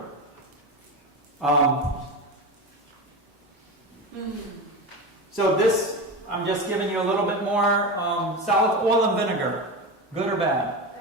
So this, I'm just giving you a little bit more. Salad, oil, and vinegar, good or bad?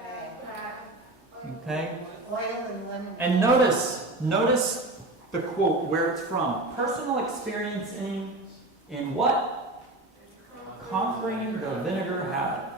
Okay. Oil and lemon. And notice the quote where it's from. Personal experience in what? Conquering the vinegar habit.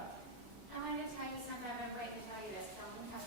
I wanted to tell you something. I've been waiting to tell you this.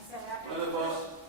So after What about?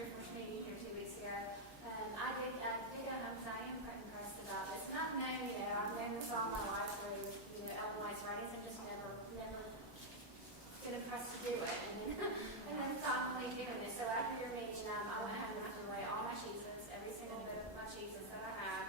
your first meeting here 2 weeks ago, I did go home because I am quite impressed about it. It's not known yet. I've known this all my life through, Ellen White's writings. I've just never been impressed to do it. And then finally doing this. So after your meeting, I went home and I threw away all my cheeses, every single bit of my cheeses that I have.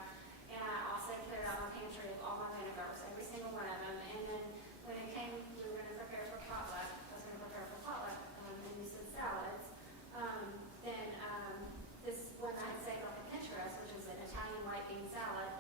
And I also cleared out my pantry of all my vinegars, every single one of them. And then when it came, we were going to prepare for potluck. I was going to prepare for potluck, and you said salads. This one I had saved off of Pinterest, which was an Italian white bean salad,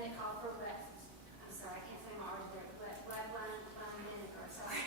it called for I'm sorry, I can't say my order there, but red wine vinegar, sorry.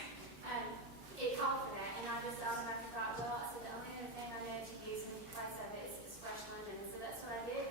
It called for that, and I just automatically thought, well, I said the only other thing I know to use in place of it is fresh lemon, and so that's what I did.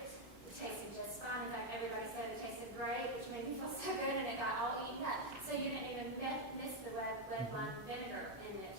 It tasted just fine. In fact, everybody said it tasted great, which made me feel so good, and it got all eaten up. So you didn't even miss the red wine vinegar in it.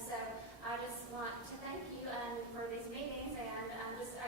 So I just want to thank you for these meetings, and I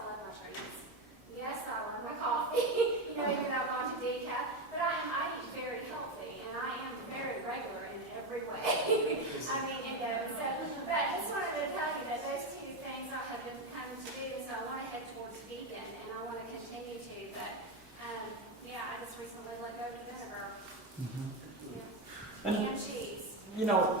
And, And cheese. you know,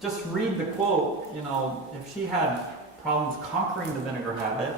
just read the quote, you know, if she had problems conquering the vinegar habit,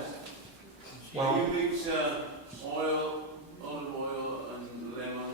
well, You mix oil, olive oil, and lemon,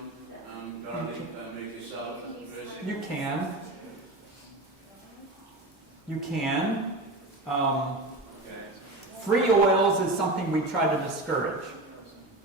and garlic, and make a salad dressing. you can. You can. Free oils is something we try to discourage.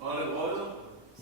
Olive oil?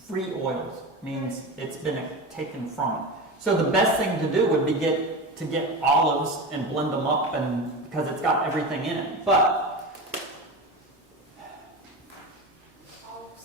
Free oils means it's been taken from it. So the best thing to do would be to get olives and blend them up, and because it's got everything in it. But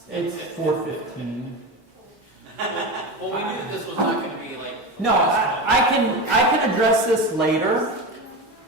it's 4:15. Well, we knew that this was not gonna be like. No, I can address this later,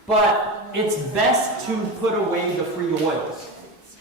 but it's best to put away the free oils.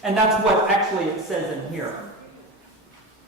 And that's what actually it says in here.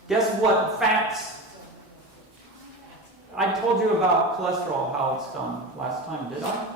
Guess what fats? I told you about cholesterol, how it's done last time, did I?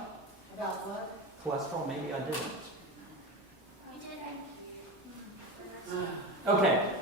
About what? Cholesterol, maybe I didn't. You did. Okay,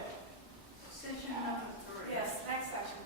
Session number 3. Yes, next section.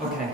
okay.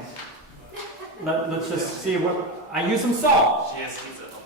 Let's just see what, I use some salt. She has kids at home.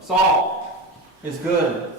Salt is good,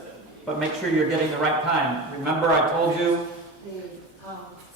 but make sure you're getting the right kind. Remember I told you The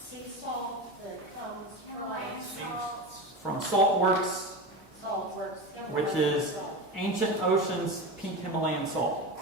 sea salt that comes from Saltworks, Saltworks. which is Ancient Ocean's pink Himalayan salt.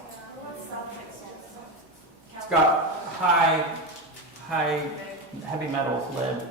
It's got high heavy metals, lead.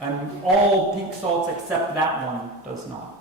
And all pink salts except that one does not.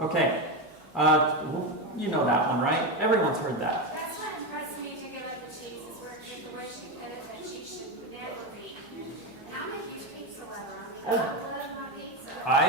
Okay, you know that one, right? Everyone's heard that. That's what impressed me to get at the cheese is where the way she put it, that cheese should never be eaten. And I'm a huge pizza lover. I mean, I love my pizza. I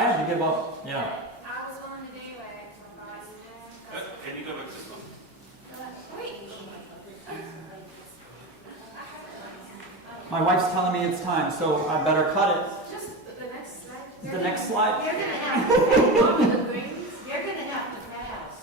had to give up, yeah. I was willing to do it for God, you know. Can you go back to school? Wait. My wife's telling me it's time, so I better cut it. Just the next slide. The next slide. You're gonna have to, you're gonna have to fast.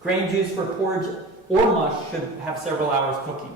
Grain juice for porridge or mush should have several hours cooking.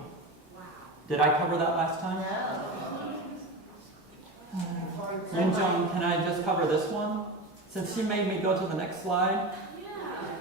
Wow. Did I cover that last time? No. And Joan, can I just cover this one? Since she made me go to the next slide. Yeah.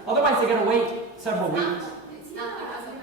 Otherwise, they gotta wait several weeks. It's not because of my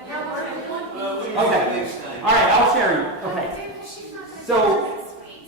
Okay. Next time. All right, I'll share you. Okay. She's not gonna So- do it next week,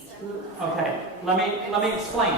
so. Okay. Let me explain.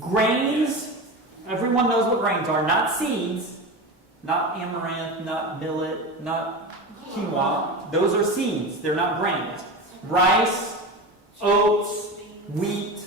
Grains. Everyone knows what grains are. Not seeds. Not amaranth. Not millet. Not quinoa. Those are seeds. They're not grains. Rice, oats, wheat,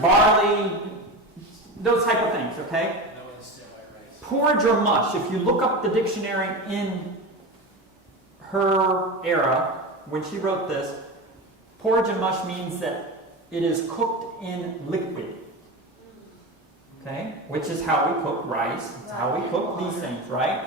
barley, those type of things. Okay. Porridge or mush, if you look up the dictionary in her era, when she wrote this, porridge and mush means that it is cooked in liquid. Okay? Which is how we cook rice, it's how we cook these things, right?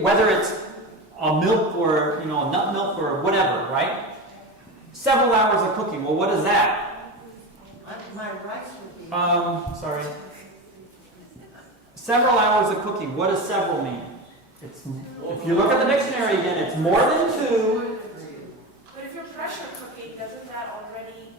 Whether it's a milk or, nut milk or whatever, right? Several hours of cooking. Well, what is that? My rice would be. Sorry. Several hours of cooking. What does several mean? If you look at the dictionary again, it's more than 2. But if you're pressure cooking, doesn't that already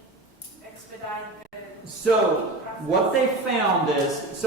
expedite the... So, what they found is,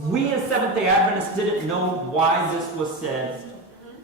we as Seventh-day Adventists didn't know why this was said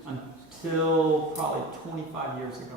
until probably 25 years ago.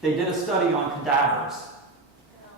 They did a study on cadavers.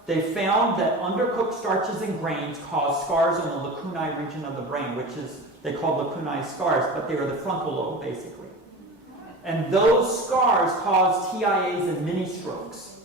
They found that undercooked starches and grains cause scars on the lacunae region of the brain, which is, they call lacunae scars, but they are the frontal lobe, basically. And those scars cause TIAs and mini strokes.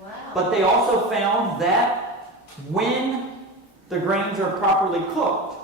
Wow. But they also found that when the grains are properly cooked,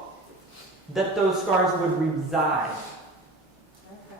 that those scars would reside.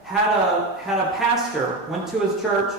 Had a pastor, went to his church,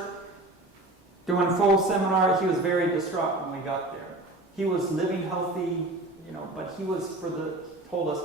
doing full seminar. He was very distraught when we got there. He was living healthy, but he was told us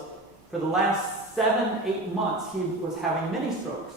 for the last 7-8 months he was having mini strokes.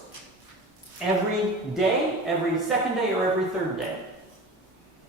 Every day, every second day, or every third day.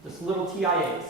Just little TIAs.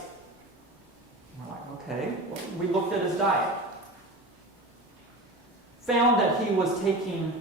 We're like, okay. Well, we looked at his diet. found that he was taking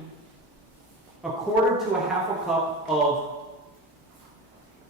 a quarter to a half a cup of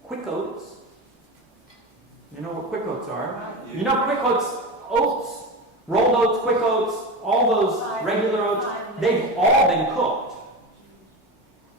quick oats. You know what quick oats are? You know quick oats, rolled oats, quick oats, all those regular oats, they've all been cooked.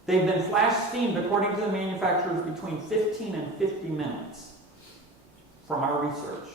They've been flash steamed, according to the manufacturers, between 15 and 50 minutes from our research.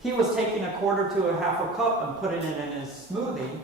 He was taking a quarter to a half a cup and putting it in his smoothie.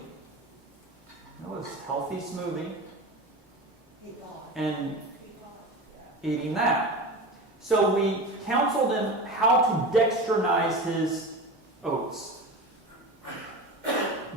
It was a healthy smoothie. And eating that. So we counseled him how to dextrinize his oats.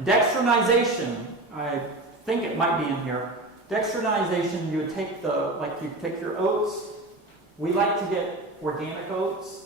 Dextrinization, I think it might be in here. Dextrinization, you would take you take your oats. We like to get organic oats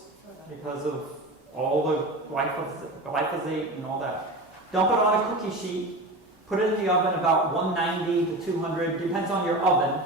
because of all the glyphosate and all that. Dump it on a cookie sheet. Put it in the oven about 190 to 200, depends on your oven,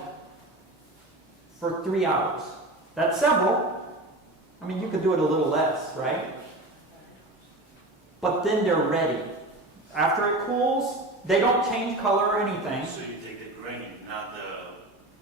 for 3 hours. That's several. I mean, you could do it a little less, right? But then they're ready. After it cools, they don't change color or anything. So you take the grain, not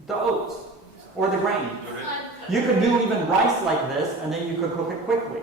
the oats, or the grain. You could do even rice like this, and then you could cook it quickly.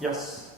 Yes.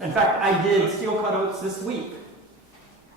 In fact, I did steel cut oats this week.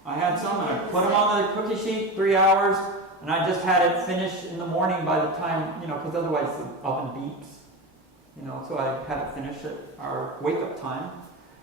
I had some, and I put them on the cookie sheet, 3 hours, and I just had it finished in the morning by the time, because otherwise the oven beeps. So I had it finished at our wake-up time.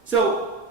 So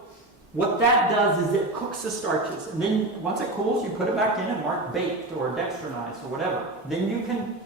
what that does is it cooks the starches, and then once it cools, you put it back in and mark baked or dextrinized or whatever. Then you can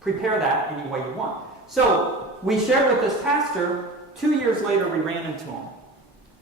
prepare that any way you want. So we shared with this pastor. 2 years later, we ran into him.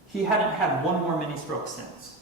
He hadn't had one more mini stroke since.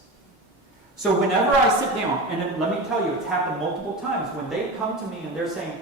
So whenever I sit down, and let me tell you, it's happened multiple times, when they come to me and they're saying,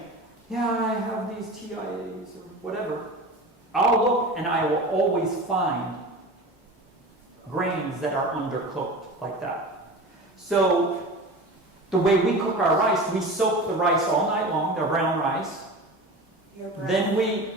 yeah, I have these TIAs or whatever, I'll look and I will always find grains that are undercooked like that. So the way we cook our rice, we soak the rice all night long, the brown rice. Then we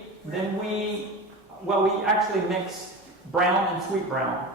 actually mix brown and sweet brown.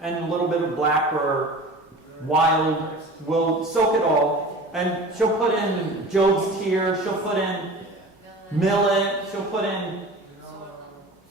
And a little bit of black or wild. We'll soak it all. And she'll put in Job's tear, she'll put in millet, she'll put in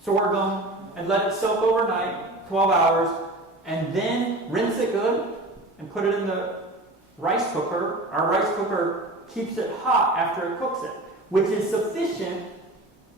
sorghum, and let it soak overnight, 12 hours, and then rinse it good and put it in the rice cooker. Our rice cooker keeps it hot after it cooks it, which is sufficient.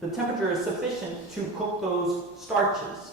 The temperature is sufficient to cook those starches.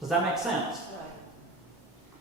Does that make sense?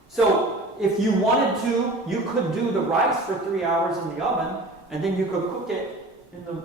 So if you wanted to, you could do the rice for 3 hours in the oven, and then you could cook it in the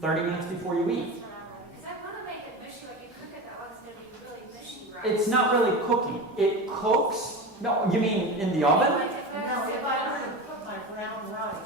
30 minutes before you eat. Because I want to make it mushy. Like you cook it, that one's going to be really mushy, right? It's not really cooking. It cooks. No, you mean in the oven? No, if I were to put my brown rice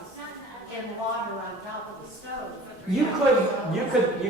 in water on top of the stove. You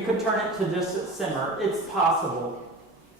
could turn it to just simmer. It's possible.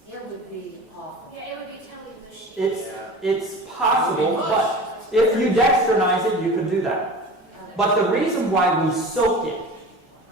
It would be awful. Yeah, it would be totally mushy. It's possible, but if you dextrinize it, you could do that. But the reason why we soak it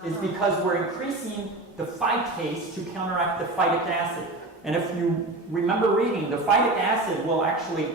is because we're increasing the phytase to counteract the phytic acid. And if you remember reading, the phytic acid will actually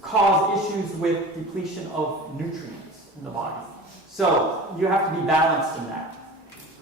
cause issues with depletion of nutrients in the body. So you have to be balanced in that.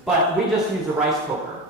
But we just use a rice cooker.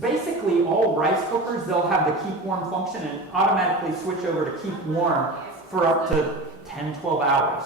Basically, all rice cookers, they'll have the keep warm function and automatically switch over to keep warm for up to 10, 12 hours.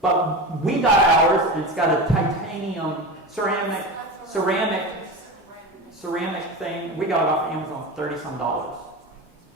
But we got ours, and it's got a titanium ceramic thing. We got it off Amazon for $30-some.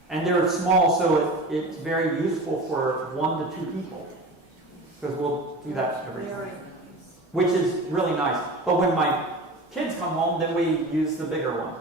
And they're small, so it's very useful for 1 to 2 people. Because we'll do that every time. Which is really nice. But when my kids come home, then we use the bigger one.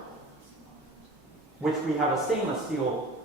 Which we have a stainless steel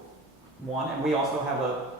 one, and we also have a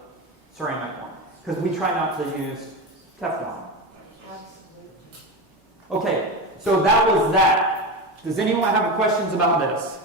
ceramic one. Because we try not to use Teflon. Okay, so that was that. Does anyone have questions about this?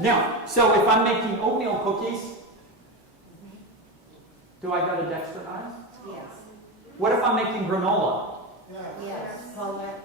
Now, so if I'm making oatmeal cookies, do I go to dextrinize? Yes. What if I'm making granola? Yes, Colette.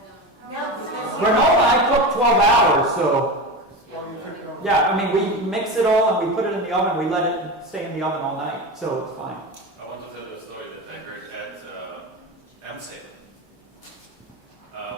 No, because. Granola, I cook 12 hours, so, Or you could, yeah, I mean, we mix it all and we put it in the oven, we let it stay in the oven all night, so it's fine. I want to tell you a story that I heard at M7.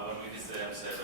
When we visited M7,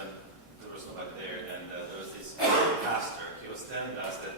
there was nobody there, and there was this pastor. He was telling us that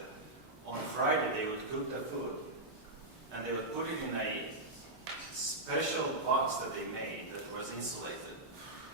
on Friday they would cook the food, and they would put it in a special box that they made that was insulated,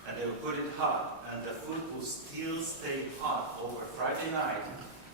and they would put it hot, and the food would still stay hot over Friday night,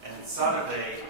and Saturday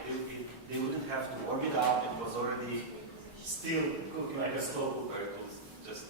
they wouldn't have to warm it up. It was already still cooking like a slow cooker. It was just.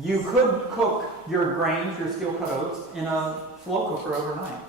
You could cook your grains, your steel cut oats, in a slow cooker overnight.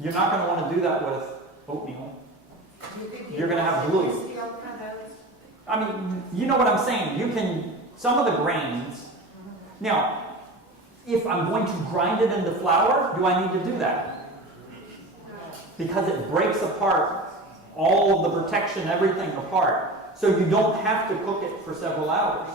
You're not going to want to do that with oatmeal. You're going to have glue. I mean, you know what I'm saying. You can, some of the grains. Now, if I'm going to grind it into flour, do I need to do that? Because it breaks apart all of the protection, everything apart. So you don't have to cook it for several hours.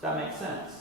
Does that make sense?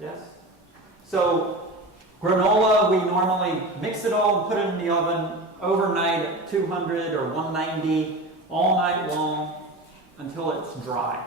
Yes? So, granola, we normally mix it all and put it in the oven overnight at 200 or 190 all night long until it's dry.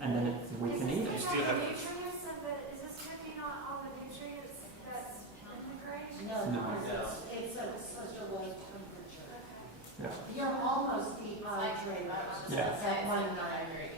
And then we can eat it. Is this cooking all the nutrients that's in the grain? No, No. because it's at such a low temperature. Yeah. You're almost dehydrated. Yeah. It's at 190.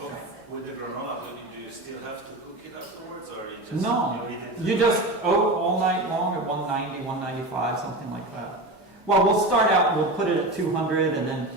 Well, with the granola, do you still have to cook it afterwards, or you just No. you eat it? You just oat all night long at 190, 195, something like that. Well, we'll start out, we'll put it at 200 and then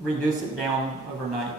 reduce it down overnight.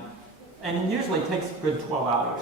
And it usually takes a good 12 hours.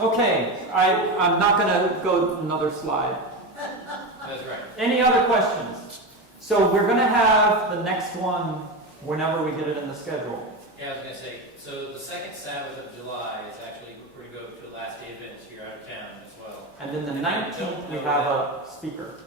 Okay, I'm not going to go another slide. That's right. Any other questions? So we're going to have the next one whenever we get it in the schedule. Yeah, I was going to say, so the second Sabbath of July is actually, we're going to go to the last day events here out of town as well. And then the 19th, we have a speaker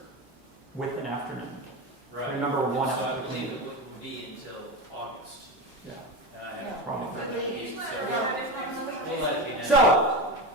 with an afternoon. Right. Remember, one So I afternoon. believe it wouldn't be until August. Yeah. And I have Probably. we'll let it be next. So,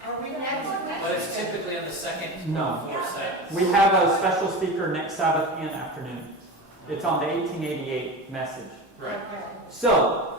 Are we next But it's typically on the second No. or fourth Sabbath. we have a special speaker next Sabbath and afternoon. It's on the 1888 message. Right. Okay. So,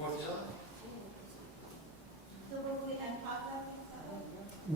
4th of July? So will we have potluck?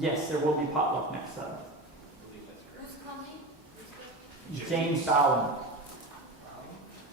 yes, there will be potluck next Sabbath. I believe that's correct. Who's coming? James Bowden.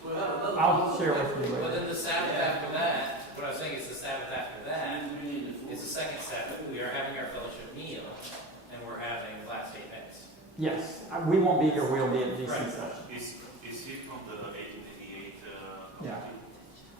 We'll have another. I'll share with you But later. then the Sabbath after that, what I was saying is the Sabbath after that is the second Sabbath. We are having our fellowship meal, and we're having last day events. Yes, we won't be here, we'll be at DC Right. session. Is he from the 1888? Yeah.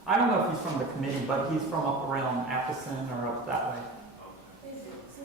I don't know if he's from the committee, but he's from up around Appleton or up that way.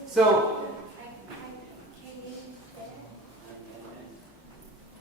So,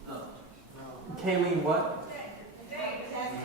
No. Kayleen, what?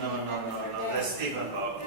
No. That's Stephen Bob.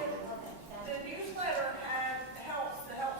The newsletter had the help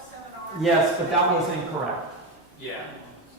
seminar. Yes, but that was incorrect. Yeah.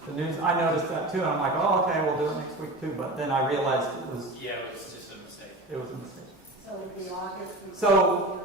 The news, I noticed that too, and I'm like, oh, okay, we'll do it next week too, but then I realized it was Yeah, it was just a mistake. a mistake. So it'll be August. So,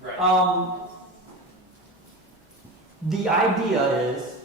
Right. The idea is,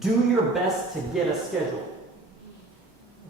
do your best to get a schedule.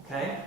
Okay?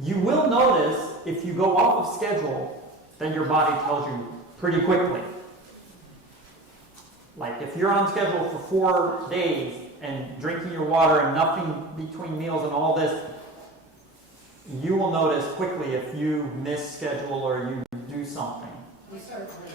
You will notice, if you go off of schedule, then your body tells you pretty quickly. Like if you're on schedule for 4 days and drinking your water and nothing between meals and all this, you will notice quickly if you miss schedule or you do something.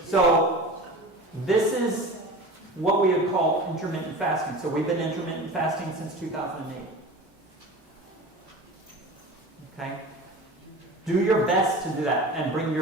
So this is what we would call intermittent fasting. So we've been intermittent fasting since 2008. Okay? Do your best to do that and bring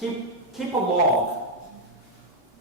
keep a log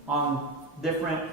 on different,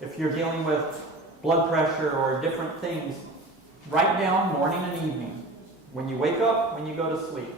if you're dealing with blood pressure or different things, write down morning and evening. When you wake up, when you go to sleep.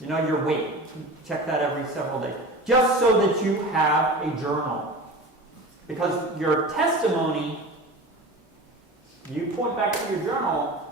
Your weight. Check that every several days. Just so that you have a journal. Because your testimony, you point back to your journal,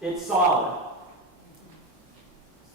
it's solid.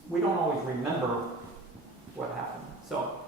We don't always remember what happened. So,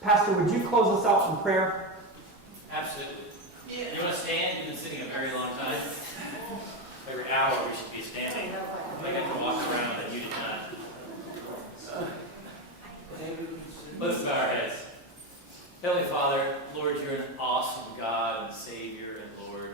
Pastor, would you close us out in prayer? Absolutely. Yeah. You want to stand? You've been sitting a very long time. Every hour we should be standing. I get to walk around and you did not. Let's bow our heads. Heavenly Father, Lord, you're an awesome God and Savior, and Lord,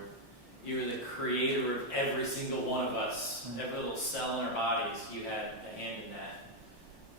you're the creator of every single one of us. Every little cell in our bodies, you had a hand in that.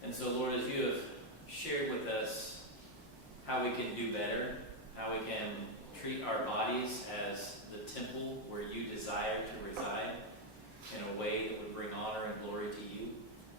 And so, Lord, as you have shared with us how we can do better, how we can treat our bodies as the temple where you desire to reside in a way that would bring honor and glory to you,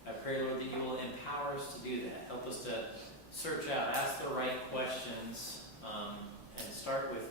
I pray, Lord, that you will empower us to do that. Help us to search out, ask the right questions, and start with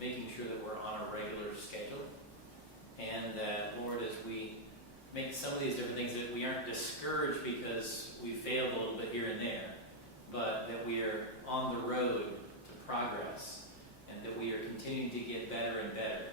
making sure that we're on a regular schedule. And that, Lord, as we make some of these different things, that we aren't discouraged because we failed a little bit here and there, but that we are on the road to progress, and that we are continuing to get better and better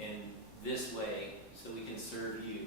in this way so we can serve you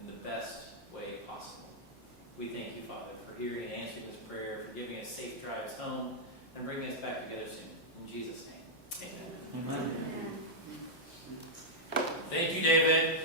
in the best way possible. We thank you, Father, for hearing and answering this prayer, for giving us safe drives home, and bringing us back together soon. In Jesus' name, amen. Amen. Thank you, David.